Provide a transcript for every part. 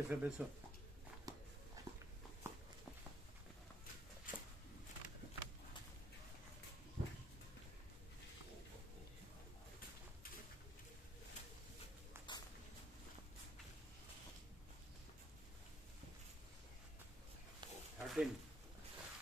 બેસો બેસો. થર્ટીન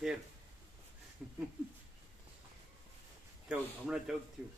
13 14 હમણાં 14 થયું.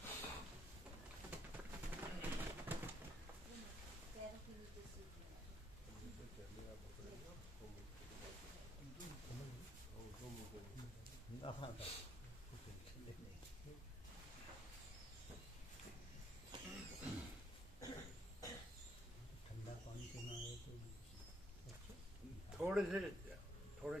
थोड़े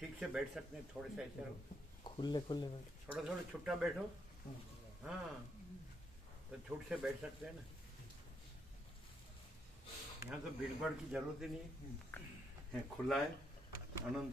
ठीक से बैठ सकते हैं, थोड़े से ऐसे रहो, खुले खुले थोड़ा थोड़ा छुट्टा बैठो. हाँ तो छूट से बैठ सकते हैं ना. यहाँ तो भीड़ भाड़ की जरूरत ही नहीं है, खुला है. अनंत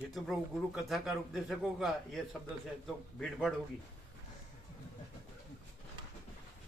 जितु प्रभु गुरु कथाकार उपदेशक होगा ये शब्द से तो भीड़ भाड़ होगी.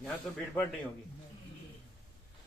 यहाँ तो भीड़ भाड़ नहीं होगी.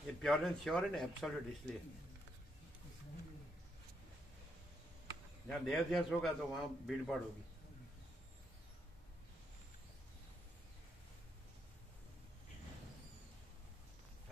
ये प्योर एंड श्योर है ना, एब्सोल्यूट. इसलिए जहाँ देहाध्यास होगा तो वहाँ भीड़ भाड़ होगी.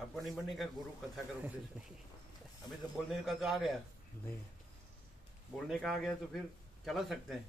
आपको नहीं बनेगा गुरु कथा का उपदेश. अभी तो बोलने का तो आ गया, बोलने का आ गया तो फिर चला सकते हैं.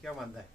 क्या मानता है?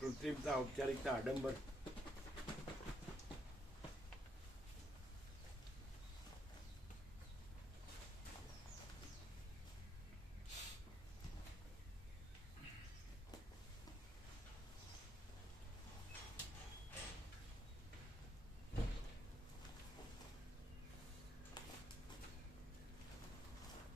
कृत्रिमता, औपचारिकता, आडंबर.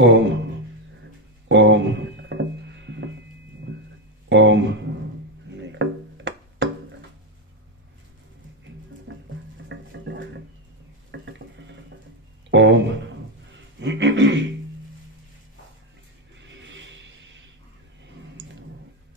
ओम ओम ओम. ओम.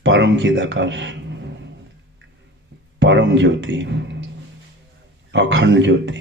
परम चिदाकाश, परम ज्योति, अखंड ज्योति,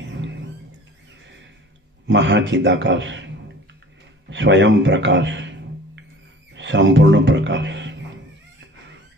महाचिदाकाश, स्वयं प्रकाश, संपूर्ण प्रकाश,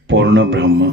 पूर्ण ब्रह्म,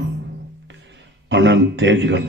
अनंत तेजघन,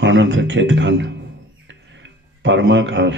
अनंत चेतघन, परमाकाश,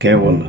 केवल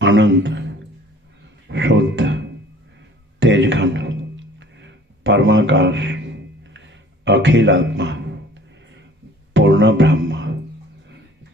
अनंत शुद्ध तेजघन, परमाकाश, अखिलात्मा, पूर्ण ब्रह्म,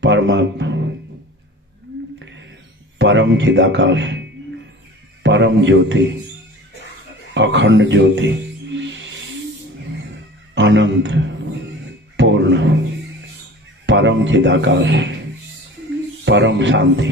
परमात्मा, परम चिदाकाश, परम ज्योति, अखंड ज्योति, अनंत पूर्ण, परम चिदाकाश, परम शांति,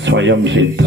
स्वयं सिद्ध,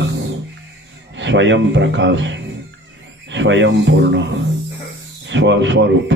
स्वयं प्रकाश, स्वयं पूर्ण, स्वस्वरूप.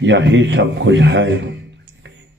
यही सब कुछ है,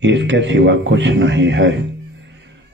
इसके सिवा कुछ नहीं है.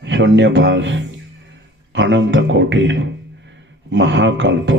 शून्यभास, अनंत कोटि, महाकल्प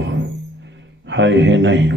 है ही नहीं.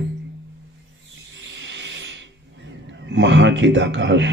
महाचिदाकाश,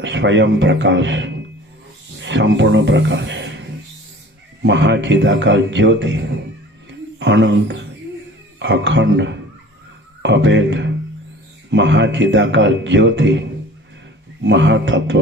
स्वयं प्रकाश, संपूर्ण प्रकाश, महाचिदाकाश ज्योति, अनंत, अखंड, अभेद, महाचिदाकाश ज्योति, महातत्व,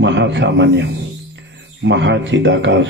महासामान्य, महाचिदाकाश,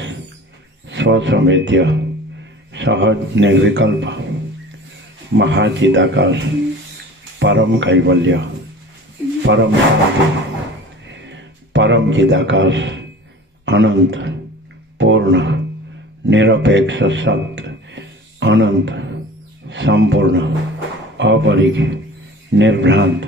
સ્વસંવેદ્ય સહજ નિર્વિકલ્પ મહાચિદાકાશ પરમ કૈવલ્ય પરમ શાંતિ પરમ ચિદાકાશ અનંત પૂર્ણ નિરપેક્ષ સત અનંત સંપૂર્ણ અપરિગ નિર્ભ્રાંત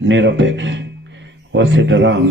નિરપેક્ષ વસિષ્ઠરામ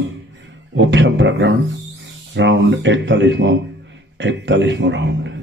ઉપસમ પ્રકરણ રાઉન્ડ 41મો રાઉન્ડ.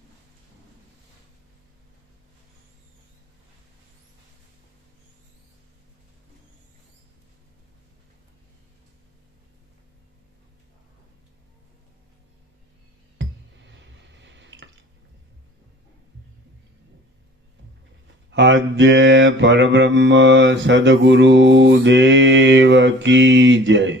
आद्य परब्रह्म सद्गुरु देव की जय.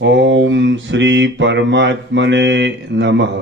ओम श्री परमात्मने नमः.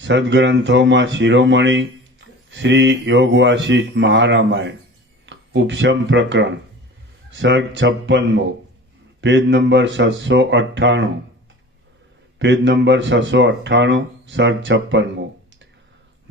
सद्ग्रंथों शिरोमणि श्री योगवासिष्ठ महारामायण उपशम प्रकरण सर्ग 56 पेज नंबर 798 सर्ग 56.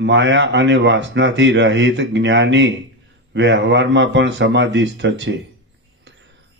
માયા અને વાસનાથી રહિત જ્ઞાની વ્યવહારમાં પણ સમાધિસ્થ છે.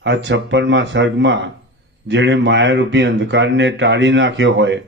આ 56મા સર્ગમાં જેણે માયારૂપી અંધકારને ટાળી નાખ્યો હોય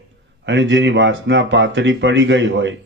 અને જેની વાસના પાતળી પડી ગઈ હોય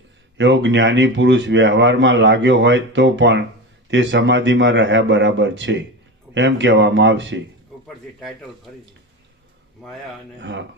એવો જ્ઞાની પુરુષ વ્યવહારમાં લાગ્યો હોય તો પણ તે સમાધિમાં રહ્યા બરાબર છે એમ કહેવામાં આવશે.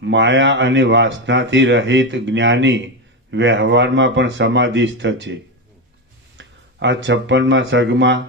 માયા અને વાસનાથી રહિત જ્ઞાની વ્યવહારમાં પણ સમાધિસ્થ છે. આ 56મા સર્ગમાં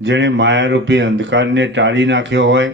જેણે માયારૂપી અંધકારને ટાળી નાખ્યો હોય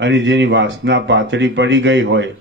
અને જેની વાસના પાતળી પડી ગઈ હોય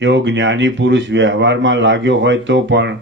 એવો જ્ઞાની પુરુષ વ્યવહારમાં લાગ્યો હોય તો પણ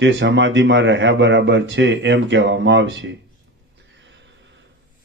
તે સમાધિમાં રહ્યા બરાબર છે એમ કહેવામાં આવશે.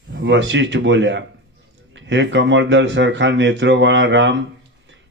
વશિષ્ઠ બોલ્યા, હે કમળદળ સરખા નેત્રોવાળા રામ,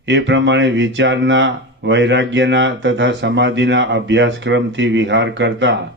એ પ્રમાણે વિચારના, વૈરાગ્યના તથા સમાધિના અભ્યાસક્રમથી વિહાર કરતા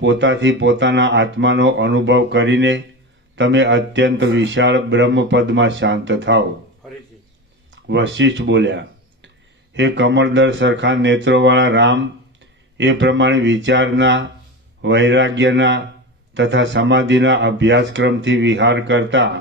પોતાથી પોતાના આત્માનો અનુભવ કરીને તમે અત્યંત વિશાળ બ્રહ્મપદમાં શાંત થાઓ. વશિષ્ઠ બોલ્યા, હે કમળદળ સરખા નેત્રોવાળા રામ, એ પ્રમાણે વિચારના, વૈરાગ્યના તથા સમાધિના અભ્યાસક્રમથી વિહાર કરતા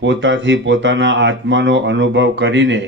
પોતાથી પોતાના આત્માનો અનુભવ કરીને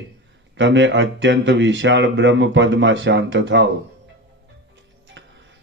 તમે અત્યંત વિશાળ બ્રહ્મપદમાં શાંત થાઓ.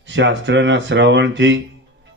શાસ્ત્રના શ્રવણથી,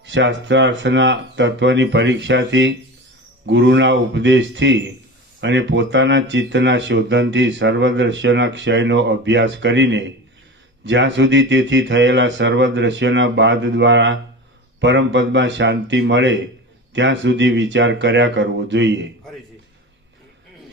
શાસ્ત્રાર્થના તત્વની પરીક્ષાથી, ગુરુના ઉપદેશથી અને પોતાના ચિત્તના શોધનથી સર્વદ્રશ્યોના ક્ષયનો અભ્યાસ કરીને જ્યાં સુધી તેથી થયેલા સર્વદ્રશ્યોના બાદ દ્વારા પરમપદમાં શાંતિ મળે ત્યાં સુધી વિચાર કર્યા કરવો જોઈએ.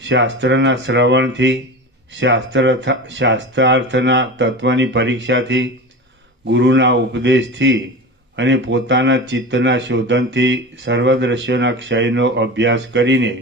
શાસ્ત્રના શ્રવણથી, શાસ્ત્રાર્થના તત્વની પરીક્ષાથી, ગુરુના ઉપદેશથી અને પોતાના ચિત્તના શોધનથી સર્વદ્રશ્યોના ક્ષયનો અભ્યાસ કરીને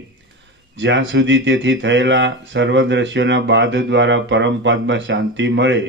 જ્યાં સુધી તેથી થયેલા સર્વદ્રશ્યોના બાદ દ્વારા પરમપદમાં શાંતિ મળે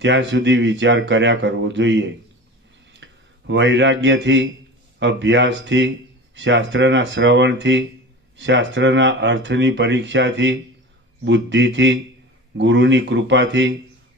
ત્યાં સુધી વિચાર કર્યા કરવો જોઈએ. વૈરાગ્યથી, અભ્યાસથી, શાસ્ત્રના શ્રવણથી, શાસ્ત્રના અર્થની પરીક્ષાથી, બુદ્ધિથી, ગુરુની કૃપાથી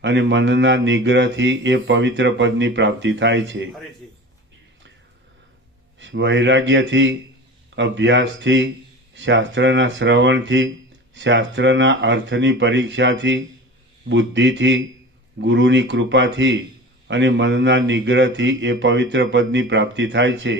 અને મનના નિગ્રહથી એ પવિત્ર પદની પ્રાપ્તિ થાય છે. વૈરાગ્યથી, અભ્યાસથી, શાસ્ત્રના શ્રવણથી, શાસ્ત્રના અર્થની પરીક્ષાથી, બુદ્ધિથી, ગુરુની કૃપાથી અને મનના નિગ્રહથી એ પવિત્ર પદની પ્રાપ્તિ થાય છે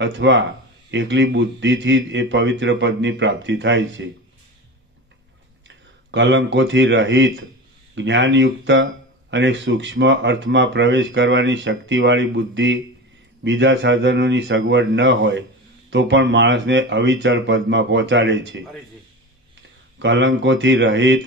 અથવા એકલી બુદ્ધિથી એ પવિત્ર પદની પ્રાપ્તિ થાય છે. કલંકોથી રહિત, જ્ઞાનયુક્ત અને સૂક્ષ્મ અર્થમાં પ્રવેશ કરવાની શક્તિવાળી બુદ્ધિ બીજા સાધનોની સગવડ ન હોય તો પણ માણસને અવિચળ પદમાં પહોંચાડે છે. કલંકોથી રહિત,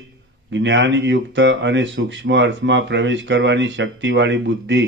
જ્ઞાનયુક્ત અને સૂક્ષ્મ અર્થમાં પ્રવેશ કરવાની શક્તિવાળી બુદ્ધિ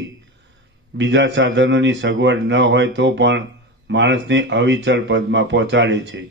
બીજા સાધનોની સગવડ ન હોય તો પણ માણસને અવિચળ પદમાં પહોંચાડે છે.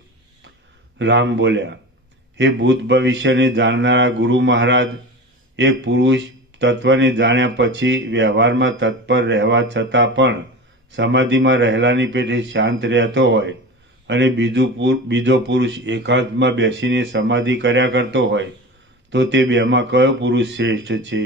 રામ બોલ્યા, હે ભૂત ભવિષ્યને જાણનારા ગુરુ મહારાજ, એક પુરુષ તત્વને જાણ્યા પછી વ્યવહારમાં તત્પર રહેવા છતાં પણ સમાધિમાં રહેલાની પેટે શાંત રહેતો હોય અને બીજો પુરુષ એકાંતમાં બેસીને સમાધિ કર્યા કરતો હોય તો તે બેમાં કયો પુરુષ શ્રેષ્ઠ છે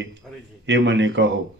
એ મને કહો.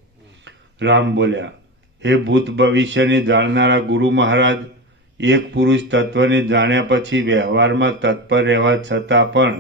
રામ બોલ્યા, હે ભૂત ભવિષ્યને જાણનારા ગુરુ મહારાજ, એક પુરુષ તત્વને જાણ્યા પછી વ્યવહારમાં તત્પર રહેવા છતાં પણ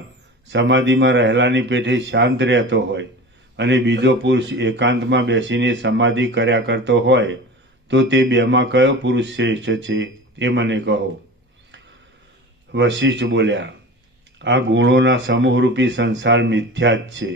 સમાધિમાં રહેલાની પેઠે શાંત રહેતો હોય અને બીજો પુરુષ એકાંતમાં બેસીને સમાધિ કર્યા કરતો હોય તો તે બેમાં કયો પુરુષ શ્રેષ્ઠ છે એ મને કહો. વશિષ્ઠ બોલ્યા, આ ગુણોના સમૂહરૂપી સંસાર મિથ્યા જ છે.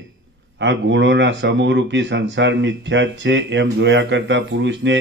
આ ગુણોના સમૂહરૂપી સંસાર મિથ્યા જ છે એમ જોયા કરતા પુરુષને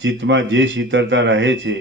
ચિત્તમાં જે શીતળતા રહે છે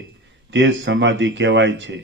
તે જ સમાધિ કહેવાય છે.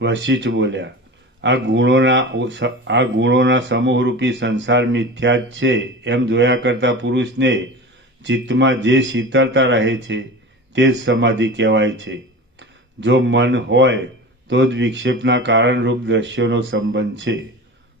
વશિષ્ઠ બોલ્યા, આ ગુણોના સમૂહરૂપી સંસાર મિથ્યા જ છે એમ જોયા કરતા પુરુષને ચિત્તમાં જે શીતળતા રહે છે તે જ સમાધિ કહેવાય છે. જો મન હોય તો જ વિક્ષેપના કારણરૂપ દ્રશ્યોનો સંબંધ છે,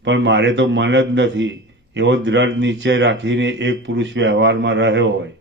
પણ મારે તો મન જ નથી એવો દ્રઢ નિશ્ચય રાખીને એક પુરુષ વ્યવહારમાં રહ્યો હોય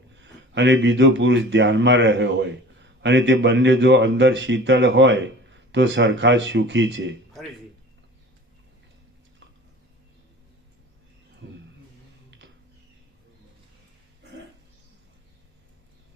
અને બીજો પુરુષ ધ્યાનમાં રહ્યો હોય અને તે બંને જો અંદર શીતળ હોય તો સરખા જ સુખી છે.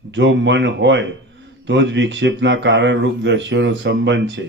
જો મન હોય તો જ વિક્ષેપના કારણરૂપ દ્રશ્યોનો સંબંધ છે,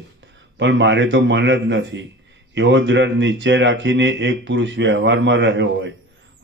પણ મારે તો મન જ નથી એવો દ્રઢ નિશ્ચય રાખીને એક પુરુષ વ્યવહારમાં રહ્યો હોય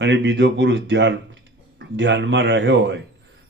અને બીજો પુરુષ ધ્યાનમાં રહ્યો હોય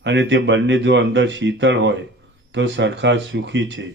અને તે બંને જો અંદર શીતળ હોય તો સરખા જ સુખી છે.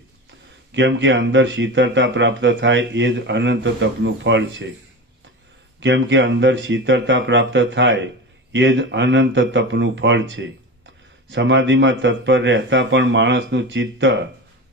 કેમ કે અંદર શીતળતા પ્રાપ્ત થાય એ જ અનંત તપનું ફળ છે. કેમ કે અંદર શીતળતા પ્રાપ્ત થાય એ જ અનંત તપનું ફળ છે. સમાધિમાં તત્પર રહેતા પણ માણસનું ચિત્ત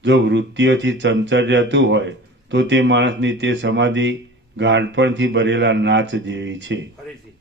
જો વૃત્તિઓથી ચંચળ રહેતું હોય તો તે માણસની તે સમાધિ ગાંડપણથી ભરેલા નાચ જેવી છે. ફરીથી.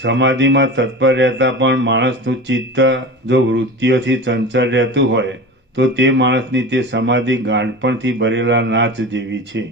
સમાધિમાં તત્પર રહેતા પણ માણસનું ચિત્ત જો વૃત્તિઓથી ચંચળ રહેતું હોય તો તે માણસની તે સમાધિ ગાંડપણથી ભરેલા નાચ જેવી છે.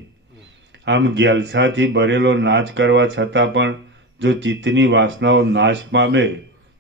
આમ ગેલસાથી ભરેલો નાચ કરવા છતાં પણ જો ચિત્તની વાસનાઓ નાશ પામે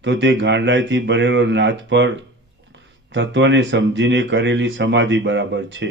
તો તે ગાંડાઈથી ભરેલો નાચ પર તત્વને સમજીને કરેલી સમાધિ બરાબર છે.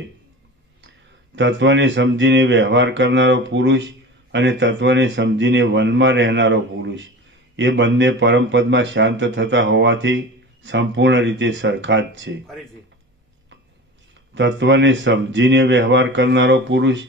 તત્વને સમજીને વ્યવહાર કરનારો પુરુષ અને તત્વને સમજીને વનમાં રહેનારો પુરુષ એ બંને પરમપદમાં શાંત થતા હોવાથી સંપૂર્ણ રીતે સરખા જ છે. ફરીથી. તત્વને સમજીને વ્યવહાર કરનારો પુરુષ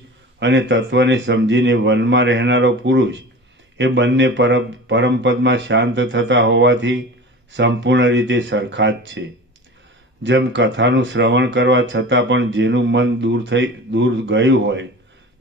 અને તત્વને સમજીને વનમાં રહેનારો પુરુષ એ બંને પરમપદમાં શાંત થતા હોવાથી સંપૂર્ણ રીતે સરખા જ છે. જેમ કથાનું શ્રવણ કરવા છતાં પણ જેનું મન દૂર ગયું હોય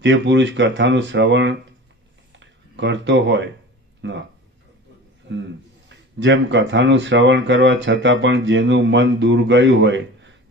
તે પુરુષ કથાનું શ્રવણ કરતો હોય જેમ કથાનું શ્રવણ કરવા છતાં પણ જેનું મન દૂર ગયું હોય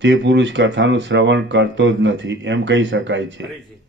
તે પુરુષ કથાનું શ્રવણ કરતો જ નથી એમ કહી શકાય છે. ફરીથી.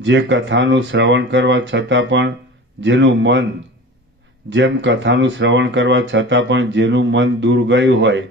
જે કથાનું શ્રવણ કરવા છતાં પણ કથાનું શ્રવણ કરવા છતાં પણ જેનું મન દૂર ગયું હોય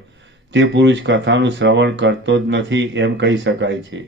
તે પુરુષ કથાનું શ્રવણ કરતો જ નથી એમ કહી શકાય છે.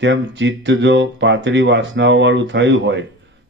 તેમ ચિત્ત જો પાતળી વાસનાઓવાળું થયું હોય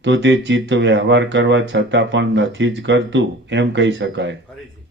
તો તે ચિત્ત વ્યવહાર કરવા છતાં પણ નથી જ કરતું એમ કહી શકાય. ફરીથી.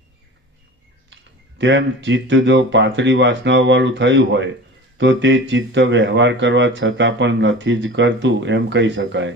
તેમ ચિત્ત જો પાતળી વાસનાઓવાળું થયું હોય તો તે ચિત્ત વ્યવહાર કરવા છતાં પણ નથી જ કરતું એમ કહી શકાય.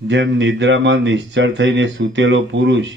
જેમ નિદ્રામાં નિશ્ચળ થઈને સૂતેલો પુરુષ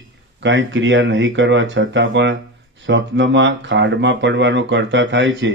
કાંઈ ક્રિયા નહીં કરવા છતાં પણ સ્વપ્નમાં ખાડમાં પડવાનો કરતા થાય છે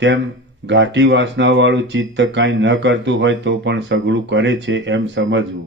તેમ ઘાટી વાસનાવાળું ચિત્ત કાંઈ ન કરતું હોય તો પણ સઘળું કરે છે એમ સમજવું.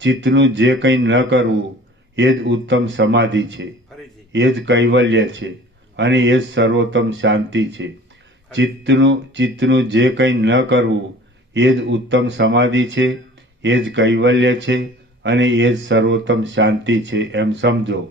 ચિત્તનું જે કંઈ ન કરવું એ જ ઉત્તમ સમાધિ છે, એ જ કૈવલ્ય છે અને એ જ સર્વોત્તમ શાંતિ છે. ચિત્તનું જે કંઈ ન કરવું એ જ ઉત્તમ સમાધિ છે, એ જ કૈવલ્ય છે અને એ જ સર્વોત્તમ શાંતિ છે એમ સમજો.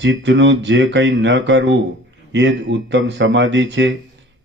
ચિત્તનું જે કંઈ ન કરવું એ જ ઉત્તમ સમાધિ છે,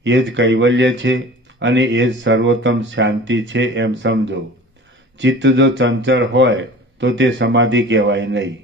એ જ કૈવલ્ય છે અને એ જ સર્વોત્તમ શાંતિ છે એમ સમજો. ચિત્ત જો ચંચળ હોય તો તે સમાધિ કહેવાય નહીં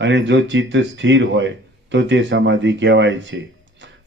અને જો ચિત્ત સ્થિર હોય તો તે સમાધિ કહેવાય છે.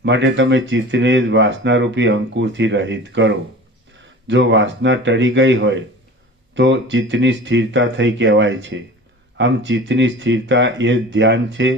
માટે તમે ચિત્તને જ વાસનારૂપી અંકુરથી રહિત કરો. જો વાસના ટળી ગઈ હોય તો ચિત્તની સ્થિરતા થઈ કહેવાય છે. આમ ચિત્તની સ્થિરતા એ જ ધ્યાન છે,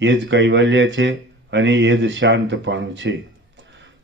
એ જ કૈવલ્ય છે અને એ જ શાંતપણું છે.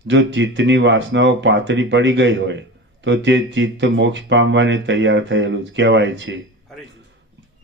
જો ચિત્તની વાસનાઓ પાતળી પડી ગઈ હોય તો તે ચિત્ત મોક્ષ પામવાને તૈયાર થયેલું જ કહેવાય છે.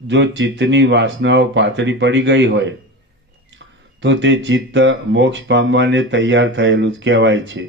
જો ચિત્તની વાસનાઓ પાતળી પડી ગઈ હોય તો તે ચિત્ત મોક્ષ પામવાને તૈયાર થયેલું જ કહેવાય છે.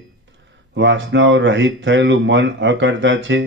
વાસનાઓ રહિત થયેલું મન અકર્તા છે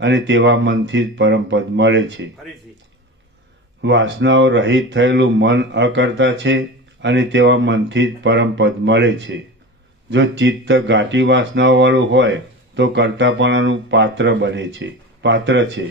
અને તેવા મનથી જ પરમપદ મળે છે. વાસનાઓ રહિત થયેલું મન અકર્તા છે અને તેવા મનથી જ પરમપદ મળે છે. જો ચિત્ત ઘાટી વાસનાઓવાળું હોય તો કર્તાપણાનું પાત્ર છે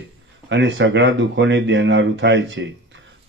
અને સઘળા દુઃખોને દેનારું થાય છે.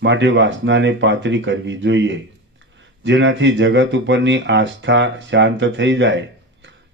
માટે વાસનાને પાતળી કરવી જોઈએ, જેનાથી જગત ઉપરની આસ્થા શાંત થઈ જાય,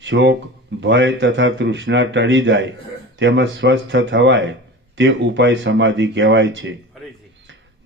શોક, ભય તથા તૃષ્ણા ટળી જાય, તેમજ સ્વસ્થ થવાય તે ઉપાય સમાધિ કહેવાય છે.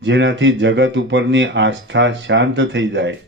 જેનાથી જગત ઉપરની આસ્થા શાંત થઈ જાય,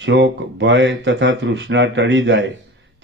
શોક, ભય તથા તૃષ્ણા ટળી જાય,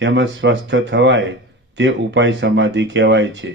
તેમજ સ્વસ્થ થવાય તે ઉપાય સમાધિ કહેવાય છે.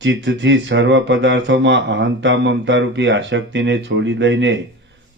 ચિત્તથી સર્વ પદાર્થોમાં અહંતા મમતારૂપી આસક્તિને છોડી દઈને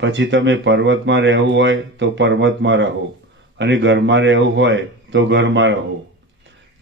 પછી તમે પર્વતમાં રહેવું હોય તો પર્વતમાં રહો અને ઘરમાં રહેવું હોય તો ઘરમાં રહો.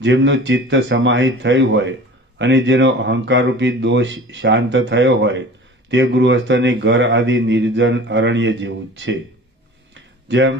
જેમનું ચિત્ત સમાહિત થયું હોય અને જેનો અહંકારરૂપી દોષ શાંત થયો હોય તે ગૃહસ્થને ઘર આદિ નિર્જન અરણ્ય જેવું જ છે. જેમ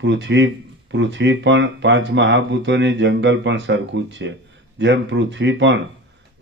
પૃથ્વી પણ 5 મહાભૂતોને જંગલ પણ સરખું જ છે. જેમ પૃથ્વી પણ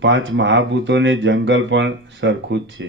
5 મહાભૂતોને જંગલ પણ સરખું જ છે.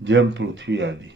જેમ પૃથ્વી આદિ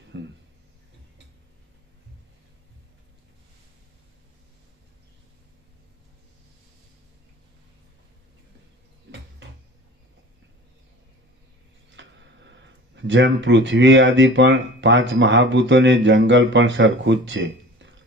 જેમ પૃથ્વી આદિ પણ 5 મહાભૂતોને જંગલ પણ સરખું જ છે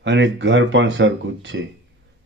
અને ઘર પણ સરખું જ છે,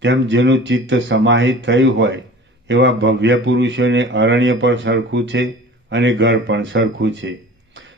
તેમ જેનું ચિત્ત સમાહિત થયું હોય એવા ભવ્ય પુરુષોને અરણ્ય પણ સરખું છે અને ઘર પણ સરખું છે.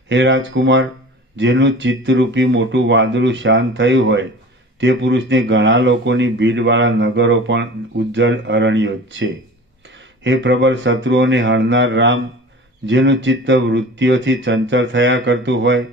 હે રાજકુમાર, જેનું ચિત્તરૂપી મોટું વાદળું શાંત થયું હોય તે પુરુષને ઘણા લોકોની ભીડવાળા નગરો પણ ઉજ્જળ અરણ્યો જ છે. હે પ્રબળ શત્રુઓને હણનાર રામ, જેનું ચિત્ત વૃત્તિઓથી ચંચળ થયા કરતું હોય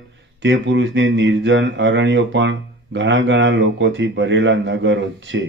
તે પુરુષને નિર્જન અરણ્યો પણ ઘણા ઘણા લોકોથી ભરેલા નગરો જ છે.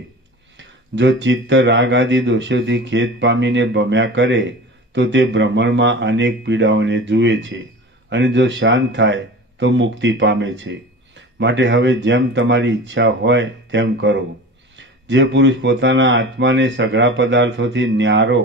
જો ચિત્ત રાગ આદિ દોષોથી ખેદ પામીને ભમ્યા કરે તો તે ભ્રમણમાં અનેક પીડાઓને જુએ છે અને જો શાંત થાય તો મુક્તિ પામે છે. માટે હવે જેમ તમારી ઈચ્છા હોય તેમ કરો. જે પુરુષ પોતાના આત્માને સઘળા પદાર્થોથી ન્યારો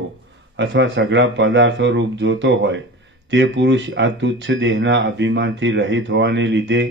અથવા સઘળા પદાર્થો રૂપ જોતો હોય તે પુરુષ આ તુચ્છ દેહના અભિમાનથી રહિત હોવાને લીધે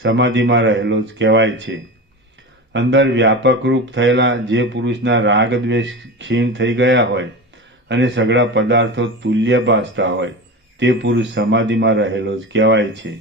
સમાધિમાં રહેલો જ કહેવાય છે. અંદર વ્યાપક રૂપ થયેલા જે પુરુષના રાગ દ્વેષ ક્ષીણ થઈ ગયા હોય અને સઘળા પદાર્થો તુલ્ય ભાસતા હોય તે પુરુષ સમાધિમાં રહેલો જ કહેવાય છે.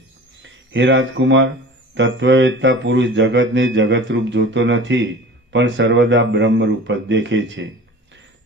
હે રાજકુમાર, તત્વવેત્તા પુરુષ જગતને જગતરૂપ જોતો નથી પણ સર્વદા બ્રહ્મરૂપ જ દેખે છે.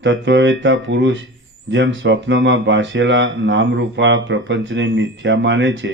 તત્વવેત્તા પુરુષ જેમ સ્વપ્નમાં ભાસેલા નામરૂપવાળા પ્રપંચને મિથ્યા માને છે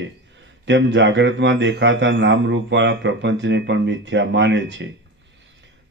તેમ જાગ્રતમાં દેખાતા નામરૂપવાળા પ્રપંચને પણ મિથ્યા માને છે.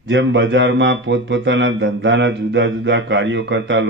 જેમ બજારમાં પોતપોતાના ધંધાના જુદા જુદા કાર્યો કરતા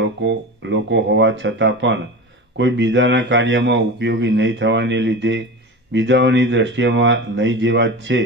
લોકો હોવા છતાં પણ કોઈ બીજાના કાર્યમાં ઉપયોગી નહીં થવાને લીધે બીજાઓની દ્રષ્ટિમાં નહીં જેવા જ છે,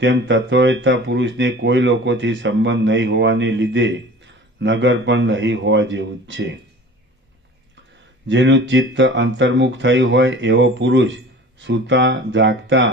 તેમ તત્વવેત્તા પુરુષને કોઈ લોકોથી સંબંધ નહીં હોવાને લીધે નગર પણ નહીં હોવા જેવું જ છે. જેનું ચિત્ત અંતર્મુખ થયું હોય એવો પુરુષ સૂતા, જાગતા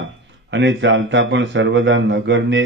અને ચાલતા પણ સર્વદા નગરને,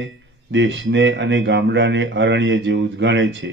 દેશને અને ગામડાને અરણ્ય જેવું જ ગણે છે.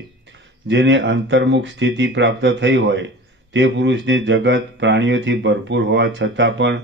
જેને અંતર્મુખ સ્થિતિ પ્રાપ્ત થઈ હોય તે પુરુષને જગત પ્રાણીઓથી ભરપૂર હોવા છતાં પણ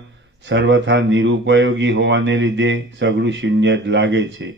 સર્વથા નિરુપયોગી હોવાને લીધે સઘળું શૂન્ય જ લાગે છે.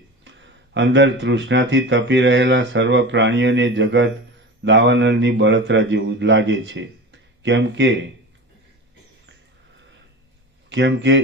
અંદર તૃષ્ણાથી તપી રહેલા સર્વ પ્રાણીઓને જગત દાવાનળની બળતરા જેવું જ લાગે છે. કેમ કે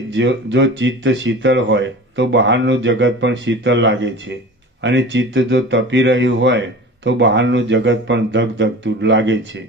જો ચિત્ત શીતળ હોય તો બહારનું જગત પણ શીતળ લાગે છે અને ચિત્ત જો તપી રહ્યું હોય તો બહારનું જગત પણ ધગધગતું લાગે છે.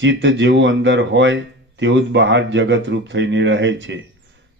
ચિત્ત જેવું અંદર હોય તેવું જ બહાર જગતરૂપ થઈને રહે છે.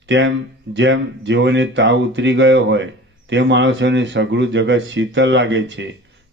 જેમ જેઓને તાવ ઉતરી ગયો હોય તે માણસોને સઘળું જગત શીતળ લાગે છે,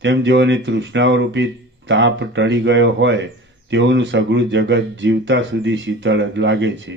તેમ જેઓને તૃષ્ણારૂપી તાપ ટળી ગયો હોય તેઓનું સઘળું જગત જીવતા સુધી શીતળ જ લાગે છે.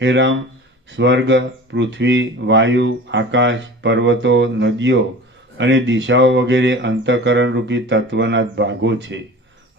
હે રામ, સ્વર્ગ, પૃથ્વી, વાયુ, આકાશ, પર્વતો, નદીઓ અને દિશાઓ વગેરે અંતઃકરણરૂપી તત્વના જ ભાગો છે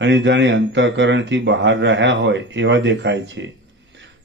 અને જાણે અંતઃકરણથી બહાર રહ્યા હોય એવા દેખાય છે.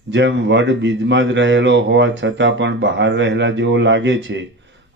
જેમ વડ બીજમાં જ રહેલો હોવા છતાં પણ બહાર રહેલા જેવો લાગે છે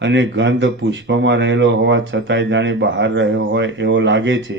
અને ગંધ પુષ્પમાં રહેલો હોવા છતાંય જાણે બહાર રહ્યો હોય એવો લાગે છે,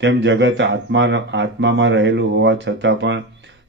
તેમ જગત આત્મામાં રહેલું હોવા છતાં પણ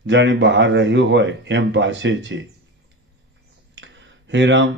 જાણે બહાર રહ્યું હોય એમ ભાસે છે. હે રામ,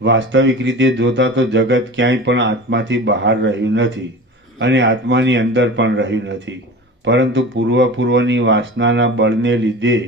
વાસ્તવિક રીતે જોતા તો જગત ક્યાંય પણ આત્માથી બહાર રહ્યું નથી અને આત્માની અંદર પણ રહ્યું નથી, પરંતુ પૂર્વની વાસનાના બળને લીધે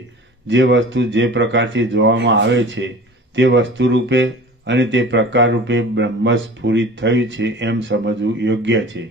જે વસ્તુ જે પ્રકારથી જોવામાં આવે છે તે વસ્તુ રૂપે અને તે પ્રકાર રૂપે બ્રહ્મ સ્ફુરિત થયું છે એમ સમજવું યોગ્ય છે.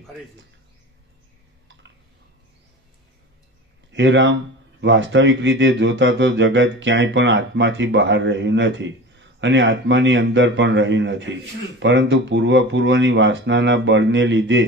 હે રામ, વાસ્તવિક રીતે જોતા તો જગત ક્યાંય પણ આત્માથી બહાર રહ્યું નથી અને આત્માની અંદર પણ રહ્યું નથી, પરંતુ પૂર્વની વાસનાના બળને લીધે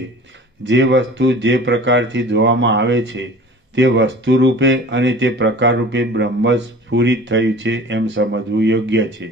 જે વસ્તુ જે પ્રકારથી જોવામાં આવે છે તે વસ્તુ રૂપે અને તે પ્રકાર રૂપે બ્રહ્મ સ્ફુરિત થયું છે એમ સમજવું યોગ્ય છે.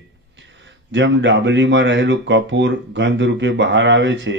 જેમ ડાબલીમાં રહેલું કપૂર ગંધ રૂપે બહાર આવે છે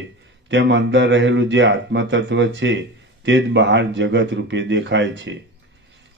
તેમ અંદર રહેલું જે આત્મતત્વ છે તે જ બહાર જગત રૂપે દેખાય છે.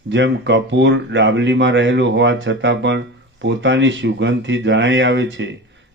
જેમ કપૂર ડાબલીમાં રહેલું હોવા છતાં પણ પોતાની સુગંધથી જણાઈ આવે છે,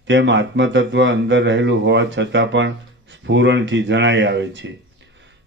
તેમ આત્મતત્વ અંદર રહેલું હોવા છતાં પણ સ્ફુરણથી જણાઈ આવે છે.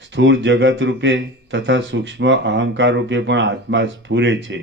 સ્થૂળ જગત રૂપે તથા સૂક્ષ્મ અહંકાર રૂપે પણ આત્મા સ્ફુરે છે.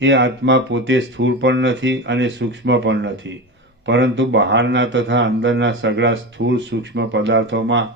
એ આત્મા પોતે સ્થૂળ પણ નથી અને સૂક્ષ્મ પણ નથી, પરંતુ બહારના તથા અંદરના સઘળા સ્થૂળ સૂક્ષ્મ પદાર્થોમાં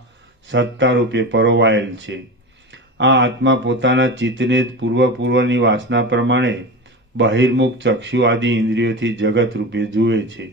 સત્તા રૂપે પરોવાયેલ છે. આ આત્મા પોતાના ચિત્તને જ પૂર્વની વાસના પ્રમાણે બહિર્મુખ ચક્ષુ આદિ ઇન્દ્રિયોથી જગત રૂપે જુએ છે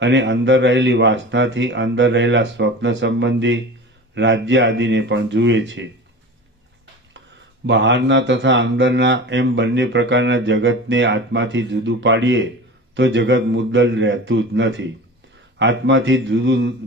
અને અંદર રહેલી વાસનાથી અંદર રહેલા સ્વપ્ન સંબંધી રાજ્ય આદિને પણ જુએ છે. બહારના તથા અંદરના એમ બંને પ્રકારના જગતને આત્માથી જુદું પાડીએ તો જગત મુદ્દલ રહેતું જ નથી. આત્માથી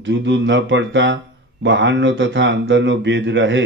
જુદું ન પડતા બહારનો તથા અંદરનો ભેદ રહે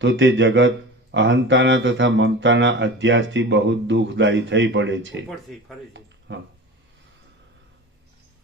તો તે જગત અહંતાના તથા મમતાના અધ્યાસથી બહુ દુઃખદાયી થઈ પડે છે.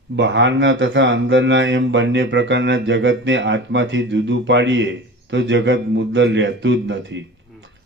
બહારના તથા અંદરના એમ બંને પ્રકારના જગતને આત્માથી જુદું પાડીએ તો જગત મુદ્દલ રહેતું જ નથી.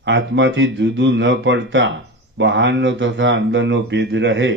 આત્માથી જુદું ન પડતા બહારનો તથા અંદરનો ભેદ રહે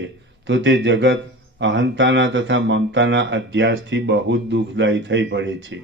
તો તે જગત અહંતાના તથા મમતાના અધ્યાસથી બહુ જ દુઃખદાયી થઈ પડે છે.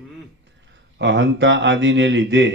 અહંતા આદિને લીધે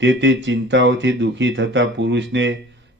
તે ચિંતાઓથી દુઃખી થતા પુરુષને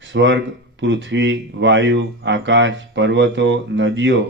સ્વર્ગ, પૃથ્વી, વાયુ, આકાશ, પર્વતો, નદીઓ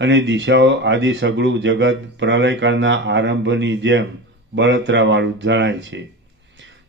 અને દિશાઓ આદિ સગળું જગત પ્રલયકાળના આરંભની જેમ બળતરાવાળું જણાય છે.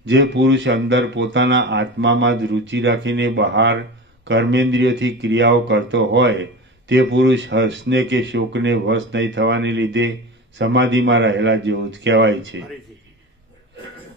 જે પુરુષ અંદર પોતાના આત્મામાં જ રુચિ રાખીને બહાર કર્મેન્દ્રિયોથી ક્રિયાઓ કરતો હોય તે પુરુષ હર્ષને કે શોકને વશ નહીં થવાને લીધે સમાધિમાં રહેલા જેવું જ કહેવાય છે.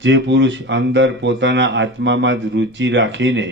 જે પુરુષ અંદર પોતાના આત્મામાં જ રુચિ રાખીને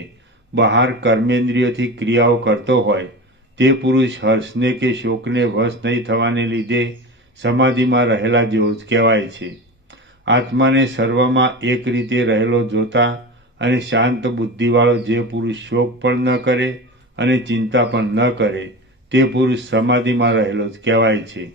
બહાર કર્મેન્દ્રિયોથી ક્રિયાઓ કરતો હોય તે પુરુષ હર્ષને કે શોકને વશ નહીં થવાને લીધે સમાધિમાં રહેલા જેવું જ કહેવાય છે. આત્માને સર્વમાં એક રીતે રહેલો જોતા અને શાંત બુદ્ધિવાળો જે પુરુષ શોક પણ ન કરે અને ચિંતા પણ ન કરે તે પુરુષ સમાધિમાં રહેલો જ કહેવાય છે.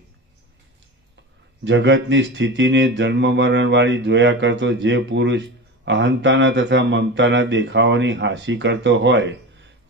જગતની સ્થિતિને જન્મ મરણવાળી જોયા કરતો જે પુરુષ અહંતાના તથા મમતાના દેખાવાની હાંસી કરતો હોય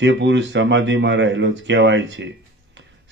તે પુરુષ સમાધિમાં રહેલો જ કહેવાય છે.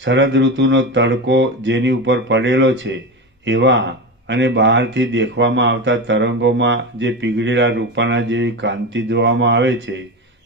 શરદ ઋતુનો તડકો જેની ઉપર પડેલો છે એવા અને બહારથી દેખવામાં આવતા તરંગોમાં જે પીગળેલા રૂપાના જેવી કાંતિ જોવામાં આવે છે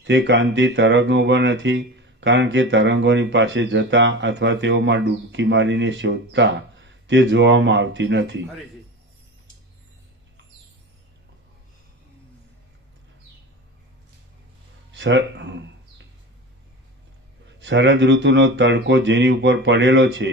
તે કાંતિ તરંગોમાં નથી, કારણ કે તરંગોની પાસે જતા અથવા તેઓમાં ડૂબકી મારીને શોધતા તે જોવામાં આવતી નથી. શરદ ઋતુનો તડકો જેની ઉપર પડેલો છે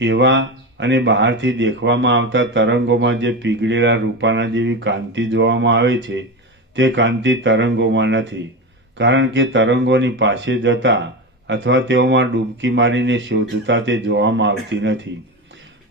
એવા અને બહારથી દેખવામાં આવતા તરંગોમાં જે પીગળેલા રૂપાના જેવી કાંતિ જોવામાં આવે છે તે કાંતિ તરંગોમાં નથી, કારણ કે તરંગોની પાસે જતા અથવા તેઓમાં ડૂબકી મારીને શોધતા તે જોવામાં આવતી નથી.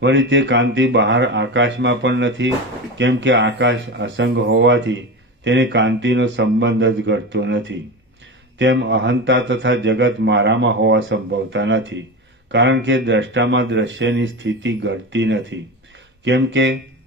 વળી તે કાંતિ બહાર આકાશમાં પણ નથી, કેમ કે આકાશ અસંગ હોવાથી તેને કાંતિનો સંબંધ જ ઘટતો નથી. તેમ અહંતા તથા જગત મારામાં હોવા સંભવતા નથી, કારણ કે દ્રષ્ટામાં દ્રશ્યની સ્થિતિ ઘટતી નથી. કેમ કે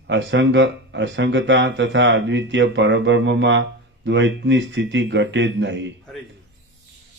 અસંગતા તથા અદ્વિતીય પરબ્રહ્મમાં દ્વૈતની સ્થિતિ ઘટે જ નહીં.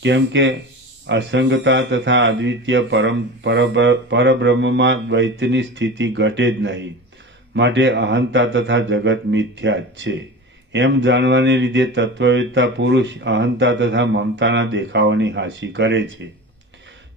કેમ કે અસંગતા તથા અદ્વિતીય પરબ્રહ્મમાં દ્વૈતની સ્થિતિ ઘટે જ નહીં. માટે અહંતા તથા જગત મિથ્યા જ છે એમ જાણવાને લીધે તત્વવેત્તા પુરુષ અહંતા તથા મમતાના દેખાવાની હાંસી કરે છે.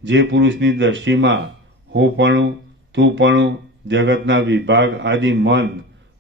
જે પુરુષની દ્રષ્ટિમાં હુંપણું, તુંપણું, જગતના વિભાગ આદિ મન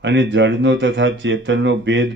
અને જળનો તથા ચેતનનો ભેદ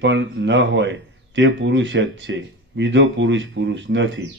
પણ ન હોય તે પુરુષ જ છે, બીજો પુરુષ નથી.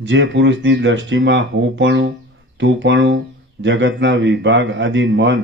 જે પુરુષની દ્રષ્ટિમાં હુંપણું, તુંપણું, જગતના વિભાગ આદિ મન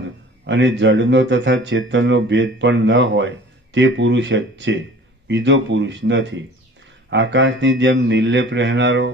અને જળનો તથા ચેતનનો ભેદ પણ ન હોય તે પુરુષ જ છે, બીજો પુરુષ નથી. આકાશની જેમ નિર્લેપ રહેનારો,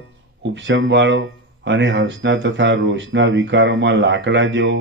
ઉપશમવાળો અને હર્ષના તથા રોષના વિકારોમાં લાકડા જેવો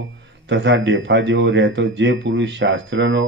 તથા ડેફા જેવો રહેતો જે પુરુષ શાસ્ત્રનો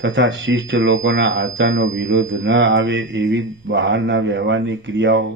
તથા શિષ્ટ લોકોના આચારનો વિરોધ ન આવે એવી બહારના વ્યવહારની ક્રિયાઓ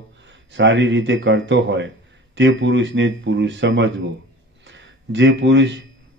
સારી રીતે કરતો હોય તે પુરુષને જ પુરુષ સમજવો. જે પુરુષ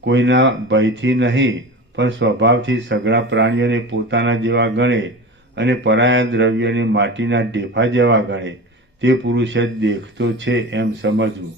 કોઈના ભયથી નહીં પણ સ્વભાવથી સઘળા પ્રાણીઓને પોતાના જેવા ગણે અને પરાયા દ્રવ્યોને માટીના ઢેફા જેવા ગણે તે પુરુષ જ દેખતો છે એમ સમજવું.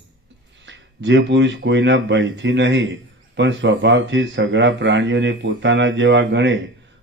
જે પુરુષ કોઈના ભયથી નહીં પણ સ્વભાવથી સઘળા પ્રાણીઓને પોતાના જેવા ગણે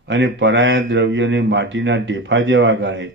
અને પરાયા દ્રવ્યોને માટીના ઢેફા જેવા ગણે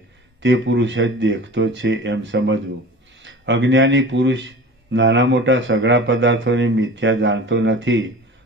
તે પુરુષ જ દેખતો છે એમ સમજવું. અજ્ઞાની પુરુષ નાના મોટા સઘળા પદાર્થોને મિથ્યા જાણતો નથી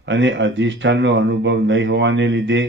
અને અધિષ્ઠાનનો અનુભવ નહીં હોવાને લીધે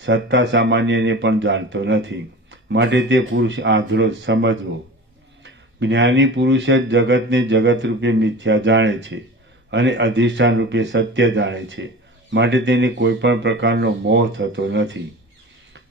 સત્તા સામાન્યને પણ જાણતો નથી, માટે તે પુરુષ આંધળો સમજવો. જ્ઞાની પુરુષ જ જગતને જગત રૂપે મિથ્યા જાણે છે અને અધિષ્ઠાન રૂપે સત્ય જાણે છે, માટે તેને કોઈ પણ પ્રકારનો મોહ થતો નથી.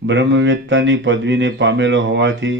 બ્રહ્મવેત્તાની પદવીને પામેલો હોવાથી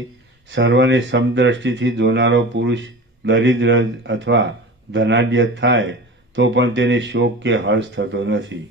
સર્વને સમદ્રષ્ટિથી જોનારો પુરુષ દરિદ્ર અથવા ધનાઢ્ય થાય તો પણ તેને શોક કે હર્ષ થતો નથી.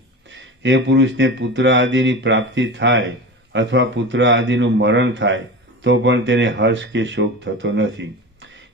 એ પુરુષને પુત્ર આદિની પ્રાપ્તિ થાય અથવા પુત્ર આદિનું મરણ થાય તો પણ તેને હર્ષ કે શોક થતો નથી.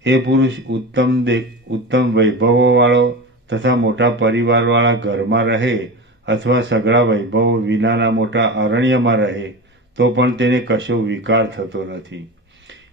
એ પુરુષ ઉત્તમ વૈભવોવાળો તથા મોટા પરિવારવાળા ઘરમાં રહે અથવા સઘળા વૈભવો વિનાના મોટા અરણ્યમાં રહે તો પણ તેને કશો વિકાર થતો નથી.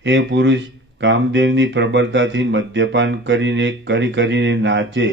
એ પુરુષ કામદેવની પ્રબળતાથી મદ્યપાન કરીને નાચે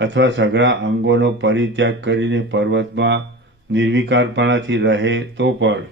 અથવા સઘળા અંગોનો પરિત્યાગ કરીને પર્વતમાં નિર્વિકારપણાથી રહે તો પણ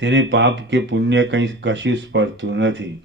તેને પાપ કે પુણ્ય કશું સ્પર્શતું નથી.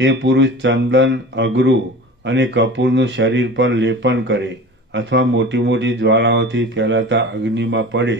એ પુરુષ ચંદન, અગરું અને કપૂરનું શરીર પર લેપન કરે અથવા મોટી મોટી જ્વાળાઓથી ફેલાતા અગ્નિમાં પડે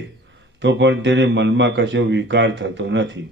તો પણ તેને મનમાં કશો વિકાર થતો નથી.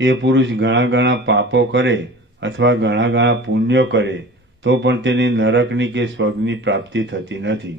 એ પુરુષ ઘણા ઘણા પાપો કરે અથવા ઘણા ઘણા પુણ્યો કરે તો પણ તેને નરકની કે સ્વર્ગની પ્રાપ્તિ થતી નથી.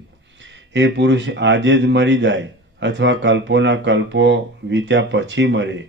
એ પુરુષ આજે જ મરી જાય અથવા કલ્પોના કલ્પો વીત્યા પછી મરે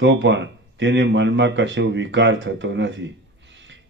તો પણ તેને મનમાં કશો વિકાર થતો નથી.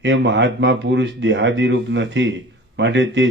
એ મહાત્મા પુરુષ દેહાદિરૂપ નથી, માટે તે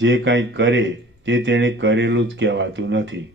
જે કાંઈ કરે તે તેણે કરેલું જ કહેવાતું નથી.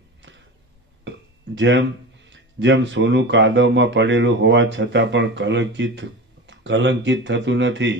જેમ સોનું કાદવમાં પડેલું હોવા છતાં પણ કલંકિત થતું નથી,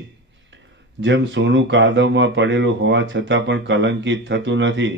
જેમ સોનું કાદવમાં પડેલું હોવા છતાં પણ કલંકિત થતું નથી,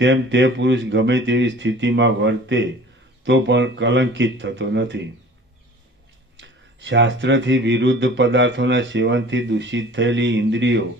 તેમ તે પુરુષ ગમે તેવી સ્થિતિમાં વર્તે તો પણ કલંકિત થતો નથી. શાસ્ત્રથી વિરુદ્ધ પદાર્થોના સેવનથી દૂષિત થયેલી ઇન્દ્રિયો,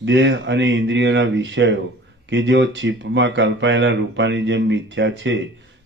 દેહ અને ઇન્દ્રિયોના વિષયો કે જેઓ છીપમાં કલ્પાયેલા રૂપાની જેમ મિથ્યા છે,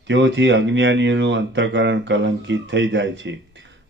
તેઓથી અજ્ઞાનીઓનું અંતઃકરણ કલંકિત થઈ જાય છે.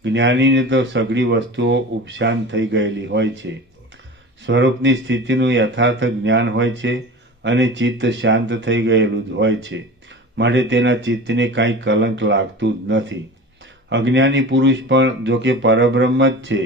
જ્ઞાનીને તો સઘળી વસ્તુઓ ઉપશાંત થઈ ગયેલી હોય છે. સ્વરૂપની સ્થિતિનું યથાર્થ જ્ઞાન હોય છે અને ચિત્ત શાંત થઈ ગયેલું જ હોય છે, માટે તેના ચિત્તને કાંઈ કલંક લાગતું જ નથી. અજ્ઞાની પુરુષ પણ જો કે પરબ્રહ્મ જ છે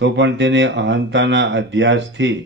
તો પણ તેને અહંતાના અધ્યાસથી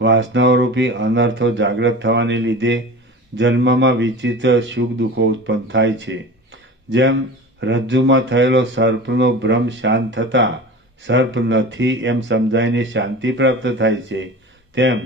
વાસનાઓરૂપી અનર્થો જાગ્રત થવાને લીધે જન્મમાં વિચિત્ર સુખ દુઃખો ઉત્પન્ન થાય છે. જેમ રજ્જુમાં થયેલો સર્પનો ભ્રમ શાંત થતાં સર્પ નથી એમ સમજાઈને શાંતિ પ્રાપ્ત થાય છે, તેમ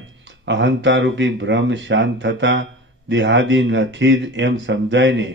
અહંતારૂપી ભ્રમ શાંત થતાં દેહાદી નથી જ એમ સમજાઈને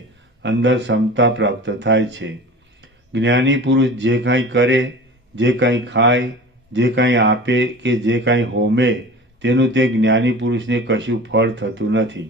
અંદર સમતા પ્રાપ્ત થાય છે. જ્ઞાની પુરુષ જે કાંઈ કરે, જે કાંઈ ખાય, જે કાંઈ આપે કે જે કાંઈ હોમે તેનું તે જ્ઞાની પુરુષને કશું ફળ થતું નથી,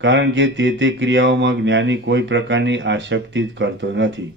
કારણ કે તે ક્રિયાઓમાં જ્ઞાની કોઈ પ્રકારની આસક્તિ જ કરતો નથી.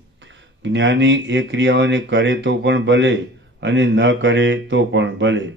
જ્ઞાની એ ક્રિયાઓને કરે તો પણ ભલે અને ન કરે તો પણ ભલે.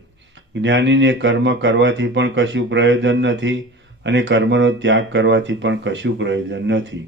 જ્ઞાનીને કર્મ કરવાથી પણ કશું પ્રયોજન નથી અને કર્મનો ત્યાગ કરવાથી પણ કશું પ્રયોજન નથી,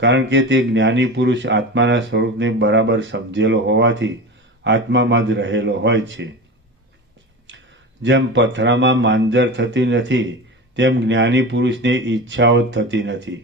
કારણ કે તે જ્ઞાની પુરુષ આત્માના સ્વરૂપને બરાબર સમજેલો હોવાથી આત્મામાં જ રહેલો હોય છે. જેમ પથરામાં માંજર થતી નથી તેમ જ્ઞાની પુરુષને ઈચ્છાઓ જ થતી નથી.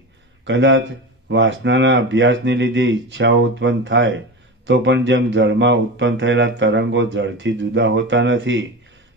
કદાચ વાસનાના અભ્યાસને લીધે ઈચ્છાઓ ઉત્પન્ન થાય તો પણ જેમ જળમાં ઉત્પન્ન થયેલા તરંગો જળથી જુદા હોતા નથી,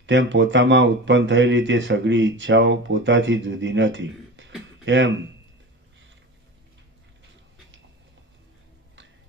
તેમ પોતામાં ઉત્પન્ન થયેલી તે સઘળી ઈચ્છાઓ પોતાથી જુદી નથી.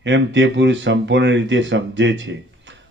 એમ તે પુરુષ સંપૂર્ણ રીતે સમજે છે.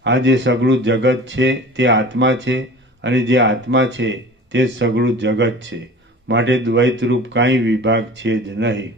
આ જે સઘળું જગત છે તે આત્મા છે અને જે આત્મા છે તે સઘળું જગત છે, માટે દ્વૈતરૂપ કાંઈ વિભાગ છે જ નહીં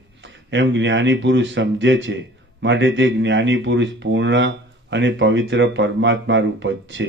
એમ જ્ઞાની પુરુષ સમજે છે, માટે તે જ્ઞાની પુરુષ પૂર્ણ અને પવિત્ર પરમાત્મા રૂપ જ છે.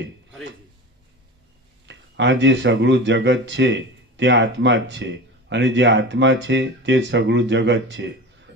આ જે સઘળું જગત છે તે આત્મા જ છે અને જે આત્મા છે તે સઘળું જગત છે,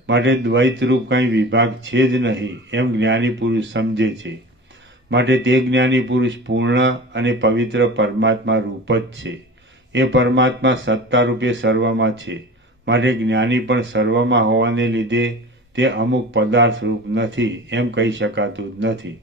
માટે દ્વૈતરૂપ કાંઈ વિભાગ છે જ નહીં એમ જ્ઞાની પુરુષ સમજે છે, માટે તે જ્ઞાની પુરુષ પૂર્ણ અને પવિત્ર પરમાત્મા રૂપ જ છે. એ પરમાત્મા સત્તા રૂપે સર્વમાં છે, માટે જ્ઞાની પણ સર્વમાં હોવાને લીધે તે અમુક પદાર્થ રૂપ નથી એમ કહી શકાતું જ નથી.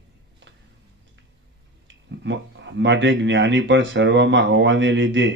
માટે જ્ઞાની પણ સર્વમાં હોવાને લીધે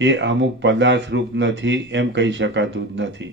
એ અમુક પદાર્થ રૂપ નથી એમ કહી શકાતું જ નથી.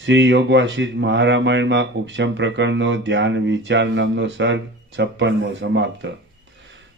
શ્રી યોગ વાસિષ્ઠ મહારામાયણમાં ઉપશમ પ્રકરણનો ધ્યાન વિચાર નામનો સર્ગ 56મો સમાપ્ત.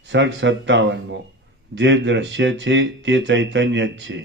સર્ગ 57મો. જે દ્રશ્ય છે તે ચૈતન્ય જ છે.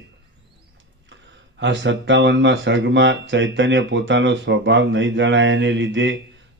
આ 57માં સર્ગમાં ચૈતન્ય પોતાનો સ્વભાવ નહીં જણાયાને લીધે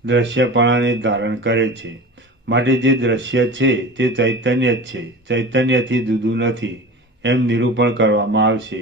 દ્રશ્યપણાને ધારણ કરે છે. માટે જે દ્રશ્ય છે તે ચૈતન્ય જ છે, ચૈતન્યથી જુદું નથી એમ નિરૂપણ કરવામાં આવશે.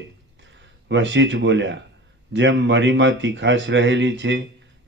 વશિષ્ઠ બોલ્યા, જેમ મરીમાં તીખાશ રહેલી છે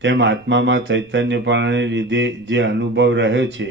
તેમ આત્મામાં ચૈતન્યપણાને લીધે જે અનુભવ રહ્યો છે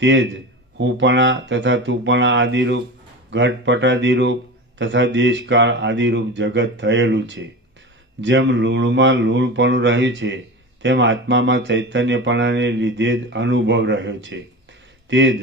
તે જ હુંપણા તથા તુંપણા આદિરૂપ ઘટપટાદિરૂપ તથા દેશકાળ આદિરૂપ જગત થયેલું છે. જેમ લૂણમાં લૂણપણું રહ્યું છે તેમ આત્મામાં ચૈતન્યપણાને લીધે જ અનુભવ રહ્યો છે. તે જ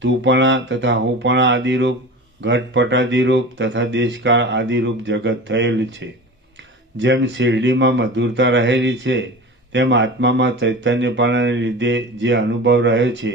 તુંપણા તથા હુંપણા આદિરૂપ ઘટપટાદિરૂપ તથા દેશકાળ આદિરૂપ જગત થયેલું છે. જેમ શેરડીમાં મધુરતા રહેલી છે તેમ આત્મામાં ચૈતન્યપણાને લીધે જે અનુભવ રહ્યો છે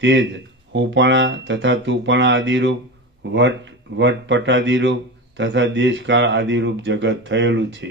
તે જ હુંપણા તથા તુંપણા આદિરૂપ વટપટાદિરૂપ તથા દેશકાળ આદિરૂપ જગત થયેલું છે.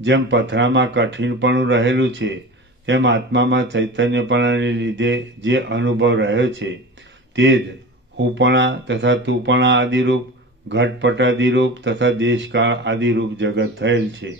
જેમ પથરામાં કઠિનપણું રહેલું છે તેમ આત્મામાં ચૈતન્યપણાને લીધે જે અનુભવ રહ્યો છે તે જ હુંપણા તથા તુંપણા આદિરૂપ ઘટપટાદિરૂપ તથા દેશકાળ આદિરૂપ જગત થયેલ છે.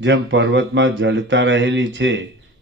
જેમ પર્વતમાં જડતા રહેલી છે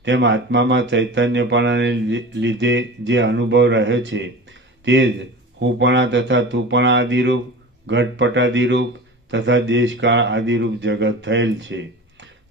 તેમ આત્મામાં ચૈતન્યપણાને લીધે જે અનુભવ રહ્યો છે તે જ હુંપણા તથા તુંપણા આદિરૂપ ઘટપટાદિરૂપ તથા દેશકાળ આદિરૂપ જગત થયેલ છે.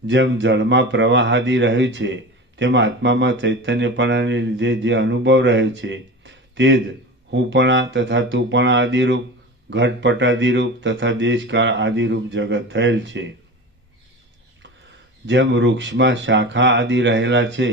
જેમ જળમાં પ્રવાહ આદિ રહ્યું છે તેમ આત્મામાં ચૈતન્યપણાને લીધે જે અનુભવ રહ્યો છે તે જ હુંપણા તથા તુંપણા આદિરૂપ ઘટપટાદિરૂપ તથા દેશકાળ આદિરૂપ જગત થયેલ છે. જેમ વૃક્ષમાં શાખા આદિ રહેલા છે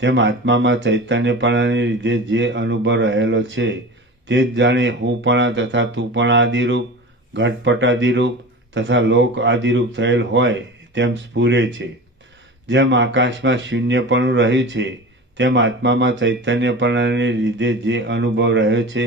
તેમ આત્મામાં ચૈતન્યપણાને લીધે જે અનુભવ રહેલો છે તે જ જાણે હુંપણા તથા તુંપણા આદિરૂપ ઘટપટાદિરૂપ તથા લોક આદિરૂપ થયેલ હોય તેમ સ્ફુરે છે. જેમ આકાશમાં શૂન્યપણું રહ્યું છે તેમ આત્મામાં ચૈતન્યપણાને લીધે જે અનુભવ રહ્યો છે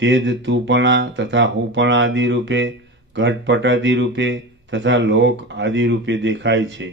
તે જ તુંપણા તથા હુંપણા આદિરૂપે ઘટપટાદિરૂપે તથા લોક આદિરૂપે દેખાય છે.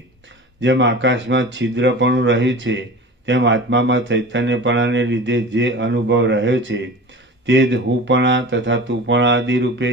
જેમ આકાશમાં છિદ્રપણું રહ્યું છે તેમ આત્મામાં ચૈતન્યપણાને લીધે જે અનુભવ રહ્યો છે તે જ હુંપણા તથા તુંપણા આદિરૂપે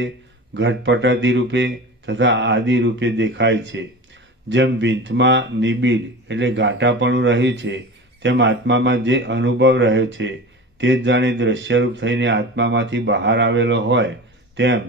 ઘટપટાદિરૂપે તથા આદિરૂપે દેખાય છે. જેમ ભીંતમાં નિબિડ એટલે ઘાટાપણું રહ્યું છે તેમ આત્મામાં જે અનુભવ રહ્યો છે તે જ જાણે દ્રશ્યરૂપ થઈને આત્મામાંથી બહાર આવેલો હોય તેમ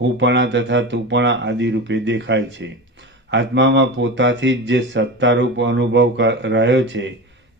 હુંપણા તથા તુંપણા આદિરૂપે દેખાય છે. આત્મામાં પોતાથી જ જે સત્તારૂપ અનુભવ રહ્યો છે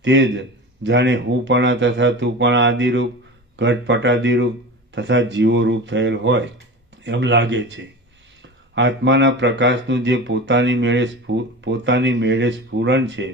તે જ જાણે હુંપણા તથા તુંપણા આદિરૂપ ઘટપટાદિરૂપ તથા જીવોરૂપ થયેલ હોય એમ લાગે છે. આત્માના પ્રકાશનું જે પોતાની મેળે સ્ફુરણ છે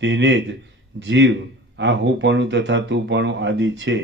તેને જ જીવ આ હુંપણું તથા તુંપણું આદિ છે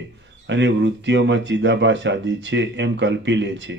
અને વૃત્તિઓમાં ચિદાભાસ આદિ છે એમ કલ્પી લે છે.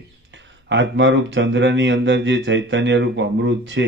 આત્મારૂપ ચંદ્રની અંદર જે ચૈતન્યરૂપ અમૃત છે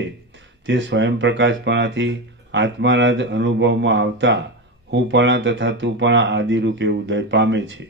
તે સ્વયં પ્રકાશપણાથી આત્માના જ અનુભવમાં આવતા હુંપણા તથા તુંપણા આદિરૂપે ઉદય પામે છે.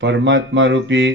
પરમાત્મા રૂપી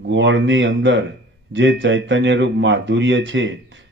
ગોળની અંદર જે ચૈતન્યરૂપ માધુર્ય છે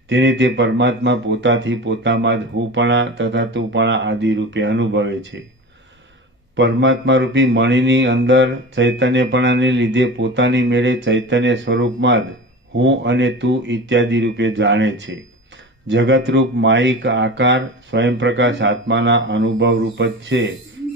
તેને તે પરમાત્મા પોતાથી પોતામાં જ હુંપણા તથા તુંપણા આદિરૂપે અનુભવે છે. પરમાત્મા રૂપી મણીની અંદર ચૈતન્યપણાને લીધે પોતાની મેળે ચૈતન્ય સ્વરૂપમાં જ હું અને તું ઇત્યાદિ રૂપે જાણે છે. જગતરૂપ માયિક આકાર સ્વયંપ્રકાશ આત્માના અનુભવ રૂપ જ છે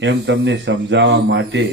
એમ તમને સમજાવવા માટે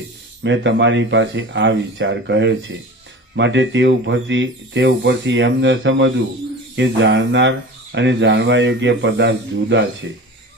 મેં તમારી પાસે આ વિચાર કહ્યો છે. માટે તે ઉપરથી એમ ન સમજવું કે જાણનાર અને જાણવા યોગ્ય પદાર્થ જુદા છે,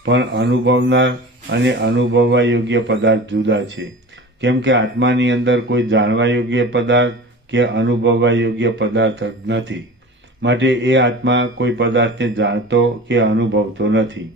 પણ અનુભવનાર અને અનુભવવા યોગ્ય પદાર્થ જુદા છે. કેમ કે આત્માની અંદર કોઈ જાણવા યોગ્ય પદાર્થ કે અનુભવવા યોગ્ય પદાર્થ જ નથી. માટે એ આત્મા કોઈ પદાર્થને જાણતો કે અનુભવતો નથી.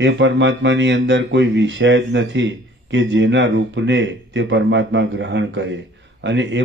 એ પરમાત્માની અંદર કોઈ વિષય જ નથી કે જેના રૂપને તે પરમાત્મા ગ્રહણ કરે, અને એ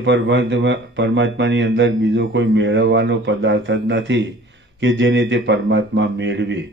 પરમાત્માની અંદર બીજો કોઈ મેળવવાનો પદાર્થ જ નથી કે જેને તે પરમાત્મા મેળવે.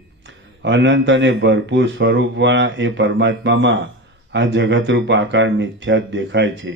અનંત અને ભરપૂર સ્વરૂપવાળા એ પરમાત્મામાં આ જગતરૂપ આકાર મિથ્યા જ દેખાય છે.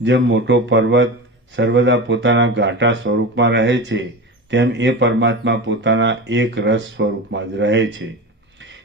જેમ મોટો પર્વત સર્વદા પોતાના ઘાટા સ્વરૂપમાં રહે છે તેમ એ પરમાત્મા પોતાના એક રસ સ્વરૂપમાં જ રહે છે.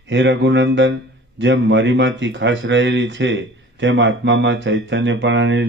હે રઘુનંદન, જેમ મરીમાં તીખાશ રહેલી છે તેમ આત્મામાં ચૈતન્યપણાને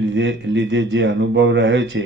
લીધે જે અનુભવ રહે છે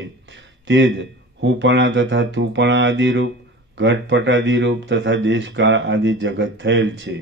તે જ હુંપણા તથા તુંપણા આદિરૂપ, ઘટપટાદિરૂપ તથા દેશકાળ આદિ જગત થયેલ છે.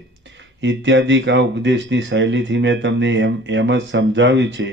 ઇત્યાદિક આ ઉપદેશની શૈલીથી મેં તમને એમ જ સમજાવ્યું છે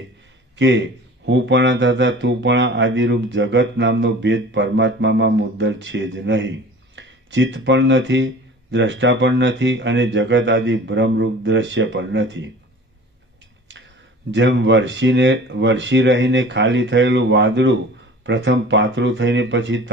કે હુંપણા તથા તુંપણા આદિરૂપ જગત નામનો ભેદ પરમાત્મામાં મુદ્દલ છે જ નહીં. ચિત્ત પણ નથી, દ્રષ્ટા પણ નથી અને જગત આદિ ભ્રમરૂપ દ્રશ્ય પણ નથી. જેમ વરસી રહીને ખાલી થયેલું વાદળું પ્રથમ પાતળું થઈને પછી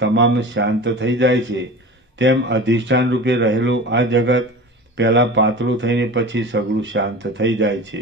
તમામ શાંત થઈ જાય છે, તેમ અધિષ્ઠાન રૂપે રહેલું આ જગત પહેલાં પાતળું થઈને પછી સઘળું શાંત થઈ જાય છે.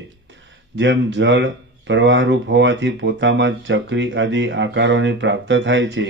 જેમ જળ પ્રવાહરૂપ હોવાથી પોતામાં ચક્રી આદિ આકારોને પ્રાપ્ત થાય છે,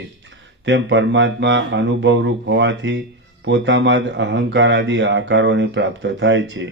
તેમ પરમાત્મા અનુભવરૂપ હોવાથી પોતામાં જ અહંકાર આદિ આકારોને પ્રાપ્ત થાય છે.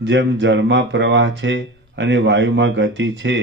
જેમ જળમાં પ્રવાહ છે અને વાયુમાં ગતિ છે,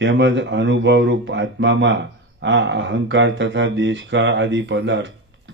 તેમજ અનુભવરૂપ આત્મામાં આ અહંકાર તથા દેશકાળ આદિ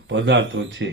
પદાર્થો છે.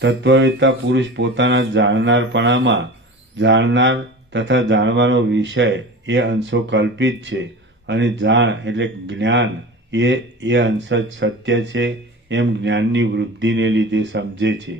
તત્વવેત્તા પુરુષ પોતાના જાણનારપણામાં જાણનાર તથા જાણવાનો વિષય એ અંશો કલ્પિત છે અને જાણ એટલે જ્ઞાન એ અંશ જ સત્ય છે એમ જ્ઞાનની વૃદ્ધિને લીધે સમજે છે.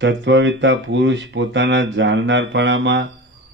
તત્વવેત્તા પુરુષ પોતાના જાણનારપણામાં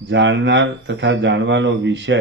જાણનાર તથા જાણવાનો વિષય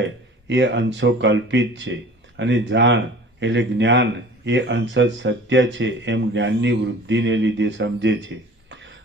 એ અંશો કલ્પિત છે અને જાણ એટલે જ્ઞાન એ અંશ જ સત્ય છે એમ જ્ઞાનની વૃદ્ધિને લીધે સમજે છે.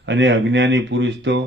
અને અજ્ઞાની પુરુષ તો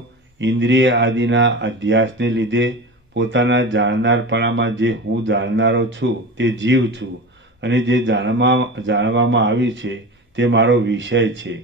ઇન્દ્રિય આદિના અધ્યાસને લીધે પોતાના જાણનારપણામાં જે હું જાણનારો છું તે જીવ છું અને જે જાણવામાં આવ્યું છે તે મારો વિષય છે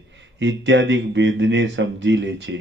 ઇત્યાદિક ભેદને સમજી લે છે.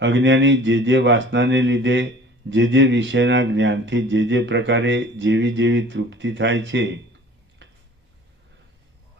અજ્ઞાની જે વાસનાને લીધે જે વિષયના જ્ઞાનથી જે પ્રકારે જેવી તૃપ્તિ થાય છે,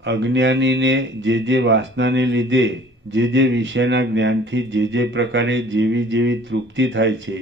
અજ્ઞાનીને જે વાસનાને લીધે જે વિષયના જ્ઞાનથી જે પ્રકારે જેવી તૃપ્તિ થાય છે,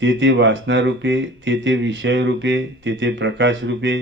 તે વાસના રૂપે, તે વિષય રૂપે, તે પ્રકાશ રૂપે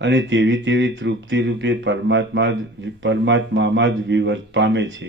અને તેવી તૃપ્તિ રૂપે પરમાત્મામાં જ વિવર્ત પામે છે.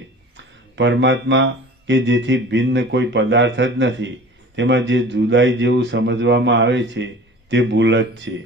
પરમાત્મા કે જેથી ભિન્ન કોઈ પદાર્થ જ નથી, તેમાં જે જુદાઈ જેવું સમજવામાં આવે છે તે ભૂલ જ છે.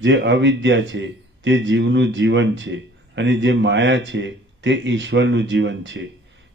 જે અવિદ્યા છે તે જીવનું જીવન છે અને જે માયા છે તે ઈશ્વરનું જીવન છે.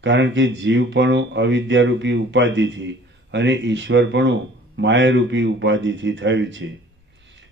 કારણ કે જીવપણું અવિદ્યારૂપી ઉપાધિથી અને ઈશ્વરપણું માયારૂપી ઉપાધિથી થયું છે.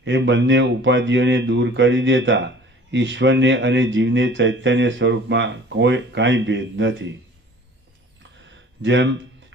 એ બંને ઉપાધિઓને દૂર કરી દેતા ઈશ્વરને અને જીવને ચૈતન્ય સ્વરૂપમાં કાંઈ ભેદ નથી. જેમ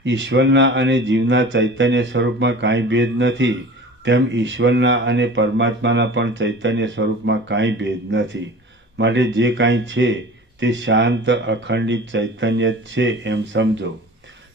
ઈશ્વરના અને જીવના ચૈતન્ય સ્વરૂપમાં કાંઈ ભેદ નથી, તેમ ઈશ્વરના અને પરમાત્માના પણ ચૈતન્ય સ્વરૂપમાં કાંઈ ભેદ નથી. માટે જે કાંઈ છે તે શાંત અખંડિત ચૈતન્ય જ છે એમ સમજો.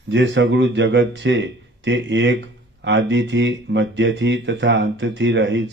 જે સઘળું જગત છે તે એક આદિથી, મધ્યથી તથા અંતથી રહિત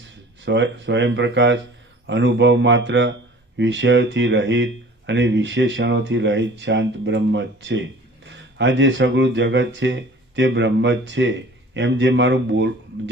સ્વયંપ્રકાશ, અનુભવ માત્ર, વિષયોથી રહિત અને વિશેષણોથી રહિત શાંત બ્રહ્મ જ છે. આ જે સઘળું જગત છે તે બ્રહ્મ જ છે એમ જે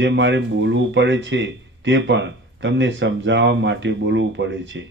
મારે બોલવું પડે છે તે પણ તમને સમજાવવા માટે બોલવું પડે છે.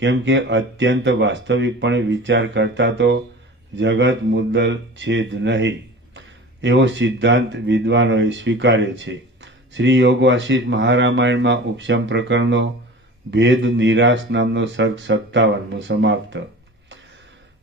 કેમ કે અત્યંત વાસ્તવિકપણે વિચાર કરતા તો જગત મુદ્દલ છે જ નહીં એવો સિદ્ધાંત વિદ્વાનોએ સ્વીકાર્યો છે. શ્રી યોગ વાસિષ્ઠ મહારામાયણમાં ઉપશમ પ્રકરણનો ભેદ નિરાશ નામનો સર્ગ 57મો સમાપ્ત.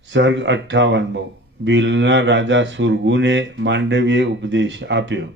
સર્ગ 58મો ભીલના રાજા સુરગુને માંડવીએ ઉપદેશ આપ્યો.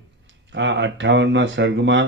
આ 58મા સર્ગમાં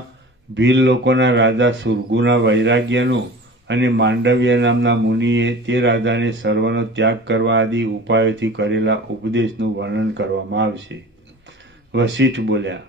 ભીલ લોકોના રાજા સુરગુના વૈરાગ્યનું અને માંડવ્ય નામના મુનિએ તે રાજાને સર્વનો ત્યાગ કરવા આદિ ઉપાયોથી કરેલા ઉપદેશનું વર્ણન કરવામાં આવશે. વશિષ્ઠ બોલ્યા,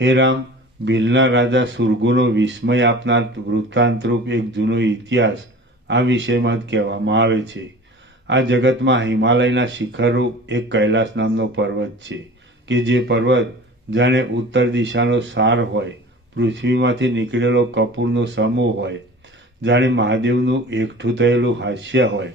હે રામ, ભીલના રાજા સુરગુનો વિસ્મય આપનાર વૃત્તાંતરૂપ એક જૂનો ઇતિહાસ આ વિષયમાં જ કહેવામાં આવે છે. આ જગતમાં હિમાલયના શિખરરૂપ એક કૈલાસ નામનો પર્વત છે કે જે પર્વત જાણે ઉત્તર દિશાનો સાર હોય, પૃથ્વીમાંથી નીકળેલો કપૂરનો સમૂહ હોય, જાણે મહાદેવનું એકઠું થયેલું હાસ્ય હોય,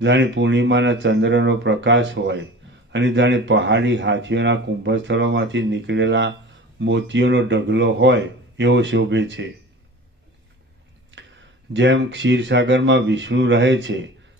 જાણે પૂર્ણિમાના ચંદ્રનો પ્રકાશ હોય અને જાણે પહાડી હાથીઓના કુંભસ્થળોમાંથી નીકળેલા મોતીઓનો ઢગલો હોય એવો શોભે છે. જેમ ક્ષીરસાગરમાં વિષ્ણુ રહે છે,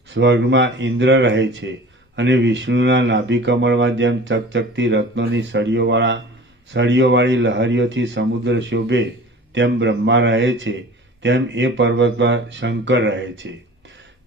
સ્વર્ગમાં ઇન્દ્ર રહે છે અને વિષ્ણુના નાભિકમળમાં જેમ ચકચકતી રત્નોની સળીઓવાળા સળીઓવાળી લહરીઓથી સમુદ્ર શોભે તેમ બ્રહ્મા રહે છે, તેમ એ પર્વત પર શંકર રહે છે.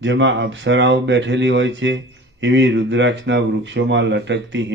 જેમાં અપ્સરાઓ બેઠેલી હોય છે એવી રુદ્રાક્ષના વૃક્ષોમાં લટકતી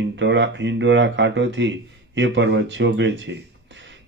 હિંડોળા ખાટોથી એ પર્વત શોભે છે.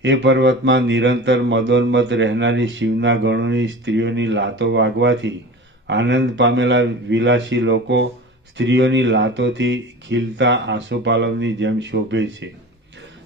એ પર્વતમાં નિરંતર મદોન્મત્ત રહેનારી શિવના ગણોની સ્ત્રીઓની લાતો વાગવાથી આનંદ પામેલા વિલાસી લોકો સ્ત્રીઓની લાતોથી ખીલતા આસોપાલવની જેમ શોભે છે.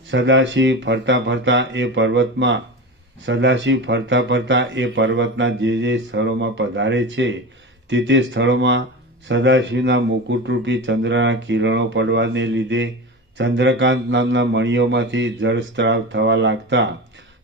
સદાશિવ ફરતા ફરતા એ પર્વતના જે સ્થળોમાં પધારે છે તે સ્થળોમાં સદાશિવના મુકુટરૂપી ચંદ્રના કિરણો પડવાને લીધે ચંદ્રકાંત નામના મણિઓમાંથી જળસ્ત્રાવ થવા લાગતા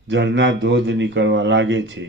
જળના ધોધ નીકળવા લાગે છે.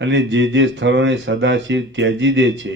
અને જે સ્થળોને સદાશિવ ત્યજી દે છે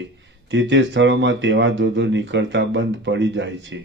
તે સ્થળોમાં તેવા ધોધો નીકળતા બંધ પડી જાય છે.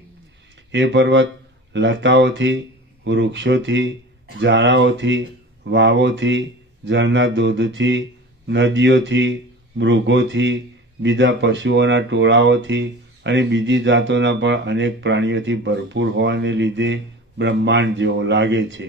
એ પર્વત લતાઓથી, વૃક્ષોથી, ઝાડાઓથી, વાવોથી, જળના ધોધથી, નદીઓથી, મૃગોથી, બીજા પશુઓના ટોળાઓથી અને બીજી જાતોના પણ અનેક પ્રાણીઓથી ભરપૂર હોવાને લીધે બ્રહ્માંડ જેવો લાગે છે.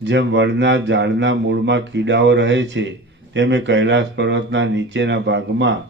જેમ વડના ઝાડના મૂળમાં કીડાઓ રહે છે, તેમ કૈલાસ પર્વતના નીચેના ભાગમાં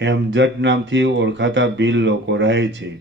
હેમજટ નામથી ઓળખાતા ભીલ લોકો રહે છે.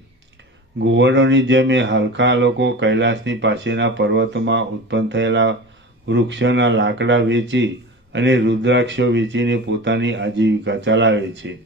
ઘુવડોની જેમ એ હલકા લોકો કૈલાસની પાસેના પર્વતોમાં ઉત્પન્ન થયેલા વૃક્ષોના લાકડા વેચી અને રુદ્રાક્ષો વેચીને પોતાની આજીવિકા ચલાવે છે.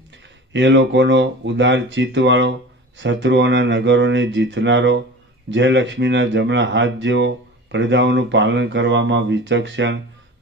એ લોકોનો ઉદાર ચિત્તવાળો, શત્રુઓના નગરોને જીતનારો, જયલક્ષ્મીના જમણા હાથ જેવો, પ્રજાઓનું પાલન કરવામાં વિચક્ષણ,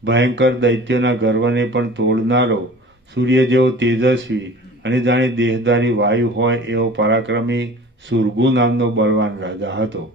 ભયંકર દૈત્યોના ગર્વને પણ તોડનારો, સૂર્ય જેવો તેજસ્વી અને જાણે દેહધારી વાયુ હોય એવો પરાક્રમી સુરગુ નામનો બળવાન રાજા હતો.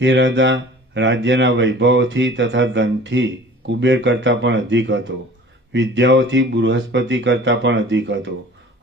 એ રાજા રાજ્યના વૈભવોથી તથા ધનથી કુબેર કરતાં પણ અધિક હતો, વિદ્યાઓથી બૃહસ્પતિ કરતાં પણ અધિક હતો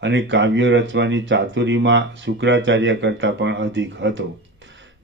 અને કાવ્યો રચવાની ચાતુરીમાં શુક્રાચાર્ય કરતાં પણ અધિક હતો.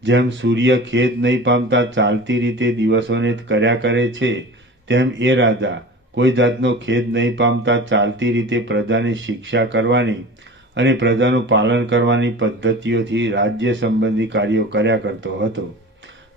જેમ સૂર્ય ખેદ નહીં પામતા ચાલતી રીતે દિવસોને કર્યા કરે છે, તેમ એ રાજા કોઈ જાતનો ખેદ નહીં પામતા ચાલતી રીતે પ્રજાની શિક્ષા કરવાની અને પ્રજાનું પાલન કરવાની પદ્ધતિઓથી રાજ્ય સંબંધી કાર્યો કર્યા કરતો હતો.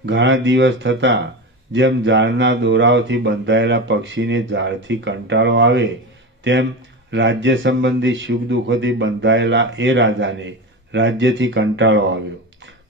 ઘણા દિવસ થતાં જેમ ઝાડના દોરાઓથી બંધાયેલા પક્ષીને ઝાડથી કંટાળો આવે, તેમ રાજ્ય સંબંધી સુખ દુઃખોથી બંધાયેલા એ રાજાને રાજ્યથી કંટાળો આવ્યો.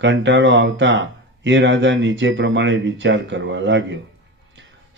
કંટાળો આવતા એ રાજા નીચે પ્રમાણે વિચાર કરવા લાગ્યો.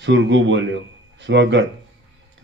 સુરગુ બોલ્યો, સ્વગત,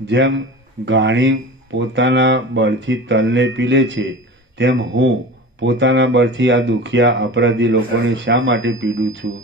જેમ ઘાણી પોતાના બળથી તલને પીલે છે, તેમ હું પોતાના બળથી આ દુખિયા અપરાધી લોકોને શા માટે પીડું છું?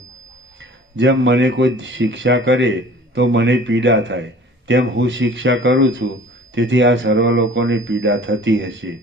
જેમ મને કોઈ શિક્ષા કરે તો મને પીડા થાય, તેમ હું શિક્ષા કરું છું, તેથી આ સર્વ લોકોને પીડા થતી હશે.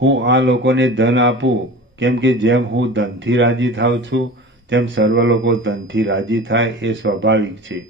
હું આ લોકોને ધન આપું, કેમ કે જેમ હું ધનથી રાજી થાઉં છું, તેમ સર્વ લોકો ધનથી રાજી થાય એ સ્વાભાવિક છે.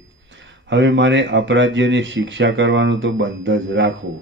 હવે મારે અપરાધીઓને શિક્ષા કરવાનું તો બંધ જ રાખવું,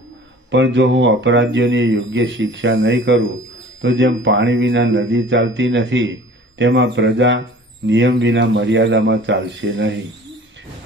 પણ જો હું અપરાધીઓને યોગ્ય શિક્ષા નહીં કરું તો જેમ પાણી વિના નદી ચાલતી નથી, તેમાં પ્રજા નિયમ વિના મર્યાદામાં ચાલશે નહીં.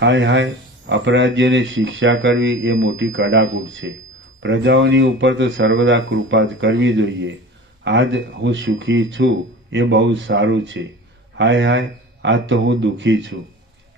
હાય હાય, અપરાધીઓને શિક્ષા કરવી એ મોટી કડાકૂટ છે. પ્રજાઓની ઉપર તો સર્વદા કૃપા જ કરવી જોઈએ. આજ હું સુખી છું એ બહુ સારું છે. હાય હાય, આજ તો હું દુઃખી છું.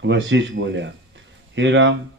વશિષ્ઠ બોલ્યા, હે રામ,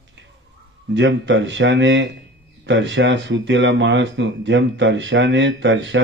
જેમ તરસ્યાને તરસ્યા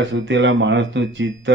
સૂતેલા માણસનું ચિત્ત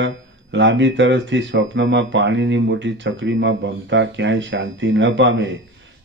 લાંબી તરસથી સ્વપ્નમાં પાણીની મોટી છકડીમાં ભમતા ક્યાંય શાંતિ ન પામે,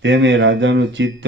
તેમ એ રાજાનું ચિત્ત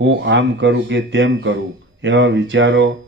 હું આમ કરું કે તેમ કરું એવા વિચારો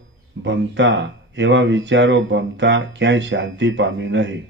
ભમતા ક્યાંય શાંતિ પામી નહીં.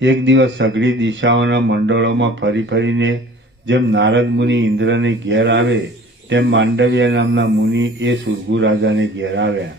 એક દિવસ સઘળી દિશાઓના મંડળોમાં ફરીને જેમ નારદ મુનિ ઇન્દ્રને ઘેર આવે, તેમ માંડવ્ય નામના મુનિ એ સુરગુ રાજાને ઘેર આવ્યા.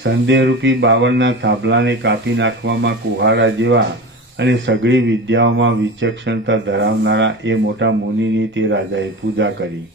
સંદેહરૂપી બાવળના થાંભલાને કાપી નાખવામાં કુહાડા જેવા અને સઘળી વિદ્યાઓમાં વિચક્ષણતા ધરાવનારા એ મોટા મુનિની તે રાજાએ પૂજા કરી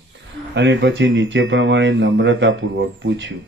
અને પછી નીચે પ્રમાણે નમ્રતાપૂર્વક પૂછ્યું.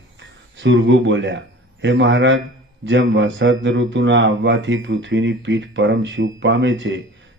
સુરગુ બોલ્યા, હે મહારાજ, જેમ વસંત ઋતુના આવવાથી પૃથ્વીની પીઠ પરમ સુખ પામે છે,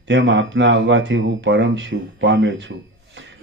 તેમ આપના આવવાથી હું પરમ સુખ પામ્યો છું.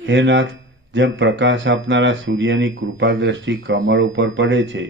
હે નાથ, જેમ પ્રકાશ આપનારા સૂર્યની કૃપા દ્રષ્ટિ કમળ ઉપર પડે છે,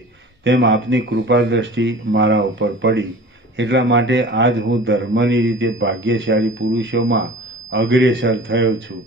તેમ આપની કૃપા દ્રષ્ટિ મારા ઉપર પડી, એટલા માટે આજ હું ધર્મની રીતે ભાગ્યશાળી પુરુષોમાં અગ્રેસર થયો છું.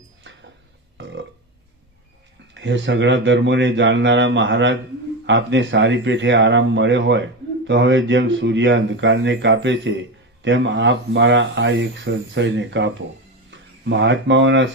હે સઘળા ધર્મોને જાણનારા મહારાજ, આપને સારી પેઠે આરામ મળ્યો હોય તો હવે જેમ સૂર્ય અંધકારને કાપે છે તેમ આપ મારા આ એક સંશયને કાપો. મહાત્માઓના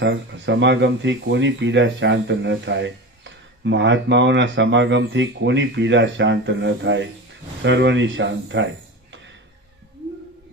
સમાગમથી કોની પીડા શાંત ન થાય? મહાત્માઓના સમાગમથી કોની પીડા શાંત ન થાય? સર્વની શાંત થાય.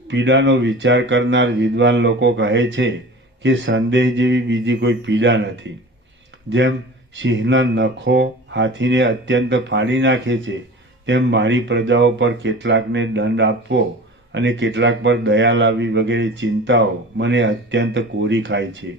પીડાનો વિચાર કરનાર વિદ્વાન લોકો કહે છે કે સંદેહ જેવી બીજી કોઈ પીડા નથી. જેમ સિંહના નખો હાથીને અત્યંત ફાડી નાખે છે, તેમ મારી પ્રજાઓ પર કેટલાકને દંડ આપવો અને કેટલાક પર દયા લાવવી વગેરે ચિંતાઓ મને અત્યંત કોરી ખાય છે.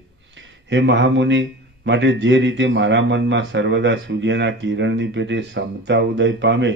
હે મહામુનિ, માટે જે રીતે મારા મનમાં સર્વદા સૂર્યના કિરણની પેટે સમતા ઉદય પામે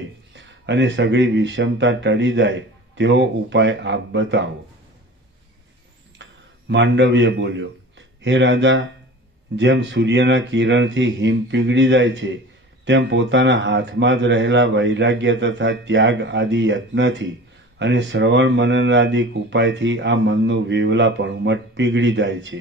અને સઘળી વિષમતા ટળી જાય તેવો ઉપાય આપ બતાવો. માંડવ્ય બોલ્યો, હે રાજા, જેમ સૂર્યના કિરણથી હિમ પીગળી જાય છે, તેમ પોતાના હાથમાં જ રહેલા વૈરાગ્ય તથા ત્યાગ આદિ યત્નથી અને શ્રવણ મનન આદિ ઉપાયથી આ મનનું વેવલાપણું પીગળી જાય છે.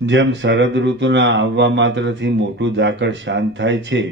જેમ શરદ ઋતુના આવવા માત્રથી મોટું ઝાકળ શાંત થાય છે,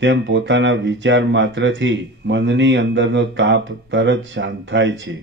તેમ પોતાના વિચાર માત્રથી મનની અંદરનો તાપ તરત શાંત થાય છે.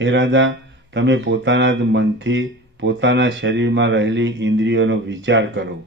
હે રાજા, તમે પોતાના જ મનથી પોતાના શરીરમાં રહેલી ઇન્દ્રિયોનો વિચાર કરો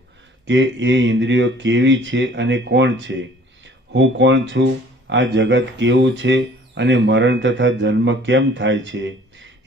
કે એ ઇન્દ્રિયો કેવી છે અને કોણ છે. હું કોણ છું, આ જગત કેવું છે અને મરણ તથા જન્મ કેમ થાય છે,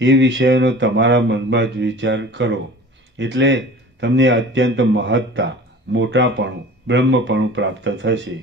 એ વિષયોનો તમારા મનમાં જ વિચાર કરો. એટલે તમને અત્યંત મહત્તા, મોટાપણું, બ્રહ્મપણું પ્રાપ્ત થશે.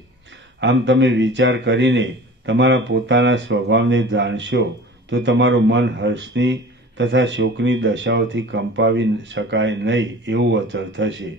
આમ તમે વિચાર કરીને તમારા પોતાના સ્વભાવને જાણશો તો તમારું મન હર્ષની તથા શોકની દશાઓથી કંપાવી શકાય નહીં એવું અચળ થશે.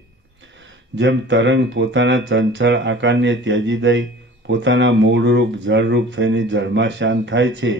જેમ તરંગ પોતાના ચંચળ આકારને ત્યજી દઈ પોતાના મૂળરૂપ જળરૂપ થઈને જળમાં શાંત થાય છે,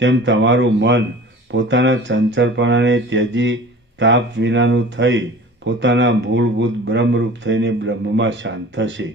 તેમ તમારું મન પોતાના ચંચળપણાને ત્યજી તાપ વિનાનું થઈ પોતાના મૂળભૂત બ્રહ્મરૂપ થઈને બ્રહ્મમાં શાંત થશે.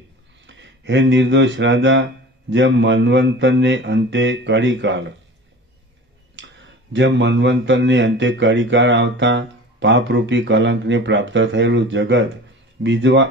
હે નિર્દોષ રાજા, જેમ મન્વંતરને અંતે કળીકાળ આવતા પાપરૂપી કલંકને પ્રાપ્ત થયેલું જગત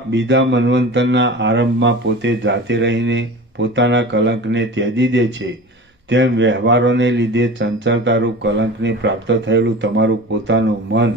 બીજા મન્વંતરના આરંભમાં પોતે જાતે રહીને પોતાના કલંકને ત્યજી દે છે, તેમ વ્યવહારોને લીધે ચંચળતારૂપ કલંકને પ્રાપ્ત થયેલું તમારું પોતાનું મન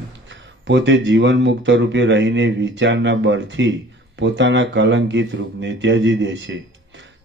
પોતે જીવન મુક્ત રૂપે રહીને વિચારના બળથી પોતાના કલંકિત રૂપને ત્યજી દે છે.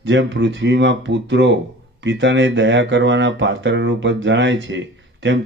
જેમ પૃથ્વીમાં પુત્રો પિતાને દયા કરવાના પાત્ર રૂપ જ જણાય છે, તેમ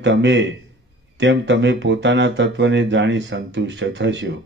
તમે પોતાના તત્વને જાણી સંતુષ્ટ થશો.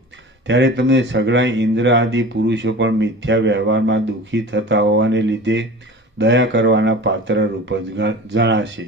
ત્યારે તમને સઘળા ઇન્દ્ર આદિ પુરુષો પણ મિથ્યા વ્યવહારમાં દુઃખી થતા હોવાને લીધે દયા કરવાના પાત્ર રૂપ જ જણાશે.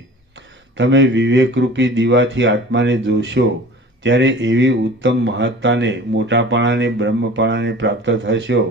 તમે વિવેકરૂપી દીવાથી આત્માને જોશો ત્યારે એવી ઉત્તમ મહત્તાને, મોટાપણાને, બ્રહ્મપણાને પ્રાપ્ત થશો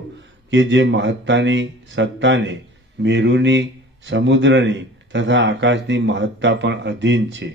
કે જે મહત્તાની સત્તાને મેરુની, સમુદ્રની તથા આકાશની મહત્તા પણ અધીન છે.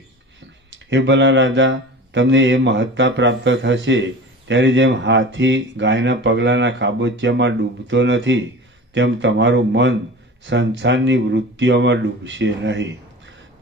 હે ભલા રાજા, તમને એ મહત્તા પ્રાપ્ત થશે ત્યારે જેમ હાથી ગાયના પગલાના ખાબોચિયામાં ડૂબતો નથી, તેમ તમારું મન સંસારની વૃત્તિઓમાં ડૂબશે નહીં.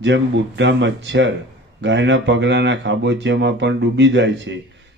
જેમ બુઢા મચ્છર ગાયના પગલાના ખાબોચિયામાં પણ ડૂબી જાય છે,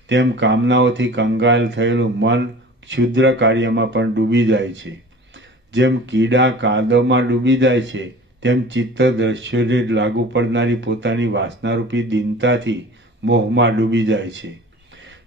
તેમ કામનાઓથી કંગાલ થયેલું મન ક્ષુદ્ર કાર્યમાં પણ ડૂબી જાય છે. જેમ કીડા કાદવમાં ડૂબી જાય છે, તેમ ચિત્ત દ્રશ્યોને લાગુ પડનારી પોતાની વાસનારૂપી દીનતાથી મોહમાં ડૂબી જાય છે.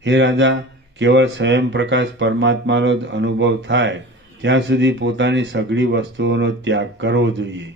હે રાજા, કેવળ સ્વયં પ્રકાશ પરમાત્માનો જ અનુભવ થાય ત્યાં સુધી પોતાની સઘળી વસ્તુઓનો ત્યાગ કરવો જોઈએ.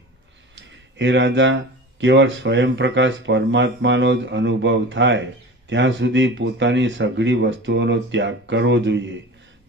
હે રાજા, કેવળ સ્વયં પ્રકાશ પરમાત્માનો જ અનુભવ થાય ત્યાં સુધી પોતાની સઘળી વસ્તુઓનો ત્યાગ કરવો જોઈએ.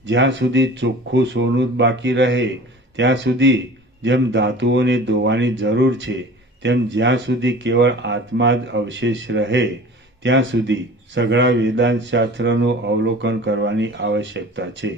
જ્યાં સુધી ચોખ્ખું સોનું જ બાકી રહે ત્યાં સુધી જેમ ધાતુઓને ધોવાની જરૂર છે, તેમ જ્યાં સુધી કેવળ આત્મા જ અવશેષ રહે ત્યાં સુધી સઘળા વેદાંત શાસ્ત્રનું અવલોકન કરવાની આવશ્યકતા છે.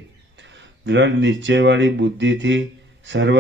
દ્રઢ નિશ્ચયવાળી બુદ્ધિથી સર્વ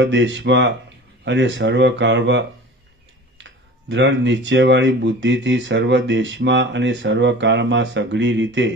દેશમાં અને સર્વકાળમાં સઘળી રીતે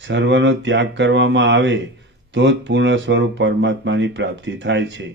સર્વનો ત્યાગ કરવામાં આવે તો જ પૂર્ણ સ્વરૂપ પરમાત્માની પ્રાપ્તિ થાય છે.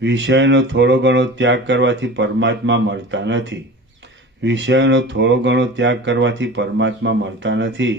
વિષયનો થોડો ઘણો ત્યાગ કરવાથી પરમાત્મા મળતા નથી. વિષયોનો થોડો ઘણો ત્યાગ કરવાથી પરમાત્મા મળતા નથી.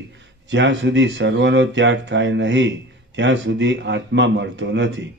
જ્યાં સુધી સર્વનો ત્યાગ થાય નહીં ત્યાં સુધી આત્મા મળતો નથી.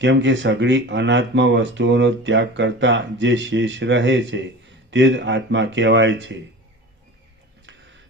કેમ કે સઘળી અનાત્મ વસ્તુઓનો ત્યાગ કરતા જે શેષ રહે છે તે જ આત્મા કહેવાય છે.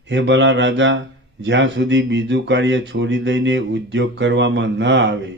હે ભલા રાજા, જ્યાં સુધી બીજું કાર્ય છોડી દઈને ઉદ્યોગ કરવામાં ન આવે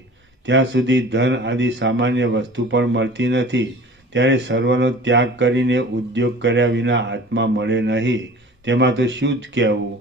ત્યાં સુધી ધન આદિ સામાન્ય વસ્તુ પણ મળતી નથી. ત્યારે સર્વનો ત્યાગ કરીને ઉદ્યોગ કર્યા વિના આત્મા મળે નહીં, તેમાં તો શું જ કહેવું.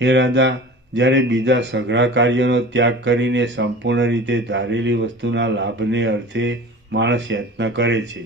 હે રાજા, જ્યારે બીજા સઘળા કાર્યોનો ત્યાગ કરીને સંપૂર્ણ રીતે ધારેલી વસ્તુના લાભને અર્થે માણસ યત્ન કરે છે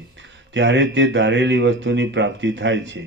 ત્યારે તે ધારેલી વસ્તુની પ્રાપ્તિ થાય છે,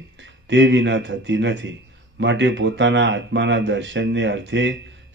તે વિના થતી નથી. માટે પોતાના આત્માના દર્શનને અર્થે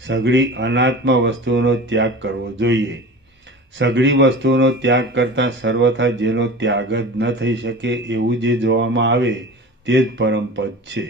સઘળી અનાત્મ વસ્તુઓનો ત્યાગ કરવો જોઈએ. સઘળી વસ્તુઓનો ત્યાગ કરતાં સર્વથા જેનો ત્યાગ જ ન થઈ શકે એવું જે જોવામાં આવે તે જ પરમપદ છે.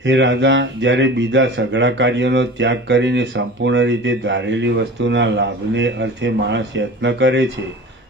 હે રાજા, જ્યારે બીજા સઘળા કાર્યોનો ત્યાગ કરીને સંપૂર્ણ રીતે ધારેલી વસ્તુના લાભને અર્થે માણસ યત્ન કરે છે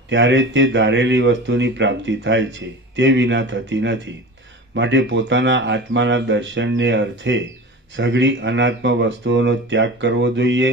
ત્યારે તે ધારેલી વસ્તુની પ્રાપ્તિ થાય છે, તે વિના થતી નથી. માટે પોતાના આત્માના દર્શનને અર્થે સઘળી અનાત્મ વસ્તુઓનો ત્યાગ કરવો જોઈએ.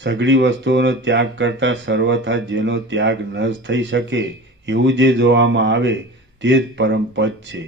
સઘળી વસ્તુઓનો ત્યાગ કરતાં સર્વથા જેનો ત્યાગ ન થઈ શકે એવું જે જોવામાં આવે તે જ પરમપદ છે.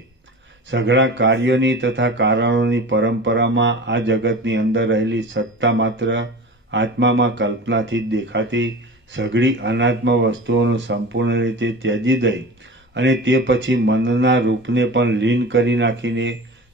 સઘળા કાર્યોની તથા કારણોની પરંપરામાં આ જગતની અંદર રહેલી સત્તા માત્ર આત્મામાં કલ્પનાથી જ દેખાતી સઘળી અનાત્મ વસ્તુઓનું સંપૂર્ણ રીતે ત્યજી દઈ અને તે પછી મનના રૂપને પણ લીન કરી નાખીને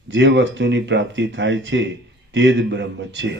જે વસ્તુની પ્રાપ્તિ થાય છે તે જ બ્રહ્મ છે.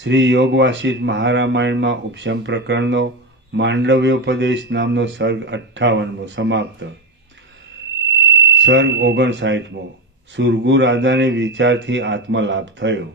શ્રી યોગ વાસિષ્ઠ મહારામાયણમાં ઉપશમ પ્રકરણનો માંડવ્યોપદેશ નામનો સર્ગ 58મો સમાપ્ત. સર્ગ 59મો. સુરગુ રાજાને વિચારથી આત્મલાભ થયો.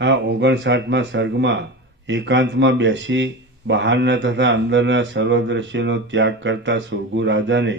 આ 59મા સર્ગમાં એકાંતમાં બેસી બહારના તથા અંદરના સર્વ દ્રશ્યોનો ત્યાગ કરતા સુરગુ રાજાને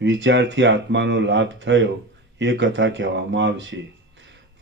વિચારથી આત્માનો લાભ થયો એ કથા કહેવામાં આવશે.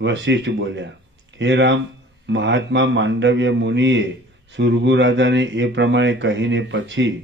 વશિષ્ઠ બોલ્યા, હે રામ, મહાત્મા માંડવ્ય મુનિએ સુરગુ રાજાને એ પ્રમાણે કહીને પછી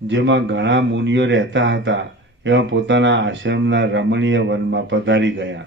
જેમાં ઘણા મુનિઓ રહેતા હતા એવા પોતાના આશ્રમના રમણીય વનમાં પધારી ગયા.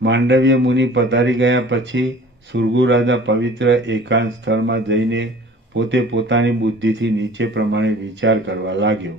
માંડવ્ય મુનિ પધારી ગયા પછી સુરગુ રાજા પવિત્ર એકાંત સ્થળમાં જઈને પોતે પોતાની બુદ્ધિથી નીચે પ્રમાણે વિચાર કરવા લાગ્યો.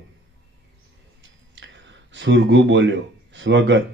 સુરગુ બોલ્યો, સ્વગત,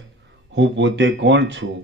હું પોતે કોણ છું?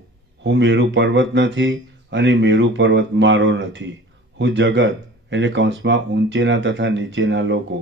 હું મેરુ પર્વત નથી અને મેરુ પર્વત મારો નથી. હું જગત એટલે કૌંસમાં ઊંચેના તથા નીચેના લોકો.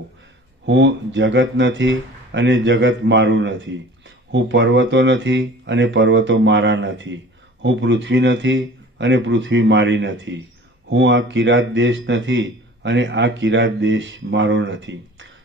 હું જગત નથી અને જગત મારું નથી. હું પર્વતો નથી અને પર્વતો મારા નથી. હું પૃથ્વી નથી અને પૃથ્વી મારી નથી. હું આ કિરાત દેશ નથી અને આ કિરાત દેશ મારો નથી.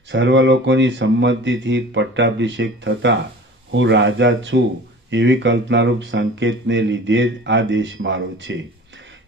સર્વ લોકોની સંમતિથી પટ્ટાભિષેક થતાં હું રાજા છું એવી કલ્પનારૂપ સંકેતને લીધે જ આ દેશ મારો છે.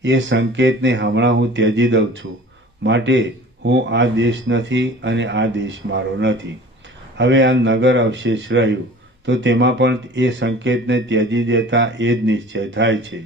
એ સંકેતને હમણાં હું ત્યજી દઉં છું. માટે હું આ દેશ નથી અને આ દેશ મારો નથી. હવે આ નગર અવશેષ રહ્યું તો તેમાં પણ એ સંકેતને ત્યજી દેતા એ જ નિશ્ચય થાય છે.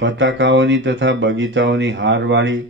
પતાકાઓની તથા બગીચાઓની હારવાળી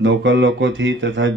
નોકર લોકોથી તથા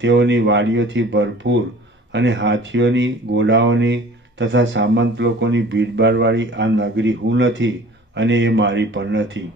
તેઓની વાડીઓથી ભરપૂર અને હાથીઓની, ઘોડાઓની તથા સામંત લોકોની ભીડભાડવાળી આ નગરી હું નથી અને એ મારી પણ નથી.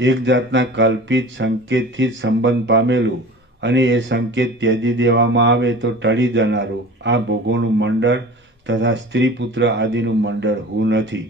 એક જાતના કલ્પિત સંકેતથી જ સંબંધ પામેલું અને એ સંકેત ત્યજી દેવામાં આવે તો ટળી જનારું આ ભોગોનું મંડળ તથા સ્ત્રી પુત્ર આદિનું મંડળ હું નથી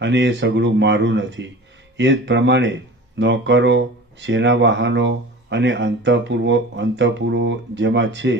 અને એ સગળું મારું નથી. એ જ પ્રમાણે નોકરો, સેના વાહનો અને અંતઃપુરો જેમાં છે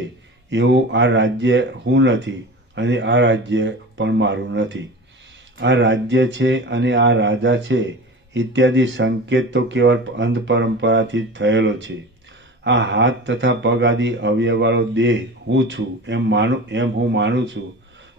એવું આ રાજ્ય હું નથી અને આ રાજ્ય પણ મારું નથી. આ રાજ્ય છે અને આ રાજા છે ઇત્યાદિ સંકેત તો કેવળ અંધ પરંપરાથી જ થયેલો છે. આ હાથ તથા પગ આદિ અવયવવાળો દેહ હું છું એમ હું માનું છું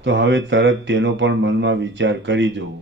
તો હવે તરત તેનો પણ મનમાં વિચાર કરી જવું.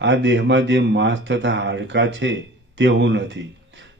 આ દેહમાં જે માંસ તથા હાડકાં છે તે હું નથી,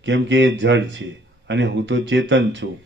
કેમ કે એ જડ છે અને હું તો ચેતન છું.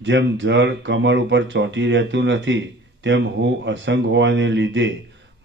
જેમ જળ કમળ ઉપર ચોંટી રહેતું નથી તેમ હું અસંગ હોવાને લીધે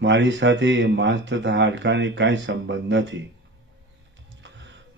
મારી સાથે એ માંસ તથા હાડકાને કાંઈ સંબંધ નથી.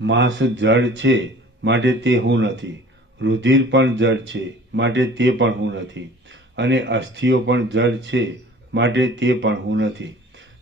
માંસ જડ છે માટે તે હું નથી. રુધિર પણ જડ છે માટે તે પણ હું નથી. અને અસ્થિઓ પણ જડ છે, માટે તે પણ હું નથી.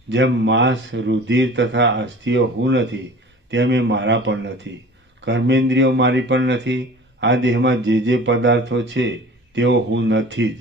જેમ માંસ, રુધિર તથા અસ્થિઓ હું નથી, તેમ એ મારા પણ નથી. કર્મેન્દ્રિયો મારી પણ નથી. આ દેહમાં જે પદાર્થો છે તેઓ હું નથી જ,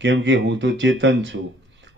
કેમ કે હું તો ચેતન છું.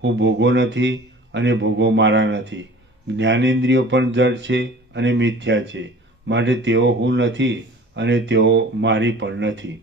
હું ભોગો નથી અને ભોગો મારા નથી. જ્ઞાનેન્દ્રિયો પણ જડ છે અને મિથ્યા છે, માટે તેઓ હું નથી અને તેઓ મારી પણ નથી.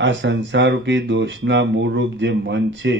આ સંસારરૂપી દોષના મૂળરૂપ જે મન છે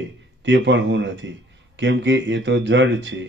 તે પણ હું નથી, કેમ કે એ તો જડ છે.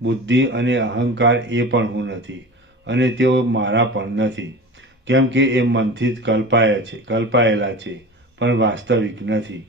બુદ્ધિ અને અહંકાર એ પણ હું નથી અને તેઓ મારા પણ નથી, કેમ કે એ મનથી જ કલ્પાયેલા છે, પણ વાસ્તવિક નથી.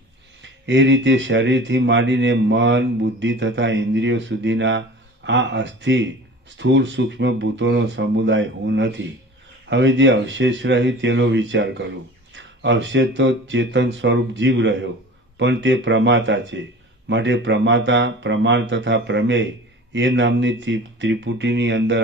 એ રીતે શરીરથી માંડીને મન, બુદ્ધિ તથા ઇન્દ્રિયો સુધીના આ અસ્થિ, સ્થૂળ, સૂક્ષ્મ ભૂતોનો સમુદાય હું નથી. હવે જે અવશેષ રહ્યું તેનો વિચાર કરો. અવશેષ તો ચેતન સ્વરૂપ જીવ રહ્યો, પણ તે પ્રમાતા છે. માટે પ્રમાતા, પ્રમાણ તથા પ્રમેય એ નામની ત્રિપુટીની અંદર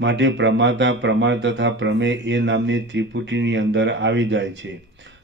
માટે પ્રમાતા, પ્રમાણ તથા પ્રમેય એ નામની ત્રિપુટીની અંદર આવી જાય છે.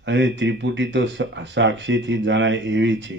અને ત્રિપુટી તો સાક્ષીથી જણાય એવી છે.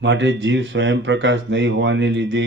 માટે જીવ સ્વયં પ્રકાશ નહીં હોવાને લીધે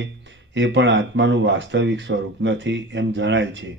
એ પણ આત્માનું વાસ્તવિક સ્વરૂપ નથી એમ જણાય છે.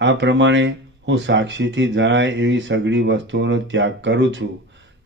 આ પ્રમાણે હું સાક્ષીથી જણાય એવી સઘળી વસ્તુઓનો ત્યાગ કરું છું,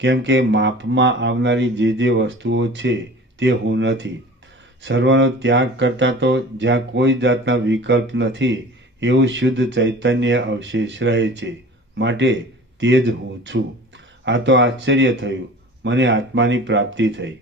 કેમ કે માપમાં આવનારી જે વસ્તુઓ છે તે હું નથી. સર્વનો ત્યાગ કરતા તો જ્યાં કોઈ જાતના વિકલ્પ નથી એવું શુદ્ધ ચૈતન્ય અવશેષ રહે છે, માટે તે જ હું છું. આ તો આશ્ચર્ય થયું, મને આત્માની પ્રાપ્તિ થઈ.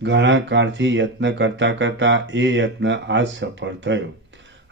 ઘણા કાળથી યત્ન કરતા એ યત્ન આજ સફળ થયો.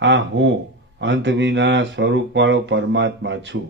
આ હું અંત વિનાના સ્વરૂપવાળો પરમાત્મા છું.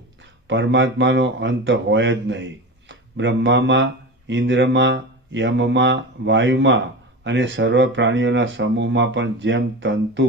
પરમાત્માનો અંત હોય જ નહીં. બ્રહ્મામાં, ઇન્દ્રમાં, યમમાં, વાયુમાં અને સર્વ પ્રાણીઓના સમૂહમાં પણ જેમ તંતુ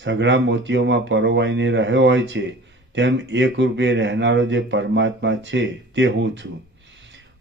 સઘળા મોતીઓમાં પરોવાઈને રહ્યો હોય છે, તેમ એક રૂપે રહેનારો જે પરમાત્મા છે તે હું છું.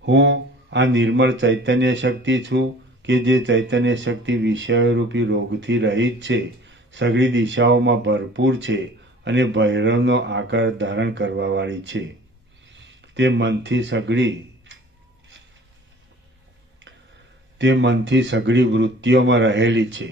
હું આ નિર્મળ ચૈતન્ય શક્તિ છું કે જે ચૈતન્ય શક્તિ વિષયરૂપી રોગથી રહિત છે, સઘળી દિશાઓમાં ભરપૂર છે અને ભૈરવનો આકાર ધારણ કરવાવાળી છે. તે મનથી સઘળી વૃત્તિઓમાં રહેલી છે,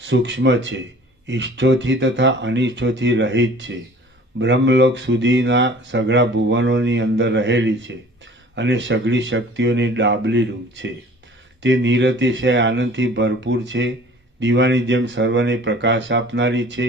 સૂક્ષ્મ છે, ઇષ્ટોથી તથા અનિષ્ટોથી રહિત છે, બ્રહ્મલોક સુધીના સઘળા ભુવનોની અંદર રહેલી છે અને સઘળી શક્તિઓની ડાબલી રૂપ છે. તે નિરતિશય આનંદથી ભરપૂર છે, દીવાની જેમ સર્વને પ્રકાશ આપનારી છે,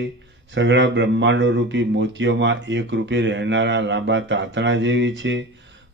સઘળા બ્રહ્માંડો રૂપી મોતીઓમાં એક રૂપે રહેનારા લાંબા તાતણા જેવી છે,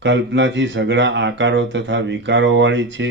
કલ્પનાથી સઘળા આકારો તથા વિકારોવાળી છે,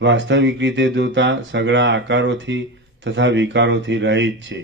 વાસ્તવિક રીતે જોતા સઘળા આકારોથી તથા વિકારોથી રહિત છે,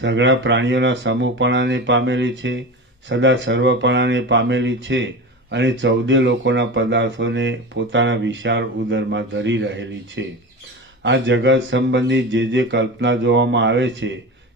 સઘળા પ્રાણીઓના સમૂહપણાને પામેલી છે, સદા સર્વપણાને પામેલી છે અને 14 લોકોના પદાર્થોને પોતાના વિશાળ ઉદરમાં ધરી રહેલી છે. આ જગત સંબંધી જે કલ્પના જોવામાં આવે છે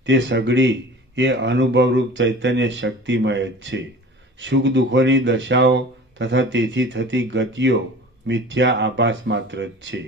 તે સઘળી એ અનુભવરૂપ ચૈતન્ય શક્તિમય જ છે. સુખ દુઃખોની દશાઓ તથા તેથી થતી ગતિઓ મિથ્યા આભાસ માત્ર જ છે.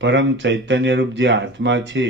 પરમ ચૈતન્યરૂપ જે આત્મા છે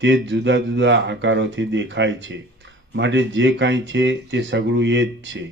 તે જુદા જુદા આકારોથી દેખાય છે, માટે જે કાંઈ છે તે સઘળું એ જ છે.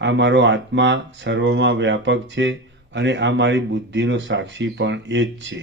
આ મારો આત્મા સર્વમાં વ્યાપક છે અને આ મારી બુદ્ધિનો સાક્ષી પણ એ જ છે.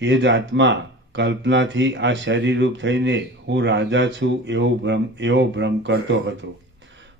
એ જ આત્મા કલ્પનાથી આ શરીરરૂપ થઈને હું રાજા છું એવો ભ્રમ કરતો હતો.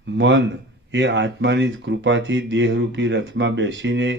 મન એ આત્માની જ કૃપાથી દેહરૂપી રથમાં બેસીને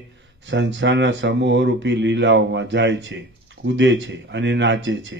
સંસારના સમૂહરૂપી લીલાઓમાં જાય છે, કૂદે છે અને નાચે છે.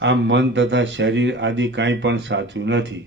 આ મન તથા શરીર આદિ કાંઈ પણ સાચું નથી.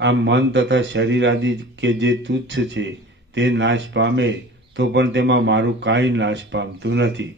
આ મન તથા શરીર આદિ કે જે તુચ્છ છે તે નાશ પામે તો પણ તેમાં મારું કાંઈ નાશ પામતું નથી.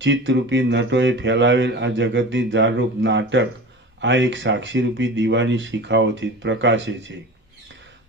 ચિત્તરૂપી નટોએ ફેલાવેલ આ જગતની ઝાડરૂપ નાટક આ એક સાક્ષીરૂપી દીવાની શિખાઓથી પ્રકાશે છે.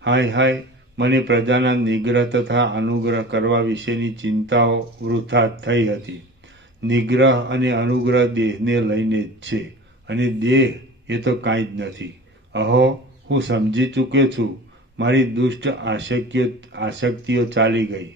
હાય હાય, મને પ્રજાના નિગ્રહ તથા અનુગ્રહ કરવા વિશેની ચિંતાઓ વૃથા થઈ હતી. નિગ્રહ અને અનુગ્રહ દેહને લઈને જ છે અને દેહ એ તો કાંઈ જ નથી. અહો, હું સમજી ચૂક્યો છું. મારી દુષ્ટ આસક્તિઓ ચાલી ગઈ.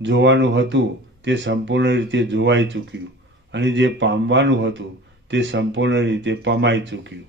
જોવાનું હતું તે સંપૂર્ણ રીતે જોવાઈ ચૂક્યું અને જે પામવાનું હતું તે સંપૂર્ણ રીતે પમાઈ ચૂક્યું.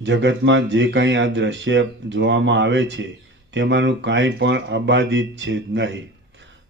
જગતમાં જે કંઈ આ દ્રશ્ય જોવામાં આવે છે તેમાંનું કાંઈ પણ અબાધિત છે જ નહીં.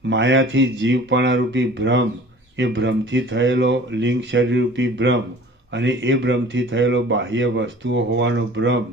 માયાથી જીવપણારૂપી ભ્રમ, એ ભ્રમથી થયેલો લિંગ શરીરરૂપી ભ્રમ અને એ ભ્રમથી થયેલો બાહ્ય વસ્તુઓ હોવાનો ભ્રમ,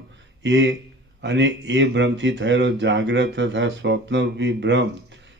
એ ભ્રમથી થયેલો જાગ્રત તથા સ્વપ્નરૂપી ભ્રમ,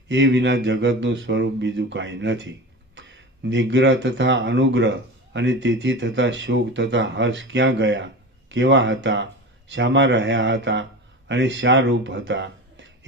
એ વિના જગતનું સ્વરૂપ બીજું કાંઈ નથી. નિગ્રહ તથા અનુગ્રહ અને તેથી થતા શોક તથા હર્ષ ક્યાં ગયા, કેવા હતા, શામાં રહ્યા હતા અને શા રૂપ હતા,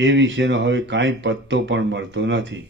એ વિશેનો હવે કાંઈ પત્તો પણ મળતો નથી.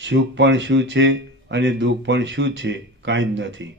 સુખ પણ શું છે અને દુઃખ પણ શું છે, કાંઈ જ નથી.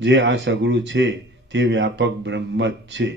જે આ સઘળું છે તે વ્યાપક બ્રહ્મ જ છે.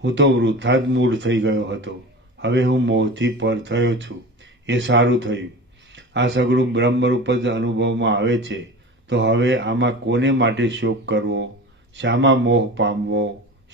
હું તો વૃથા જ મૂળ થઈ ગયો હતો. હવે હું મોહથી પર થયો છું. એ સારું થયું. આ સઘળું બ્રહ્મરૂપ જ અનુભવમાં આવે છે. તો હવે આમાં કોને માટે શોક કરવો, શામાં મોહ પામવો,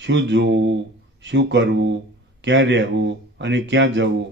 શું જોવું, શું કરવું, ક્યાં રહેવું અને ક્યાં જવું?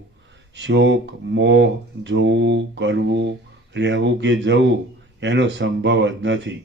શોક, મોહ, જોવું, કરવું, રહેવું કે જવું એનો સંભવ જ નથી.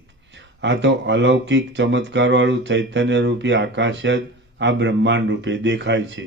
આ તો અલૌકિક ચમત્કારવાળું ચૈતન્યરૂપી આકાશ જ આ બ્રહ્માંડ રૂપે દેખાય છે.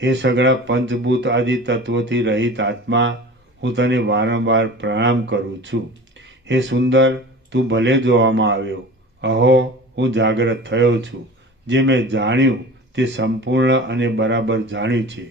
હે સઘળા પંચભૂત આદિ તત્વોથી રહિત આત્મા, હું તને વારંવાર પ્રણામ કરું છું. હે સુંદર, તું ભલે જોવામાં આવ્યો. અહો, હું જાગ્રત થયો છું. જે મેં જાણ્યું તે સંપૂર્ણ અને બરાબર જાણ્યું છે.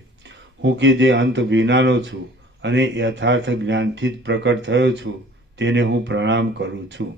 હું કે જે અંત વિનાનો છું અને યથાર્થ જ્ઞાનથી જ પ્રકટ થયો છું, તેને હું પ્રણામ કરું છું.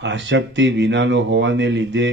આસક્તિ વિનાનો હોવાને લીધે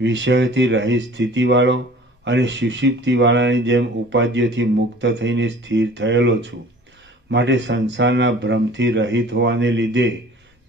વિષયોથી રહિત સ્થિતિવાળો અને સુષુપ્તિવાળાની જેમ ઉપાધિઓથી મુક્ત થઈને સ્થિર થયેલો છું. માટે સંસારના ભ્રમથી રહિત હોવાને લીધે,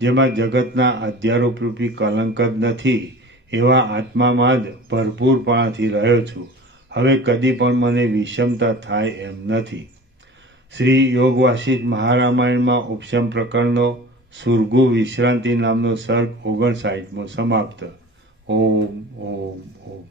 જેમાં જગતના અધ્યારોપરૂપી કલંક જ નથી, એવા આત્મામાં જ ભરપૂરપણાથી રહ્યો છું. હવે કદી પણ મને વિષમતા થાય એમ નથી. શ્રી યોગ વાસિષ્ઠ મહારામાયણમાં ઉપશમ પ્રકરણનો સુરગુ વિશ્રાંતિ નામનો સર્ગ 59મો સમાપ્ત. ઓમ ઓમ ઓમ.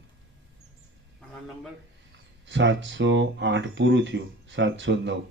708 પૂરું થયું. 709.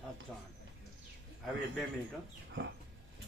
708. આવી 2 મિનિટ. હા.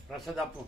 પ્રસાદ આપો.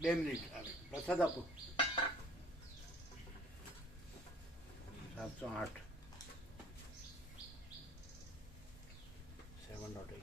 2 મિનિટ. પ્રસાદ આપો. 708. 708.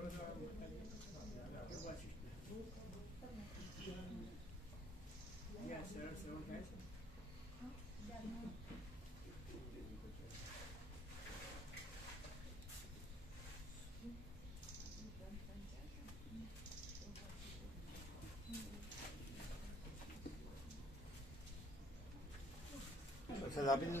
પ્રસાદ આપી દો.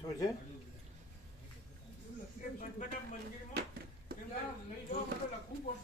શું છે?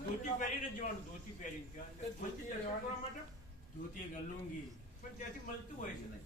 ધોતી પહેરીને જવાનું. ધોતી પહેરીને ધોતી લુંગી પણ ત્યાંથી મળતું હોય છે ને.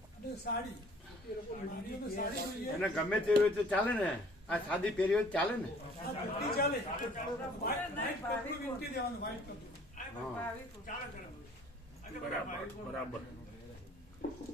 એને ગમે તે હોય તો ચાલે ને. આ સાદી પહેરી હોય તો ચાલે ને.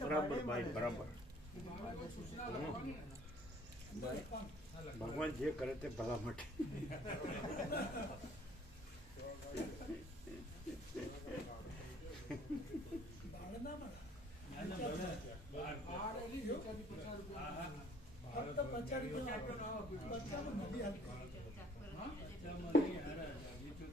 બરાબર ભાઈ, બરાબર. ભગવાન જે કરે તે ભલા માટે.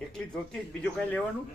એકલી ધોતી જ, બીજું કઈ લેવાનું?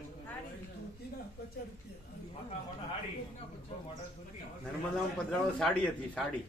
નર્મદામાં પધરાવો સાડી હતી. સાડી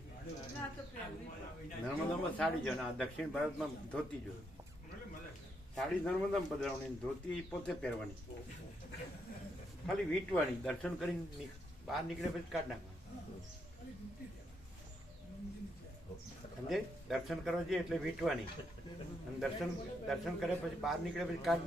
નર્મદામાં સાડી જો ને દક્ષિણ ભારતમાં ધોતી જો. સાડી નર્મદામાં પધરાવવાની, ધોતી પોતે પહેરવાની, ખાલી વીંટવાની. દર્શન કરીને બહાર નીકળે પછી કાઢ નાખવાનું. સમજે? દર્શન કરવા જઈએ એટલે વીંટવાની. અને દર્શન કરે પછી બહાર નીકળે પછી કાઢ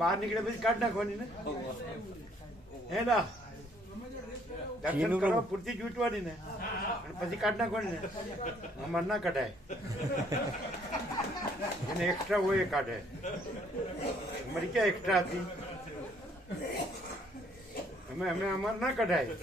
બહાર નીકળે પછી કાઢ નાખવાની ને. હે ના, દર્શન કરવા પૂરતી જ વીંટવાની ને. અને પછી કાઢ નાખવાની ને, અમારે ના કઢાય. જેને એક્સ્ટ્રા હોય એ કાઢે. અમારી ક્યાં એક્સ્ટ્રા હતી? અમે અમારે ના કઢાય.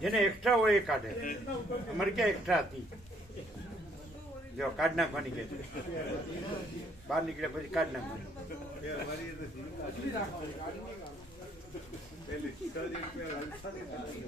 જેને એક્સ્ટ્રા હોય એ કાઢે. અમારી ક્યાં એક્સ્ટ્રા હતી? જો કાઢ નાખવાની કે છે. બહાર નીકળે પછી કાઢ નાખવાની.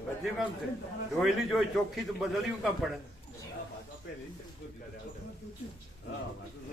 બધી કામ છે. જોયેલી જોઈ ચોખ્ખી તો બદલ્યું કામ પડે.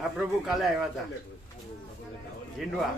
આ પ્રભુ કાલે આવ્યા હતા ઝીંડવા,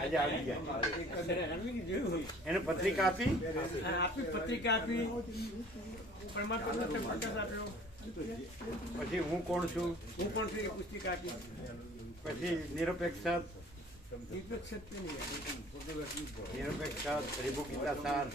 આજે આવી ગયા. એને પત્રિકા આપી, પત્રિકા આપી, પરમાત્માનો પ્રકાશ આપ્યો. પછી હું કોણ છું, હું પણ છું એ પુસ્તિકા આપી. પછી નિરપેક્ષ રીભુ ગીતા સાર,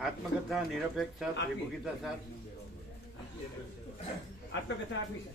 આત્મકથા, નિરપેક્ષ રીભુ ગીતા સાર, આત્મકથા આપી છે.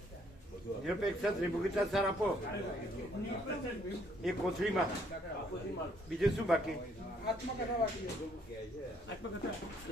નિરપેક્ષ રીભુ ગીતા સાર આપો એ કોથળીમાં. બીજું શું બાકી? આત્મકથા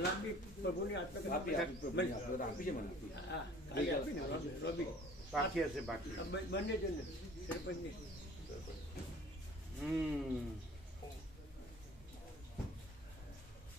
લાંબી પ્રભુની આત્મકથા આપી છે મને. હા, આપીને રોબી બાકી હશે બાકી. બંને જણ સરપંચની.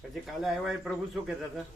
પછી કાલે આવ્યા એ પ્રભુ શું કહેતા હતા?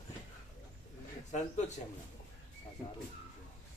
સંતોષ છે એમને.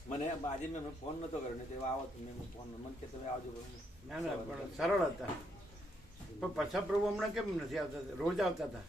મને આજે મેં ફોન નતો કર્યો ને તેવા આવો તમે ફોન મને કે તમે આવજો. ના ના, પણ સરળ હતા. પણ પાછા પ્રભુ હમણાં કેમ નથી આવતા? રોજ આવતા હતા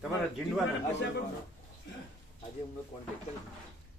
તમારા ઝીંડવાના. આજે અમને કોન્ટેક્ટ કરી.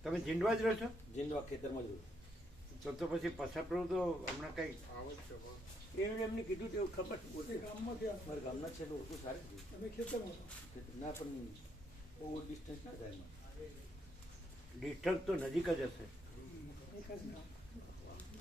તમે ઝીંડવા જ રહો છો? જીંદવા ખેતરમાં જ રહ્યું. તો પછી પાછા પ્રભુ તો હમણાં કઈ એમને કીધું તેવું ખબર પોતે મારા ગામના છે ઓછું સારું ના, પણ બહુ ડિસ્ટન્સ ના થાય એમાં. ડિસ્ટન્સ તો નજીક જ હશે.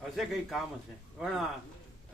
હશે કઈ કામ હશે. પણ આ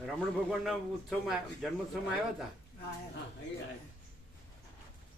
રમણ ભગવાનના ઉત્સવમાં જન્મોત્સવમાં આવ્યા હતા.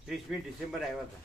30મી ડિસેમ્બર આવ્યા હતા.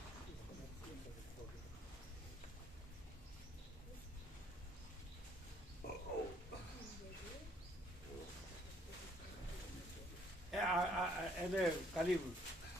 એટલે ખાલી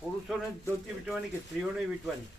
પુરુષોને જ ધોતી વીંટવાની કે સ્ત્રીઓને વીંટવાની?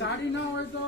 સાડી ના હોય તો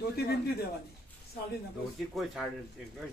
ધોતી વીંટી દેવાની. સાડી ના, ધોતી કોઈ સાડી,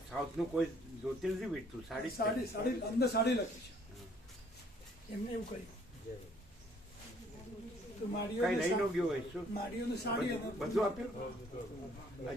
સાઉથનું કોઈ ધોતી નથી વીંટતું. સાડી સાડી સાડી અંદર સાડી લખી છે. એમને એવું કહ્યું તો કઈ રહી ન ગયું હોય શું? માડીઓને સાડી બધું આપ્યું?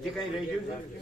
હજી કઈ રહી ગયું છે?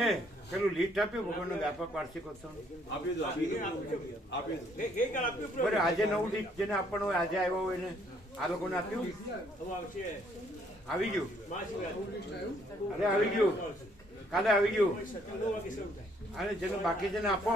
એ પેલું લિસ્ટ આપ્યું ભગવાનનો વ્યાપક વાર્ષિક ઉત્સવ. બરાબર, આજે નવું લિસ્ટ જેને આપવાનું હોય, આજે આવ્યો હોય ને આ લોકોને આપ્યું? આવી ગયું? અરે આવી ગયું, કાલે આવી ગયું. અને જેને બાકી છે ને આપો,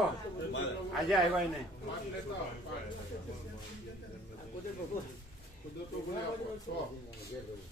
આજે આવ્યા એને.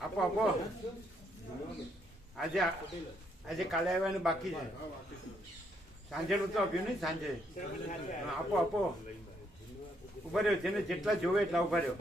આપો આપો. આજે કાલે આવ્યા ને બાકી છે. સાંજે નું તો આપ્યું નહીં. સાંજે આપો આપો. ઉભા રહ્યો, જેને જેટલા જોવે એટલા ઉભા રહ્યો.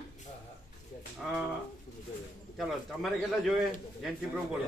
ચાલો, તમારે કેટલા જોવે? જયંતિ પ્રભુ બોલો.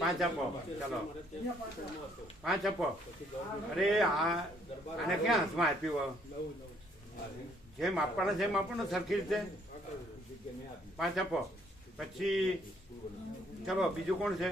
5 આપો. ચાલો 5 આપો. અરે આને ક્યાં હાથમાં આપ્યું? જેમ આપવાના જેમ આપો ને સરખી રીતે. 5 આપો. પછી ચલો, બીજું કોણ છે?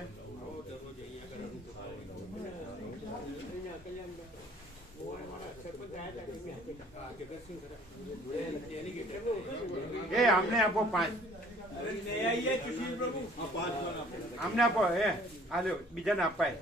એ આમને આપો 5. આમને આપો. આ લ્યો, બીજાને અપાય.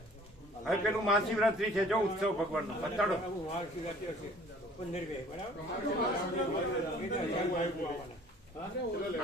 હવે પેલું મહાશિવરાત્રી છે, જો ઉત્સવ ભગવાનનો બતાડો.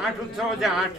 8 ઉત્સવ છે. 8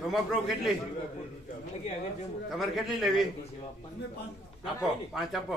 સોમાપ્રો કેટલી? તમારે કેટલી લેવી? આપો 5 આપો.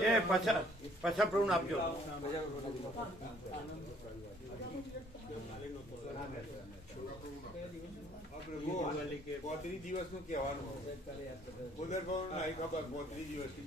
એ પછા પ્રભુ આપજો. દિવાળી કે 35 દિવસનું કહેવાનું ગોદર ભવન નહીં ખબર 35 દિવસની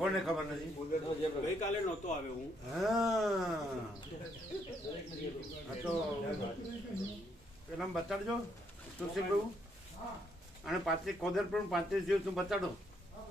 કોને ખબર નથી? ગઈકાલે નહોતો આવ્યો હું. હા આ તો પેલા બતાડજો સુશીલભાઈ અને 35 કોદર પણ 35 દિવસનું બતાડો.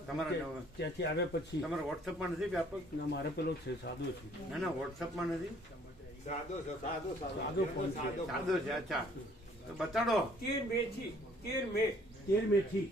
તમારા ત્યાંથી આવ્યા પછી તમારા વોટ્સઅપમાં નથી વ્યાપક? ના, મારે પેલો છે સાદો છે. ના ના વોટ્સઅપમાં નથી. સાદો ફોન છે. સાદો છે. અચ્છા તો બતાડો. 13 મે થી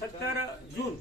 17 જૂન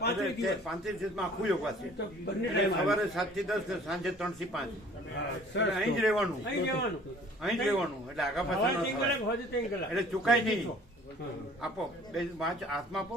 35 દિવસ 35 દિવસમાં આખું યોગા છે. તો બંને એટલે ટાઈમ સવારે 7 થી 10 ને સાંજે 3 થી 5. સર અહીં જ રહેવાનું. અહીં જવાનું. અહીં જ રહેવાનું. એટલે આગા હવા પાછળ ન 3 થવાય. કલાક હોય 3 કલાક એટલે ચુકાય નહીં. આપો બે વાંચ હાથમાં આપો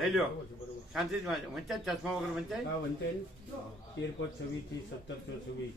લઈ લ્યો શાંતિથી વાંચો. વંચાય ચશ્મા વગર વંચાય? હા વંચાય 13/5/26 થી 17/26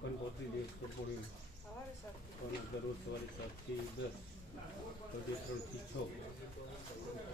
કંકોત્રી દિવસ કપોળી દરરોજ સવારે 7 થી 10 3 થી 6.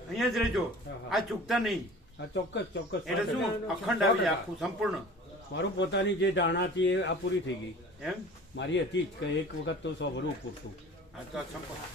અહીંયા જ રહેજો. આ ચૂકતા નહીં. હા ચોક્કસ એટલે શું અખંડ આવી આખું સંપૂર્ણ મારું પોતાની જે ધારણા હતી એ આ પૂરી થઈ ગઈ. એમ. મારી હતી જ કે એક વખત તો 100 ભરવું પૂરતું. આ તો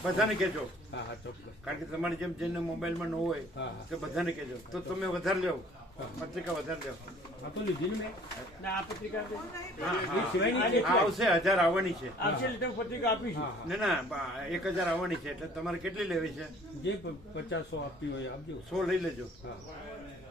બધાને કહેજો. હા હા ચોક્કસ. કારણ કે તમારી જેમ જેને મોબાઈલમાં ન હોય હા હા તો બધાને કહેજો. તો તમે વધારે લ્યો પત્રિકા વધારે લ્યો. આ તો લીધી ને મેં. ના આ પત્રિકા હા, એ હા. સિવાયની છે. આ આવશે 1000 આવવાની છે. આવશે એટલે હું પત્રિકા આપીશું. ના ના 1000 આવવાની છે એટલે તમારે કેટલી લેવી છે? જે 50-100 આપવી હોય આપજો. 100 લઈ લેજો. હા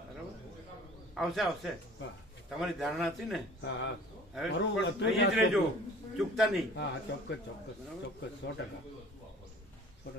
બરાબર આવશે આવશે. હા તમારી ધારણા હતી ને હા હા હવે મારું પણ હતું અહીં જ રહેજો ચૂકતા નહીં. હા હા ચોક્કસ 100%.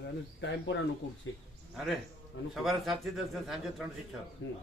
અને ટાઈમ પર અનુકૂળ છે. અરે સવારે 7 થી 10 ને સાંજે 3 થી 6. હમ.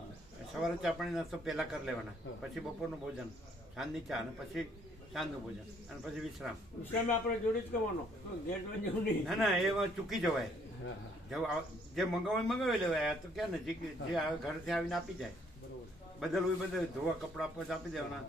સવારે ચા પાણી નાસ્તો પહેલા કરી લેવાના, પછી બપોરનું ભોજન, સાંજની ચા અને પછી સાંજનું ભોજન અને પછી વિશ્રામ. વિશ્રામ આપણે જોડે જ કરવાનો. ઘેર જવા જેવું નહીં. ના ના એમાં ચૂકી જવાય. હા હા જે મંગાવી લેવાય. આ તો ક્યાં નજીક જે આવે ઘરેથી આવીને આપી જાય. બરોબર. બદલવું બધે ધોવા કપડાં આપવા તો આપી દેવાના.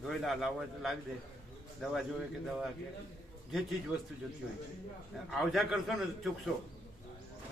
ધોયેલા લાવવા હોય તો લાવી દે. દવા જોઈએ કે દવા કે જે ચીજ વસ્તુ જોતી હોય. આવજા કરશો ને તો ચૂકશો.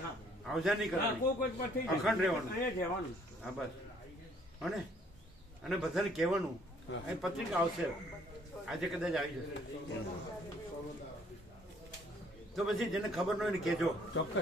હા આવજા નહીં હા કરવાની. કોઈ પર થઈ જાય. અખંડ રહેવાનું. અહીંયા જ રહેવાનું. હા બસ. અને બધાને કહેવાનું અહીં પત્રિકા આવશે. આજે કદાચ આવી જશે. તો પછી જેને ખબર ન હોય ને કહેજો. ચોક્કસ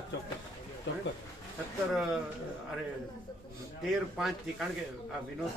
13/5 થી કારણ કે આ વિનોદ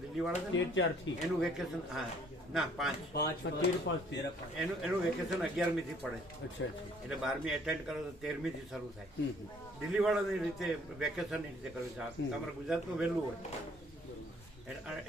દિલ્હી વાળા છે ને, 13/4 થી એનું વેકેશન હા ના 5 13/5 થી. એનું વેકેશન 11મી થી પડે. અચ્છા અચ્છા. એટલે 12મી એટેન્ડ કરો તો 13મી થી શરૂ થાય. હમ. દિલ્હી વાળાની રીતે વેકેશનની રીતે કર્યું છે. તમારે ગુજરાતનું વહેલું હોય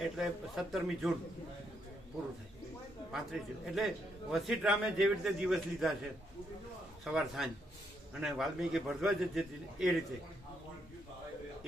એટલે 17મી જૂન પૂરું થાય. 35 જૂન એટલે વસીટ રામે જેવી રીતે દિવસ લીધા છે સવાર સાંજ અને વાલ્મીકી ભરદ્વાજ જે એ રીતે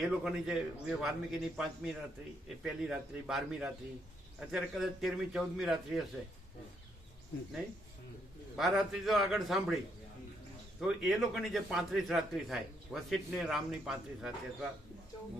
એ લોકોની જે વાલ્મીકીની 5મી રાત્રિ એ પહેલી રાત્રિ 12મી રાત્રિ અત્યારે કદાચ 13મી 14મી રાત્રિ હશે નહીં. 12 રાત્રિ તો આગળ સાંભળી તો એ લોકોની જે 35 રાત્રિ થાય વસીઠને રામની 35 રાત્રિ અથવા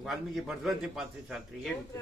વાલ્મીકી ભરદ્વાજની 35 રાત્રિ એ રીતે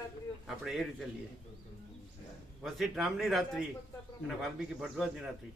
આપણે એ રીતે લઈએ. વસીઠ રામની રાત્રિ અને વાલ્મીકી ભરદ્વાજની રાત્રિ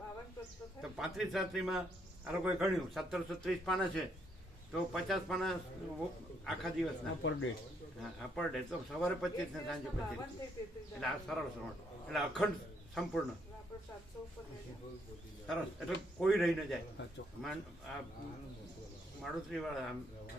તો 35 રાત્રિમાં આ લોકોએ ગણ્યું 1730 પાના છે તો 50 પાના આખા દિવસના પર ડે. હા પર ડે તો સવારે 25 ને સાંજે 25 એટલે આ સરળ એટલે અખંડ સંપૂર્ણ સરસ એટલે કોઈ રહી ન જાય. હા ચોક્કસ. માડોત્રી વાળા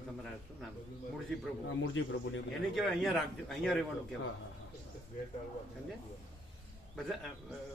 તમારા શું નામ મૂળજી પ્રભુ આ મૂળજી પ્રભુને એને કહેવાય અહીંયા રાખજો અહીંયા રહેવાનું કહેવાય. સમજે બધા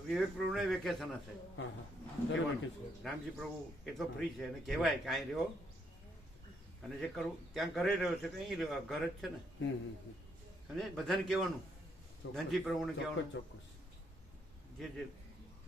વિવેક પ્રભુને વેકેશન હશે. હા હા કહેવાનું. રામજી પ્રભુ એ તો ફ્રી છે એને કહેવાય કે અહીં રહ્યો અને જે કરવું ત્યાં ઘરે રહ્યો છે કે અહીં રહ્યો ઘર જ છે ને. સમજે બધાને કહેવાનું. ધનજી પ્રભુને કહેવાનું. ચોક્કસ. જે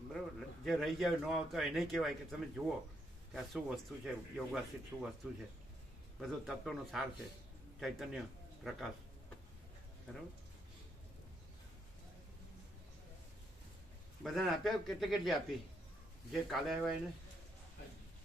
બરાબર જે રહી ગયા ન આવતા એને કહેવાય કે તમે જુઓ કે આ શું વસ્તુ છે યોગાસિત શું વસ્તુ છે. બધો તત્વનો સાર છે ચૈતન્ય પ્રકાશ. બરાબર બધાને આપ્યા કેટલી આપી જે કાલે આવ્યા એને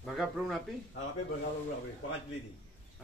ભગા પ્રભુને આપી.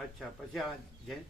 અચ્છા પછી આ જૈન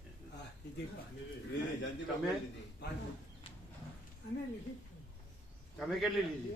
તમે કેટલી લીધી?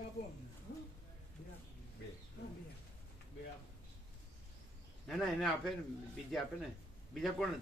ના ના એને આપે ને બીજી આપે ને. બીજા કોણ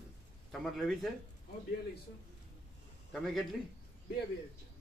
તમારે લેવી છે? બે લઈશું. તમે કેટલી? બે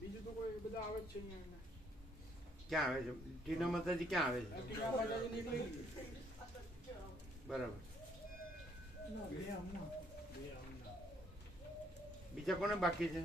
બીજું તો કોઈ બધા આવે જ છે અહીંયા. ક્યાં આવે છે? ટીના માતાજી ક્યાં આવે છે? ટીકા માતાજીની એક લઈ લીધી. બરાબર બે હમણાં બીજા કોને બાકી છે?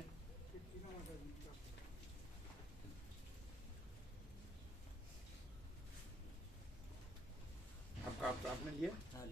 આપને દિયા?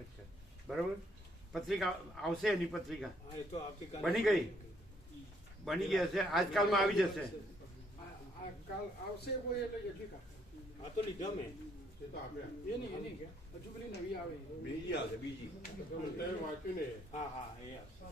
અચ્છા, બરાબર. પત્રિકા આવશે, એની પત્રિકા હા, એ તો આવતીકાલે બની ગઈ? બની ગઈ હશે, આજકાલમાં આવી જશે. આ કાલ આવશે કોઈ એટલે હજી કા આ તો લીધા મેં. એની હજુ પેલી નવી આવે બીજી આવશે બીજી. હા હા એ આવશે.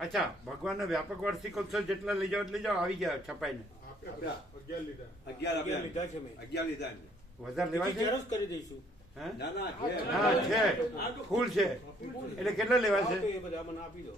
અચ્છા, ભગવાનનો વ્યાપક વાર્ષિકોત્સવ જેટલા લઈ જાઓ લઈ જાઓ, આવી ગયા છપાઈને. 11 11 લીધા છે મેં. 11 લીધા એમને. વધારે લેવા છે? ઝેરોક્ષ કરી દઈશું. હે? ના ના છે. હા છે, ફૂલ છે. એટલે કેટલા લેવા હા, તો છે? એ બધા મને આપી દો.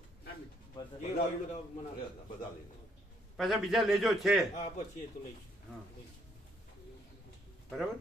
જે બધા હોય એ બધા મને આપી દો. બધા લઈ લો. પાછા બીજા લેજો છે. હા, પછી એ તો લઈશું. હા, લઈશું. બરાબર.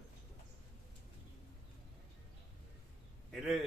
એટલે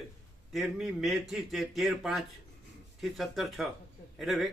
13મી મે થી 13/5 થી 17/6 એટલે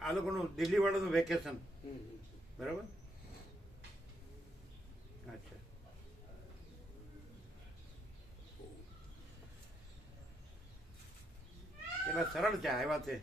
આ લોકોનું દિલ્હી વાળાનું વેકેશન. હમ. બરાબર. અચ્છા, પેલા સરળ છે, આવ્યા છે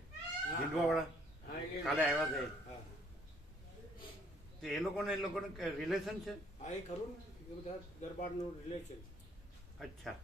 હિન્દવા વાળા, હા, એ- કાલે આવ્યા છે. હા. તો એ લોકોને રિલેશન છે? હા, એ ખરું ને, એ બધા દરબારનું રિલેશન. અચ્છા,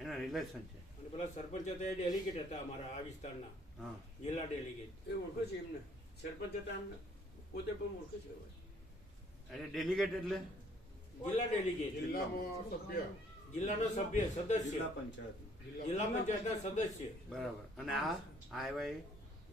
એના રિલેશન છે. અને પેલા સરપંચ હતા એ ડેલિગેટ હતા અમારા આ વિસ્તારના, હા, જિલ્લા ડેલિગેટ. એ ઓળખો છે એમને. સરપંચ હતા એમને પોતે પણ ઓળખે છે. એટલે ડેલિગેટ એટલે જિલ્લા ડેલિગેટ, જિલ્લાનો સભ્ય, સદસ્ય, જિલ્લા પંચાયતના સદસ્ય. બરાબર. અને આ આવ્યા એ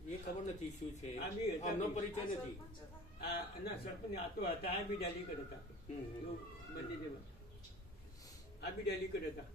એ ખબર નથી શું છે, આ બી હતા આમનો બી. પરિચય નથી. ના સરપંચ આ તો હતા, આ બી ડેલિગેટ હતા. એવું બધી જગ્યાએ. આ બી ડેલિગેટ હતા.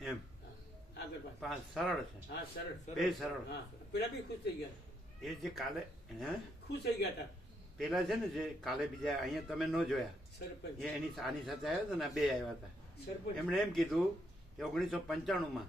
એમ હા, આગળ પાછળ. પાંચ સરળ છે. હા સરળ બે સરળ. હા પેલા બી ખુશ થઈ ગયા. એ જે કાલે હે ખુશ થઈ ગયા હતા પેલા છે ને, જે કાલે બીજા અહીંયા તમે ન જોયા, સરપંચ. એ એની આની સાથે આવ્યા હતા ને, બે આવ્યા હતા. સરપંચ એમણે એમ કીધું કે 1995માં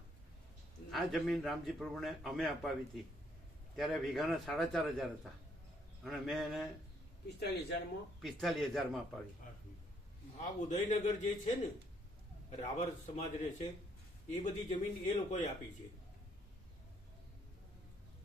આ જમીન રામજી પ્રભુને અમે અપાવી હતી, ત્યારે વીઘાના 4,500 હતા, અને મેં એને 45,000 45,000માં અપાવી. આ ઉદયનગર જે છે ને, રાવર સમાજ રહે છે, એ બધી જમીન એ લોકોએ આપી છે.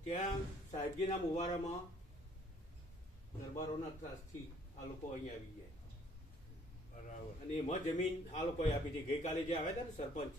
ત્યાં સાહેબજીના મુવારામાં દરબારોના ત્રાસથી આ લોકો અહીંયા આવી જાય, અને એમાં જમીન આ લોકોએ આપી હતી. ગઈકાલે જે આવ્યા હતા ને સરપંચ,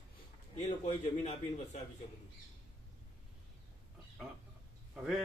એ લોકોએ જમીન આપીને વસાવી છે બધી. હવે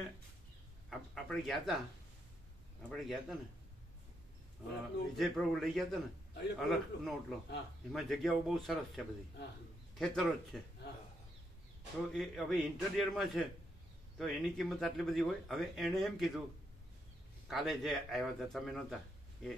આપણે ગયા હતા ને, વિજય પ્રભુ લઈ ગયા હતા ને, અલગનો ઓટલો, હા. એમાં જગ્યાઓ બહુ સરસ છે, બધી હા ખેતરો જ છે. હા તો એ હવે ઇન્ટિરિયરમાં છે, તો એની કિંમત આટલી બધી હોય. હવે એણે એમ કીધું, કાલે જે આવ્યા હતા, તમે નહોતા, એ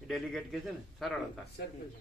ડેલિગેટ કે છે ને, સરળ હતા, સરપંચ.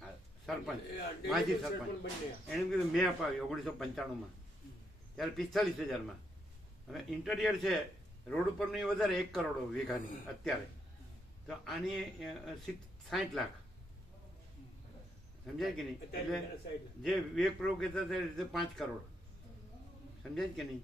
હા, સરપંચ, એ આ માજી સરપંચ સરપંચ. બંને. એણે કીધું મેં અપાવી 1995માં, ત્યારે 45,000માં. હવે ઇન્ટિરિયર છે, રોડ ઉપરની વધારે 1 કરોડ વીઘાની અત્યારે, તો આની 60 લાખ. સમજાય કે નહીં? એટલે જે વિવેક પ્રભુ કહેતા હતા એ રીતે 5 કરોડ. સમજાય કે નહીં?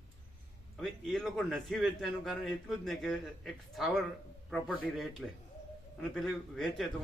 હવે એ લોકો નથી વેચતા એનું કારણ એટલું જ ને કે એક સ્થાવર પ્રોપર્ટી રહે એટલે, અને પેલી વેચે તો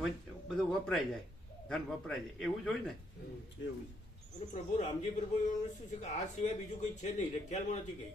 બધું વપરાઈ જાય, ધન વપરાઈ જાય, એવું જ હોય ને. એવું અને પ્રભુ રામજી પ્રભુ એવું શું છે કે આ સિવાય બીજું કંઈ છે નહીં. રખિયાલમાં નથી ગઈ,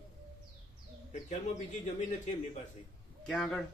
રખિયાલમાં બીજી જમીન નથી એમની પાસે. ક્યાં આગળ?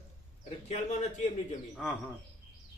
રખિયાલમાં નથી એમની જમીન. હા હા,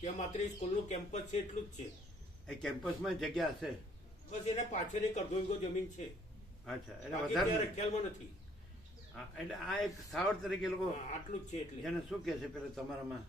ત્યાં માત્ર એ સ્કૂલનું કેમ્પસ છે, એટલું જ છે. એ કેમ્પસમાં જગ્યા હશે. બસ એના પાછળ એક અડધો વીઘો જમીન છે, અચ્છા, એટલે બાકી વધારે ત્યાં નથી. રખિયાલમાં નથી. હા, એટલે આ એક સ્થાવર તરીકે એ લોકો હા, આટલું જ છે. એટલે જેને શું કહે છે પેલા તમારામાં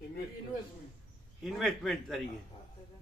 ઇન્વેસ્ટમેન્ટ ઇન્વેસ્ટમેન્ટ તરીકે,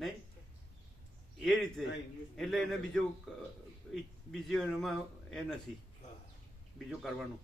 નહીં એ રીતે. એટલે એને બીજું એનામાં એ નથી હા. બીજું કરવાનું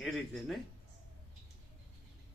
એ રીતે ને.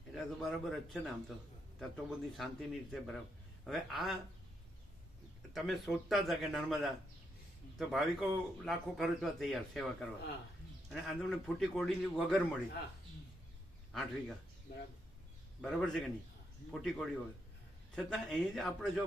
એટલે આ તો બરાબર જ છે ને, આમ તો તત્વબંધી શાંતિની રીતે બરાબર. હવે આ તમે શોધતા હતા કે નર્મદા, તો ભાવિકો લાખો ખર્ચવા તૈયાર સેવા કરવા, હા અને આ તમને ફૂટી કોડીની વગર મળી હા 8 વીઘા. બરાબર. બરાબર છે કે નહીં? ફૂટી કોડી વગર છતાં અહીં જ આપણે જો,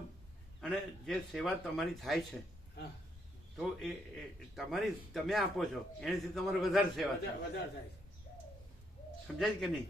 અને જે સેવા તમારી થાય છે, હા તો એ તમે આપો છો એનાથી તમારે વધારે સેવા થાય. વધારે થાય. સમજાય કે નહીં?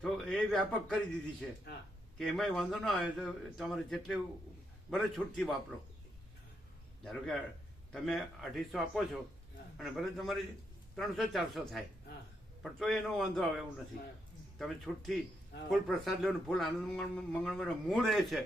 તો એ વ્યાપક કરી દીધી છે હા કે એમાંય વાંધો ના આવે તો તમારે જેટલું ભલે છૂટથી વાપરો. ધારો કે તમે 250 આપો છો અને ભલે તમારી 300-400 થાય હા પણ તો એનો વાંધો આવે એવું નથી. હા. તમે છૂટથી ફૂલ પ્રસાદ લો ને ફૂલ આનંદ મંગળમાં મૂળ એ છે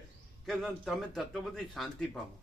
કે તમે તત્વબધી શાંતિ પામો.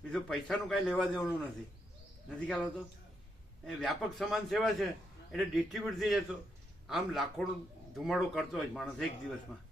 બીજું પૈસાનું કાંઈ લેવા દેવાનું નથી. નથી ખ્યાલ આવતો? એ વ્યાપક સમાજ સેવા છે એટલે ડિસ્ટ્રીબ્યુટ થઈ જતો આમ લાખોનો ધુમાડો કરતો હોય માણસ એક દિવસમાં.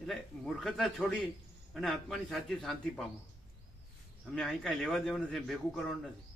એટલે મૂર્ખતા છોડી અને આત્માની સાચી શાંતિ પામો. અમને અહીં કાંઈ લેવા દેવાનું નથી, ભેગું કરવાનું નથી.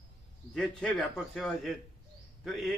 જે છે વ્યાપક સેવા છે તો એ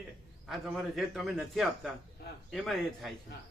આ તમારે જે તમે નથી આપતા હા એમાં એ થાય છે. હા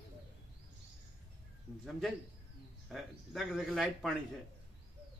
સમજાય? દાખલા તરીકે લાઇટ પાણી છે,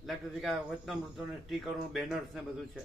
દાખલા તરીકે આ વચનામૃતોને સ્ટીકરો બેનર્સ ને બધું છે,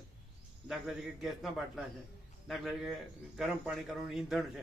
દાખલા તરીકે ગેસના બાટલા છે, દાખલા તરીકે ગરમ પાણી કરવાનું ઈંધણ છે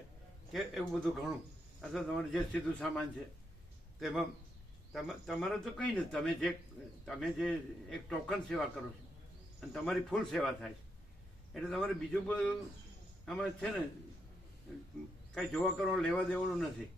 કે એવું બધું ઘણું, અથવા તમારે જે સીધું સામાન છે તેમાં તમારે તો કંઈ નથી. તમે જે એક ટોકન સેવા કરો છો અને તમારી ફૂલ સેવા થાય છે એટલે તમારે બીજું બધું આમાં છે ને કાંઈ જોવા કરવાનું લેવા દેવાનું નથી.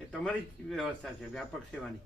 એ તમારી જ વ્યવસ્થા છે વ્યાપક સેવાની.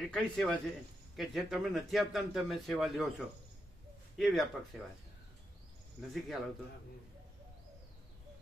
એ કઈ સેવા છે કે જે તમે નથી આપતા ને તમે સેવા લ્યો છો એ વ્યાપક સેવા છે. નથી ખ્યાલ આવતો?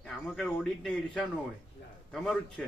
આમાં કઈ ઓડિટ ને ઈર્ષા ન હોય, તમારું જ છે.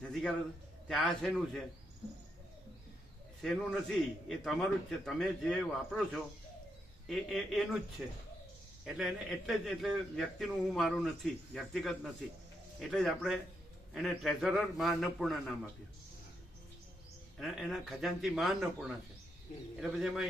નથી ખ્યાલ આવતો? ત્યાં શેનું છે શેનું નથી એ તમારું જ છે. તમે જે વાપરો છો એનું જ છે. એટલે એટલે વ્યક્તિનું હું મારું નથી, વ્યક્તિગત નથી. એટલે જ આપણે એને ટ્રેઝરર મા અન્નપૂર્ણા નામ આપ્યું. એના ખજાનચી મા અન્નપૂર્ણા છે. એટલે પછી એમાં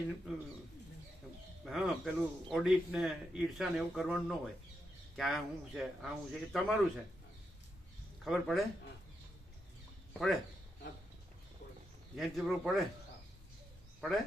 હા પેલું ઓડિટ ને ઈર્ષા ને એવું કરવાનું ન હોય કે આ હું છે આ હું છે. એ તમારું છે. ખબર પડે? પડે? જયંતિ પ્રભુ પડે? પડે?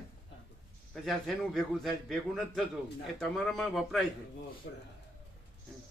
પછી આ શેનું ભેગું થાય? ભેગું નથી થતું. એ તમારામાં વપરાય છે.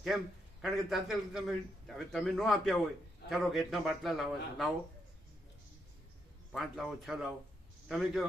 કેમ? કારણ કે તાત્કાલિક તમે ન આપ્યા હોય, ચાલો ગેસના બાટલા લાવો, 5 લાવો, 6 લાવો. તમે કહો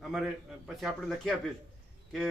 અમારે પછી આપણે લખી આપીશ કે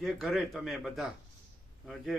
જે ઘરે તમે બધા જે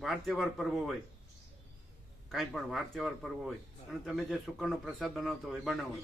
વાર તહેવાર પર્વો હોય, કાંઈ પણ વાર તહેવાર પર્વો હોય અને તમે જે શુક્રનો પ્રસાદ બનાવતો હોય બનાવો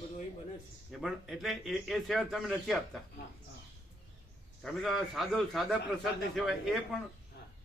એટલે એ સેવા તમે નથી આપતા. તમે તો સાદા પ્રસાદની સેવા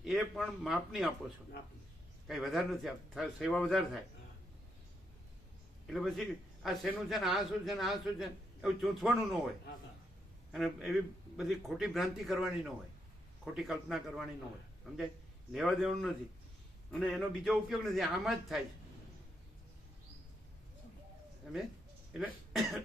એ પણ માપની આપો છો, કઈ વધારે નથી આપતા. સેવા વધારે થાય એટલે પછી આ શેનું છે ને આ શું છે ને આ શું છે એવું ચૂંથવાનું ન હોય અને એવી બધી ખોટી ભ્રાંતિ કરવાની ન હોય, ખોટી કલ્પના કરવાની ન હોય. સમજાય? લેવા દેવાનું નથી અને એનો બીજો ઉપયોગ નથી, આમાં જ થાય છે. એટલે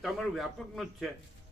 તમારું વ્યાપકનું જ છે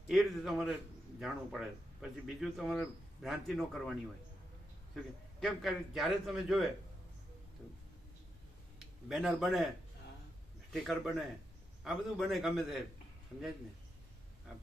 એ રીતે તમારે જાણવું પડે. પછી બીજું તમારે ભ્રાંતિ ન કરવાની હોય. શું કે કેમ કે જ્યારે તમે જોવે બેનર બને, સ્ટીકર બને, આ બધું બને ગમે તે, સમજાય જ ને? આ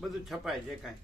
બધું છપાય જે કાંઈ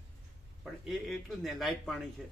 પણ એ એટલું જ ને. લાઇટ પાણી છે,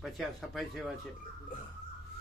પછી આ સફાઈ સેવા છે,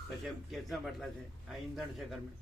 પછી ગેસના બાટલા છે, આ ઈંધણ છે ઘરમાં,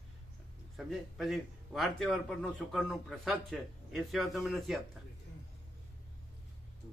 સમજે? પછી વાર તહેવાર પરનો શુક્રનો પ્રસાદ છે એ સેવા તમે નથી આપતા.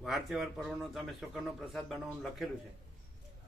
વાર તહેવાર પરનો તમે શુક્રનો પ્રસાદ બનાવવાનું લખેલું છે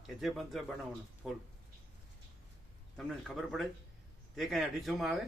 કે જે બનતો હોય બનાવવાનો ફૂલ. તમને ખબર પડે તે કાંઈ 250માં આવે?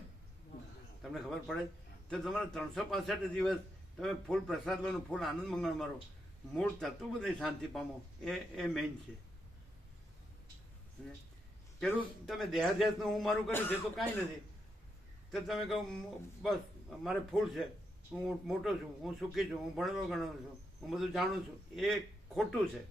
તમને ખબર પડે તો તમારે 365 દિવસ તમે ફૂલ પ્રસાદ લો, ફૂલ આનંદ મંગળ મારો, મૂળ તત્વ બધી શાંતિ પામો. એ મેઇન છે. પેલું તમે દેહાધ્યાસનું હું મારું કર્યું છે તો કાંઈ નથી. તો તમે કહો બસ મારે ફૂલ છે, હું મોટો છું, હું સુખી છું, હું ભણેલો ગણેલો છું, હું બધું જાણું છું, એ ખોટું છે.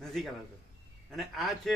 નથી કરાતો. અને આ છે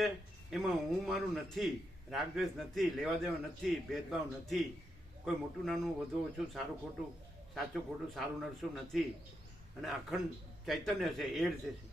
એમાં હું મારું નથી, રાગદ્વેષ નથી, લેવા દેવા નથી, ભેદભાવ નથી, કોઈ મોટું નાનું વધુ ઓછું, સારું ખોટું, સાચું ખોટું, સારું નરસું નથી. અને અખંડ ચૈતન્ય છે એ રીતે છે.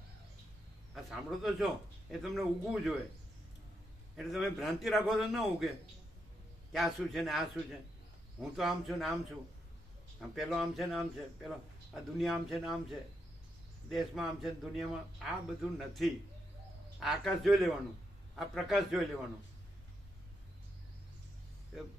આ સાંભળો તો છો એ તમને ઉગવું જોઈએ. એટલે તમે ભ્રાંતિ રાખો તો ન ઉગે કે આ શું છે ને આ શું છે, હું તો આમ છું ને આમ છું, પેલો આમ છે ને આમ છે, પેલો આ દુનિયા આમ છે ને આમ છે, દેશમાં આમ છે ને દુનિયામાં. આ બધું નથી. આકાશ જોઈ લેવાનું, આ પ્રકાશ જોઈ લેવાનો.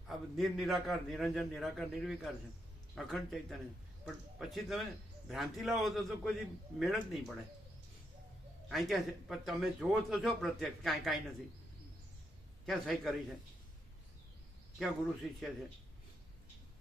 આ નિરાકાર, નિરંજન, નિરાકાર, નિર્વિકાર છે, અખંડ ચૈતન્ય. પણ પછી તમે ભ્રાંતિ લાવો તો કોઈ મેળ જ નહીં પડે. અહીં ક્યાં છે? પણ તમે જુઓ તો છો પ્રત્યક્ષ, કાંઈ નથી. ક્યાં સહી કરી છે? ક્યાં ગુરુ શિષ્ય છે?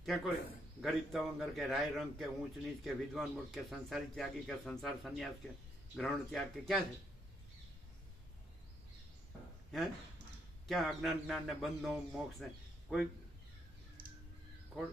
ક્યાં કોઈ ગરીબ તવંગર કે રાય રંગ કે ઊંચ નીચ કે વિદ્વાન મૂર્ખ કે સંસારી ત્યાગી કે સંસાર સંન્યાસ કે ગ્રહણ ત્યાગ કે ક્યાં છે? હે ક્યાં અજ્ઞાન જ્ઞાન ને બંધનો મોક્ષ ને કોઈ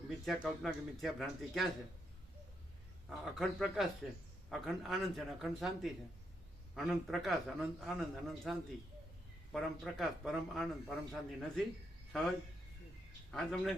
મિથ્યા કલ્પના કે મિથ્યા ભ્રાંતિ ક્યાં છે? આ અખંડ પ્રકાશ છે, અખંડ આનંદ છે અને અખંડ શાંતિ છે. અનંત પ્રકાશ, અનંત આનંદ, અનંત શાંતિ, પરમ પ્રકાશ, પરમ આનંદ, પરમ શાંતિ નથી સહજ. આ તમને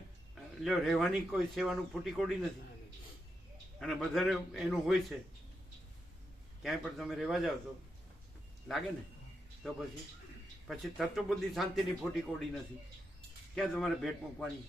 લ્યો રહેવાની કોઈ સેવાનું ફૂટી કોડી નથી અને બધાને એનું હોય છે. ક્યાંય પણ તમે રહેવા જાઓ તો લાગે ને. તો પછી તત્વબુદ્ધિ શાંતિની ફૂટી કોડી નથી. ક્યાં તમારે ભેટ મૂકવાની?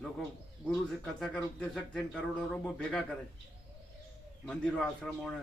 લોકો ગુરુ કથાકાર ઉપદેશક થઈને કરોડો રોબો ભેગા કરે, મંદિરો આશ્રમોને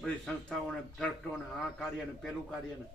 બધી સંસ્થાઓને ટ્રસ્ટોને આ કાર્યને પેલું કાર્યને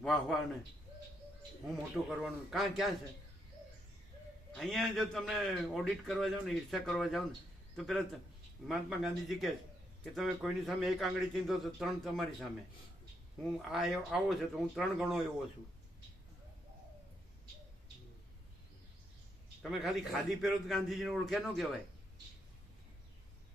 વાહવાને હું મોટું કરવાનું ક્યાં છે? અહીંયા જો તમને ઓડિટ કરવા જાઓ ને, ઈર્ષા કરવા જાઓ ને, તો પેલા મહાત્મા ગાંધીજી કહે છે કે તમે કોઈની સામે એક આંગળી ચીંધો તો 3 તમારી સામે. હું આવો છે તો હું 3 ગણો એવો છું. તમે ખાલી ખાદી પહેરો તો ગાંધીજીને ઓળખે ન કહેવાય.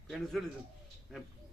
એનું શું લીધું?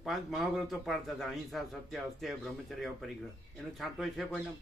5 મહાવ્રતો પાડતા હતા: અહિંસા, સત્ય, અસ્તેય, બ્રહ્મચર્ય, પરિગ્રહ. એનો છાંટો છે કોઈને?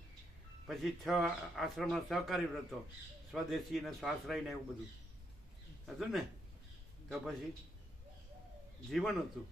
પછી 6 આશ્રમના સહકારી વ્રતો, સ્વદેશી ને સ્વાશ્રય ને એવું બધું હતું ને. તો પછી જીવન હતું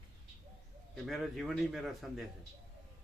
કે મેરા જીવન ही मेरा संदेश है.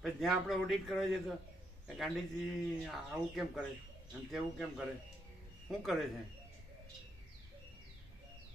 પછી જ્યાં આપણે ઓડિટ કરવા જઈએ તો ગાંધીજી આવું કેમ કરે અને તેવું કેમ કરે, શું કરે છે?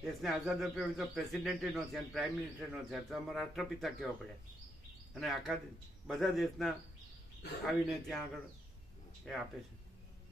દેશને આઝાદ આપ્યો તો પ્રેસિડેન્ટ નો છે અને પ્રાઇમ મિનિસ્ટર નો છે, તો અમારા રાષ્ટ્રપિતા કહેવા પડ્યા. અને આખા બધા દેશના આવીને ત્યાં આગળ એ આપે છે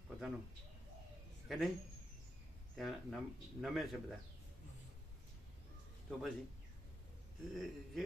પોતાનું, કે નહીં? ત્યાં નમે છે બધા. તો પછી જે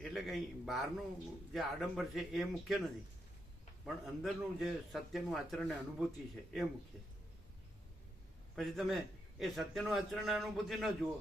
એટલે કંઈ બહારનું જે આડંબર છે એ મુખ્ય નથી, પણ અંદરનું જે સત્યનું આચરણ અનુભૂતિ છે એ મુખ્ય. પછી તમે એ સત્યનું આચરણ અનુભૂતિ ન જુઓ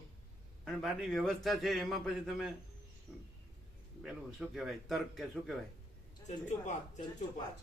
અને બહારની વ્યવસ્થા છે એમાં પછી તમે પેલું શું કહેવાય, તર્ક કે શું કહેવાય, ચંચુપાત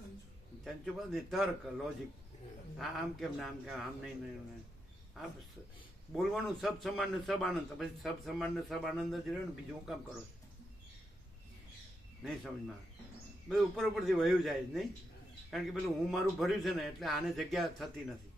નહીં, તર્ક, લોજિક. આમ કેમ ને આમ કેમ, આમ નહીં. આ બોલવાનું સબ સમાન ને સબ આનંદ. પછી સબ સમાન ને સબ આનંદ જ રહ્યો ને, બીજું હું કામ કરો? નહીં સમજમાં. બધું ઉપરથી વયું જાય જ નહીં. કારણ કે પેલું હું મારું ભર્યું છે ને એટલે આને જગ્યા થતી નથી.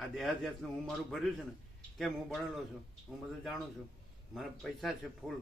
આ દેહાધ્યાસનું હું મારું ભર્યું છે ને, કેમ હું ભણેલો છું, હું બધું જાણું છું, મારા પૈસા છે ફૂલ,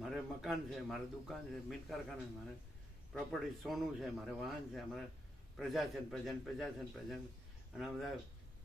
મારે મકાન છે, મારે દુકાન છે, મિલ કારખાના, મારે પ્રોપર્ટી, સોનું છે, મારે વાહન છે, અમારે પ્રજા છે, પ્રજાની પ્રજા છે, પ્રજા અને આ બધા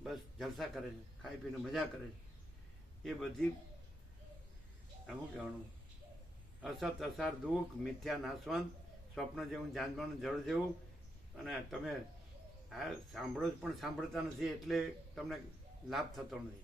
બસ જલસા કરે છે, ખાઈ પીને મજા કરે છે. એ બધી શું કહેવાનું? અસત, અસાર, દુઃખ, મિથ્યા, નાશવંત, સ્વપ્ન જેવું, જાનવાનું જળ જેવું. અને તમે આ સાંભળો જ પણ સાંભળતા નથી એટલે તમને લાભ થતો નથી.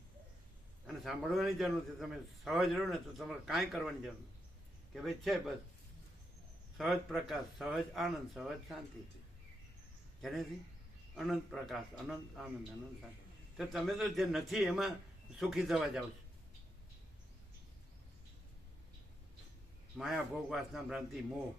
અને સાંભળવાની જરૂર નથી. તમે સહજ રહો ને તો તમારે કાંઈ કરવાની જરૂર નથી. કે ભાઈ છે બસ સહજ પ્રકાશ, સહજ આનંદ, સહજ શાંતિ. જેનેથી અનંત પ્રકાશ, અનંત આનંદ, અનંત શાંતિ. તો તમે તો જે નથી એમાં સુખી થવા જાઓ છો. માયા, ભોગ, વાસના, ભ્રાંતિ, મોહ,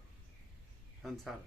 સંસાર,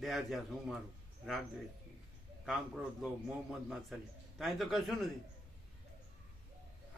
દેહાધ્યાસ, હું મારું, રાગ દ્વેષ, કામ, ક્રોધ, લોભ, મોહ, મદ, માત્સર્ય. તો અહીં તો કશું નથી.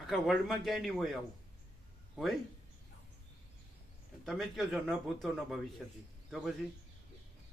આખા વર્લ્ડમાં ક્યાંય નહીં હોય આવું. હોય? તમે જ કહો છો ન ભૂતો ન ભવિષ્યથી. તો પછી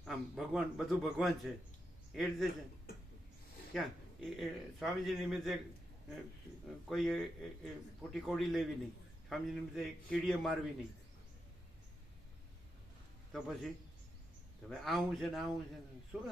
આમ ભગવાન, બધું ભગવાન છે એ રીતે છે. ક્યાં સ્વામીજી નિમિત્તે કોઈ ફૂટી કોડી લેવી નહીં, સ્વામીજી નિમિત્તે કીડીએ મારવી નહીં. તો પછી તમે આ હું છે ને આ હું છે ને શું?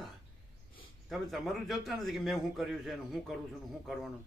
તમે તમારું જોતા નથી કે મેં શું કર્યું છે ને હું કરું છું ને હું કરવાનું.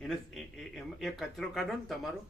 એને એ કચરો કાઢો ને તમારો.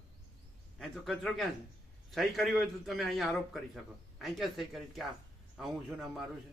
અહીં તો કચરો ક્યાં છે? સહી કરી હોય તો તમે અહીંયા આરોપ કરી શકો. અહીં ક્યાં સહી કરી કે આ હું છું ને આ મારું છે?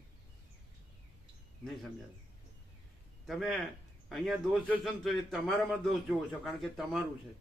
નહીં સમજાતું. તમે અહીંયા દોષ જોશો ને તો એ તમારામાં દોષ જોવો છો, કારણ કે તમારું છે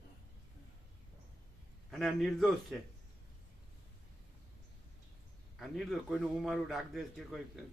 અને આ નિર્દોષ છે. આ નિર્દોષ, કોઈનું હું મારું રાગદ્વેષ કે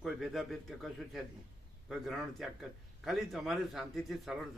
કોઈ ભેદાભેદ કે કશું છે જ નહીં. કોઈ ગ્રહણ ત્યાગ કર. ખાલી તમારે શાંતિથી સરળ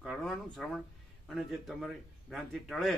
કરવાનું શ્રવણ, અને જે તમારી ભ્રાંતિ ટળે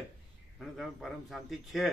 અને તમે પરમ શાંતિ છે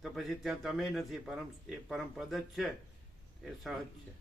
તો પછી ત્યાં તમે નથી, એ પરમ પદ જ છે. એ સહજ છે.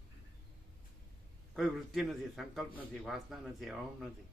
કોઈ વૃત્તિ નથી, સંકલ્પ નથી, વાસના નથી, અહમ નથી.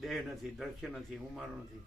દેહ નથી, દ્રશ્ય નથી, હું મારું નથી,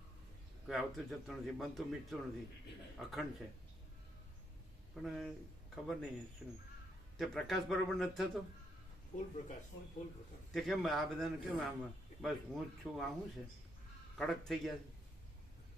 કોઈ આવતું જતું નથી, બનતું મીઠતું નથી, અખંડ છે. પણ ખબર નહીં શું તે પ્રકાશ બરોબર નથી થતો. ફૂલ પ્રકાશ ફૂલ પ્રકાશ. તે કેમ આ બધાને કેમ આમ બસ હું જ છું, આ શું છે, કડક થઈ ગયા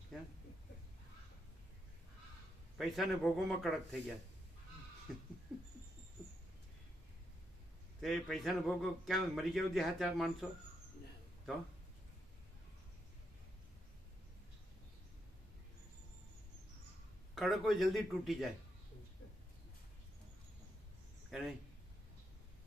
છે. હે? પૈસાને ભોગોમાં કડક થઈ ગયા છે. તે પૈસાનો ભોગો ક્યાં મરી ગયા સુધી હાથ માણસો તો કડક હોય જલ્દી તૂટી જાય એને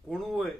કૂણું હોય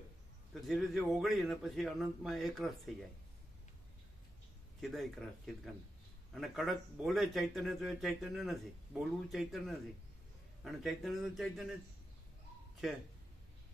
તો ધીરે ધીરે ઓગળી અને પછી અનંતમાં એક રસ થઈ જાય, ચિદાયિક રસ, ચિદગંધ. અને કડક બોલે ચૈતન્ય તો એ ચૈતન્ય નથી, બોલવું ચૈતન્ય નથી. અને ચૈતન્ય તો ચૈતન્ય છે,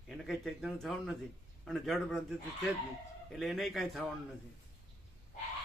એને કંઈ ચૈતન્ય થવાનું નથી. અને જડ ભ્રાંતિ તો છે જ નહીં, એટલે એને કાંઈ થવાનું નથી.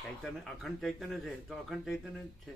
ચૈતન્ય અખંડ ચૈતન્ય છે તો અખંડ ચૈતન્ય જ છે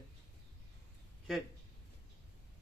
જ.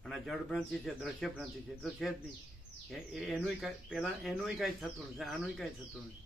અને જડ ભ્રાંતિ છે, દ્રશ્ય ભ્રાંતિ છે તો છે જ નહીં. એનું કાંઈ પહેલાં એનું કાંઈ થતું નથી, આનું કાંઈ થતું નથી.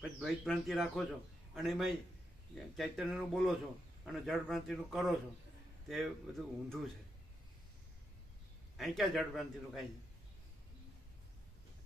પછી દ્વૈત ભ્રાંતિ રાખો છો અને એમાં ચૈતન્યનું બોલો છો અને જડ ભ્રાંતિનું કરો છો, તે બધું ઊંધું છે. અહીં ક્યાં જડ ભ્રાંતિનું કાંઈ છે?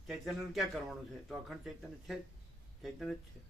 ચૈતન્યનું ક્યાં કરવાનું છે? તો અખંડ ચૈતન્ય છે જ, ચૈતન્ય જ છે.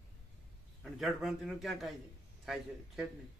અને જડ ભ્રાંતિનું ક્યાં કાંઈ થાય છે? છે જ નહીં.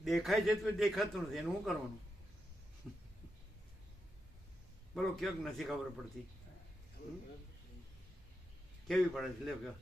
દેખાય છે તો દેખાતું નથી, એનું શું કરવાનું? બોલો, ક્યાંક નથી ખબર પડતી. કેવી પડે છે? લે કયો.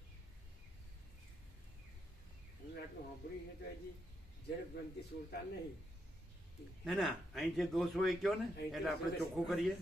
ના ના, અહીં જે દોષ હોય કયો ને, એટલે આપણે ચોખ્ખું કરીએ.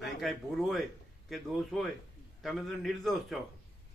અહીં કાંઈ ભૂલ હોય કે દોષ હોય, તમે તો નિર્દોષ છો,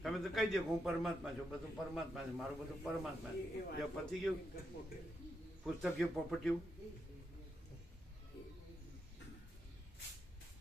તમે તો કહી દો હું પરમાત્મા છું, બધું પરમાત્મા છે, મારું બધું પરમાત્મા છે. જો પતી ગયું, પુસ્તક ગયું, પોપટ્યું.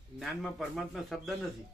જ્ઞાનમાં પરમાત્મા શબ્દ નથી,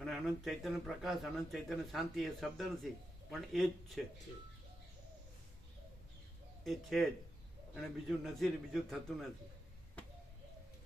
અને અનંત ચૈતન્ય પ્રકાશ, અનંત ચૈતન્ય શાંતિ એ શબ્દ નથી, પણ એ જ છે. એ છે જ, અને બીજું નથી, બીજું થતું નથી.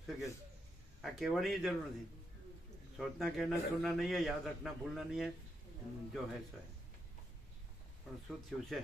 શું કે આ કહેવાની જરૂર નથી. સોચના કહેના સુનના નહીં હે, યાદ રખના ભૂલના નહીં હે, જો હે સો હે. પણ શું થયું છે?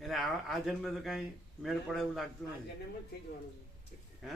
એટલે આ જન્મે તો કાંઈ મેળ પડે એવું લાગતું નથી. હે?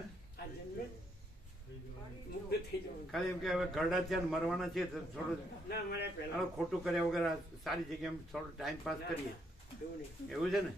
ખાલી એમ કે હવે ઘરડા છે ને મરવાના છે તો થોડું ખોટું કર્યા વગર સારી જગ્યાએ થોડો ટાઈમ પાસ કરીએ, એવું છે ને?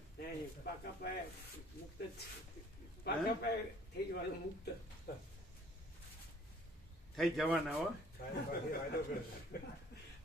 થઈ જવાના હો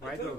વાયદો.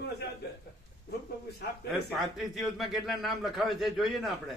35 દિવસમાં કેટલા નામ લખાવે છે જોઈએ ને આપણે.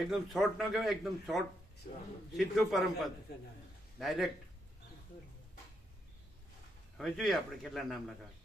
એકદમ શોર્ટ ન કહેવાય, એકદમ શોર્ટ, સીધું પરમપદ ડાયરેક્ટ. હવે જોઈએ આપણે કેટલા નામ લખાવે.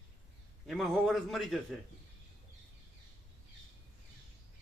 એમાં 100 વર્ષ મરી જશે.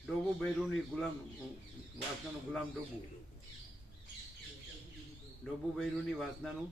ડોબુ બૈરુની ગુલામ વાસનાનું ગુલામ ડોબુ, ડોબુ બૈરુની વાસનાનું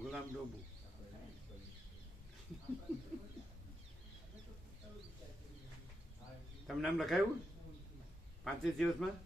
ગુલામ ડોબુ. તમે નામ લખાયું 35 દિવસમાં?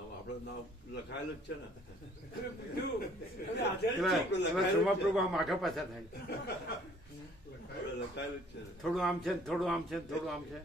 આપણું નામ લખાયેલું જ છે ને. પ્રભુ આમ આગા પાછા થાય, લખાયેલું જ છે. થોડું આમ છે, થોડું આમ છે, થોડું આમ છે.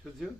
શું થયું?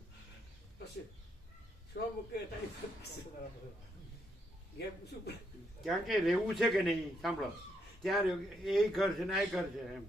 ક્યાં કે રહેવું છે કે નહીં? સાંભળો, ત્યાં એ ઘર છે ને આ ઘર છે એમ.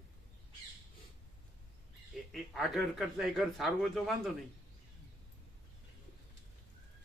આ ઘર કરતા એ ઘર સારું હોય તો વાંધો નહીં.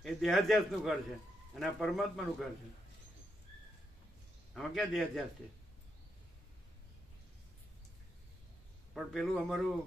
એ દેહાધ્યાસનું ઘર છે અને આ પરમાત્માનું ઘર છે. આમાં ક્યાં દેહાધ્યાસ છે? પણ પેલું અમારું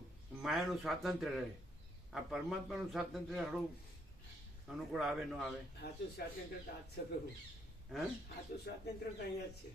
માયાનું સ્વાતંત્ર્ય રહે, આ પરમાત્માનું સ્વાતંત્ર્ય હળું અનુકૂળ આવે ન આવે. સાચું સ્વાતંત્ર્ય તો આજ છે પ્રભુ. હે? સાચું સ્વાતંત્ર્ય તો અહીંયા જ છે.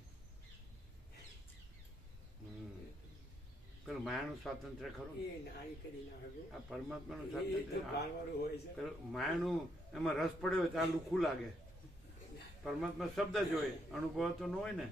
પેલું માયાનું સ્વાતંત્ર્ય ખરું, એ નારી કરી ના હોય. આ પરમાત્માનું એ તો સ્વાતંત્ર્ય. બાળવાળું હોય છે. પેલું માયાનું એમાં રસ પડ્યો હોય તો આ લુખું લાગે. પરમાત્મા શબ્દ જ હોય, અનુભવ તો ન હોય ને.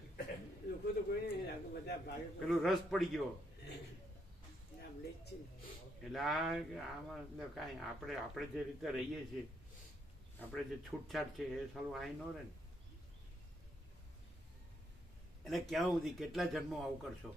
લોકો તો કોઈ નહીં લાગે, બધા ભાઈઓ પેલું રસ પડી ગયો નામ લે જ છે ને. એટલે આમાં એટલે કાંઈ આપણે જે રીતે રહીએ છીએ, આપણે જે છૂટછાટ છે એ સાલું આઈ ન રહે ને. એને ક્યાં સુધી કેટલા જન્મો આવું કરશો?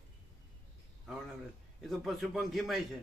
આવવાના એ તો પશુ પંખીમાંય છે.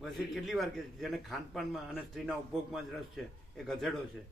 વસીત કેટલી વાર કે જેને ખાનપાનમાં અને સ્ત્રીના ઉપભોગમાં જ રસ છે એ ગધેડો છે,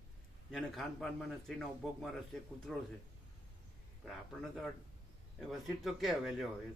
જેને ખાનપાનમાં અને સ્ત્રીના ઉપભોગમાં રસ છે એ કૂતરો છે. પણ આપણને તો એ વસીત તો કે હવે લ્યો એ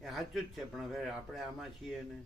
સાચું જ છે, પણ હવે આપણે આમાં છીએ ને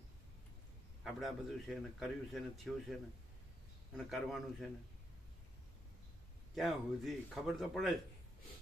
આપણે આ બધું છે ને કર્યું છે ને થયું છે ને અને કરવાનું છે ને ક્યાં સુધી ખબર તો પડે જ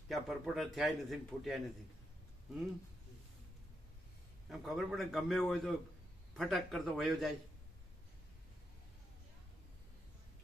કે આ પરપોટા થયા નથી ને ફૂટ્યા નથી. એમ ખબર પડે ગમે એવું હોય તો ફટાક કરતો વયો જાય.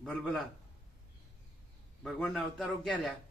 ભલભલા ભગવાનના અવતારો ક્યાં રહ્યા?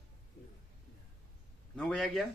ન વયા ગયા?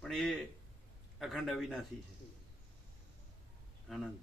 પણ એ અખંડ અવિનાશી છે, આનંદ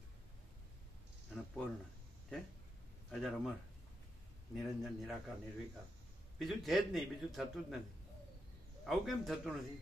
અને પૂર્ણ છે, અજર અમર, નિરંજન, નિરાકાર, નિર્વિકાર. બીજું છે જ નહીં, બીજું થતું જ નથી. આવું કેમ થતું નથી?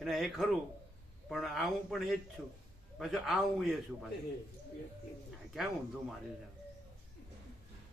એને એ ખરું, પણ આ હું પણ એ જ છું, પાછું આ હું એ છું પાછું. ક્યાં ઊંધું મારે છે?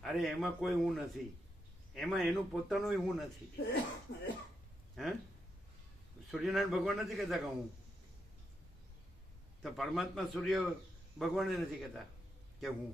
અરે એમાં કોઈ હું નથી, એમાં એનું પોતાનું હું નથી. હે સૂર્યનારાયણ ભગવાન નથી કહેતા કે હું, તો પરમાત્મા સૂર્ય ભગવાન નથી કહેતા કે હું.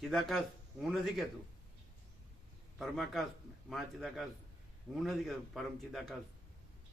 ચિદાકાશ હું નથી કહેતું, પરમાકાશ મહાચિદાકાશ હું નથી કહેતું, પરમ ચિદાકાશ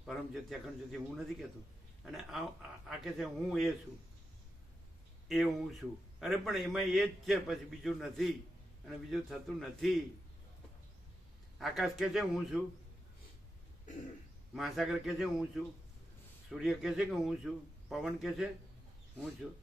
પરમ જ્યોતિ અખંડ જ્યોતિ હું નથી કહેતું. અને આ કહે છે હું એ છું, એ હું છું. અરે પણ એમાં એ જ છે, પછી બીજું નથી અને બીજું થતું નથી. આકાશ કહે છે હું છું, મહાસાગર કહે છે હું છું, સૂર્ય કહે છે કે હું છું, પવન કહે છે હું છું,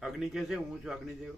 અગ્નિ કહે છે હું છું, અગ્નિદેવ,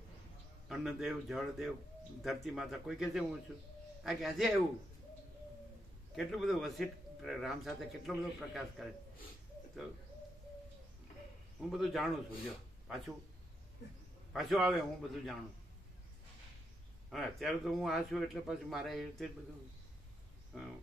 અન્નદેવ, જળદેવ, ધરતી માતા કોઈ કહે છે હું છું. આ ક્યાંથી આવ્યું? કેટલું બધું વસીત રામ સાથે કેટલો બધો પ્રકાશ કરે. તો હું બધું જાણું છું. જો પાછું આવે, હું બધું જાણું. હા અત્યારે તો હું આ છું એટલે પાછું મારે એ રીતે જ બધું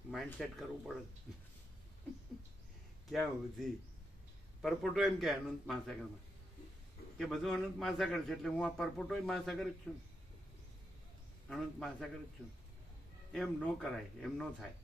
માઇન્ડ સેટ કરવું પડે. ક્યાં સુધી પરપોટો એમ કે અનંત મહાસાગરમાં કે બધું અનંત મહાસાગર છે, એટલે હું આ પરપોટો મહાસાગર જ છું, અનંત મહાસાગર જ છું. એમ ન કરાય, એમ ન થાય.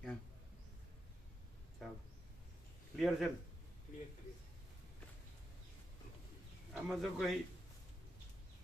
ક્યાં ચાલો ક્લિયર છે ને? આમાં તો કોઈ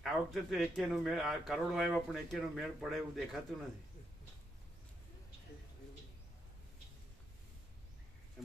આ વખતે તો એકેનો મેળ, આ કરોડો આવ્યા પણ એકેનો મેળ પડે એવું દેખાતું નથી.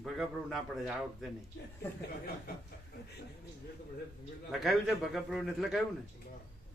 ભગાપ્રભુ ના પડે છે આ વખતે નહીં. લખાયું છે ભગાપ્રભુ નથી લખાયું ને?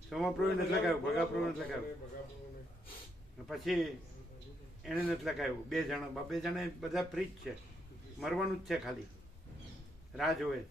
સોમાપ્રભુ નથી લખાયું, ભગાપ્રભુ નથી લખાયું. પછી એને નથી લખાયું. બે જણા બધા ફ્રી જ છે, મરવાનું જ છે, ખાલી રાહ જોવે.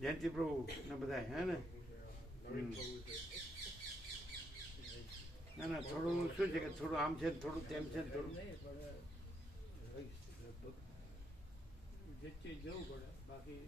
જયંતિ પ્રભુ ને બધા હે ને. ના ના થોડું શું છે કે થોડું આમ છે, થોડું તેમ છે, થોડું જવું પડે. બાકી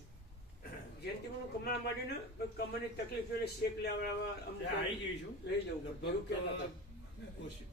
જયંતિમાં કમળા માંડીને કમરની તકલીફ એટલે શેક લેવડાવવા અમને આવી જઈશું, લઈ જવું પડે. એવું કહેતા હતા.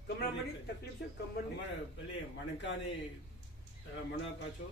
કમળા માંડી તકલીફ છે કમરની. અમારે પેલે મણકાની મણા પાછો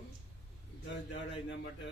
10 દાડા એના માટે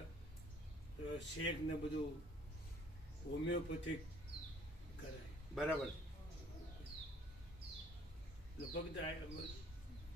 શેક ને બધું હોમિયોપેથિક કરાય. બરાબર. લગભગ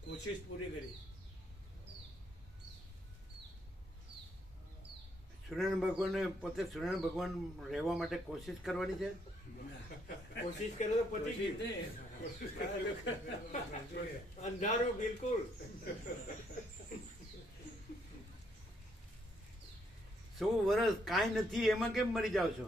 કોશિશ પૂરી કરી. સૂર્યનારાયણ ભગવાનને પોતે સૂર્યનારાયણ ભગવાન રહેવા માટે કોશિશ કરવાની છે. કોશિશ કરો તો પતી ગઈ. અંધારો બિલકુલ. સો વર્ષ કાંઈ નથી એમાં કેમ મરી જાવ છો?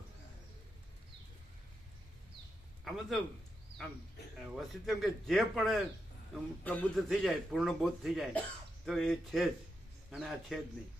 આમાં તો આમ વસ્તુ એમ કે જે પણ પ્રબુદ્ધ થઈ જાય, પૂર્ણ બોધ થઈ જાય તો એ છે જ, અને આ છે જ નહીં.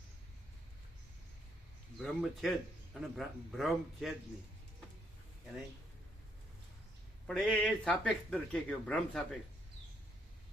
બ્રહ્મ છે જ અને ભ્રમ છે જ નહીં, કે નહીં? પણ એ સાપેક્ષ દ્રષ્ટિએ ગયો, ભ્રમ સાપેક્ષ.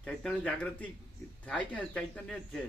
ચૈતન્ય જાગૃતિ થાય કે ચૈતન્ય જ છે.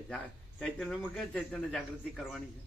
ચૈતન્યમાં ક્યાં ચૈતન્ય જાગૃતિ કરવાની છે?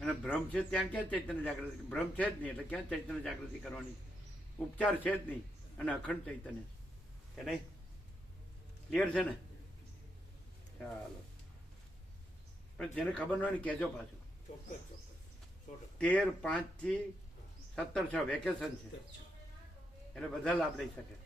અને ભ્રમ છે ત્યાં ક્યાં ચૈતન્ય જાગૃતિ? ભ્રમ છે જ નહીં એટલે ક્યાં ચૈતન્ય જાગૃતિ કરવાની? ઉપચાર છે જ નહીં અને અખંડ ચૈતન્ય છે, કે નહીં? ક્લિયર છે ને? ચાલો. પણ જેને ખબર ન હોય ને કહેજો પાછું. 13/5 થી 17/6 વેકેશન છે. એટલે બધા લાભ લઈ શકે.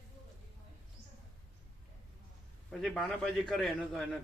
પછી બાણાબાજી કરે એને તો એને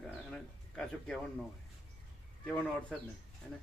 કાશું કહેવાનું ન હોય, કહેવાનો અર્થ જ નહીં એને.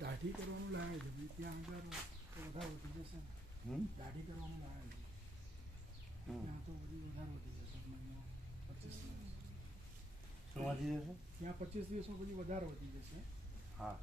દાઢી કરવાનું લાવે છે ભાઈ, ત્યાં આગળ તો વધારે વધી જશે ને. દાઢી કરવાનું લાવે છે ત્યાં તો બધી વધારે વધી જશે 25 દિવસ. શું વાંચી જશે? ત્યાં 25 દિવસમાં બધી વધારે વધી જશે. હા,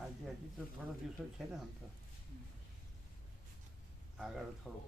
આજે હજી તો થોડો દિવસો છે ને. આમ તો આગળ થોડું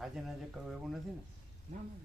આજે ને આજે કરવું એવું નથી ને. ના ના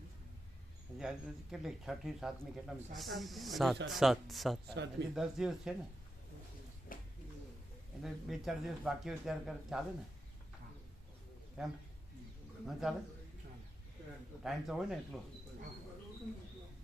હજી આજે કેટલી 6 થી 7મી કેટલા સાતમી. 10 દિવસ છે ને, એટલે 2-4 દિવસ બાકી હોય ત્યારે કરે ચાલે ને? કેમ ન ચાલે? ટાઈમ તો હોય ને એટલો.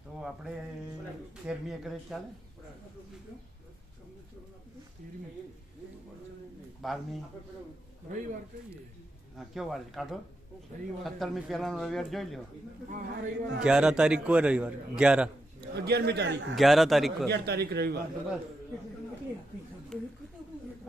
તો આપણે 13મીએ કરીએ ચાલે? 12મી રવિવાર કહીએ. હા, કયો વાર છે કાઢો? 17મી પહેલાનો રવિવાર જોઈ લ્યો. 11 तारीख को रविवार 11 11મી તારીખ 11 तारीख को 11 તારીખ રવિવાર. તો બસ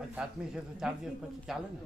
આ 7મી છે તો 4 દિવસ પછી ચાલે ને?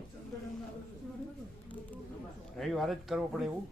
રવિવારે જ કરવો પડે એવું?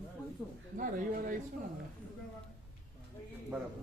ના રવિવાર આવીશું ને. બરાબર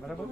બરાબર.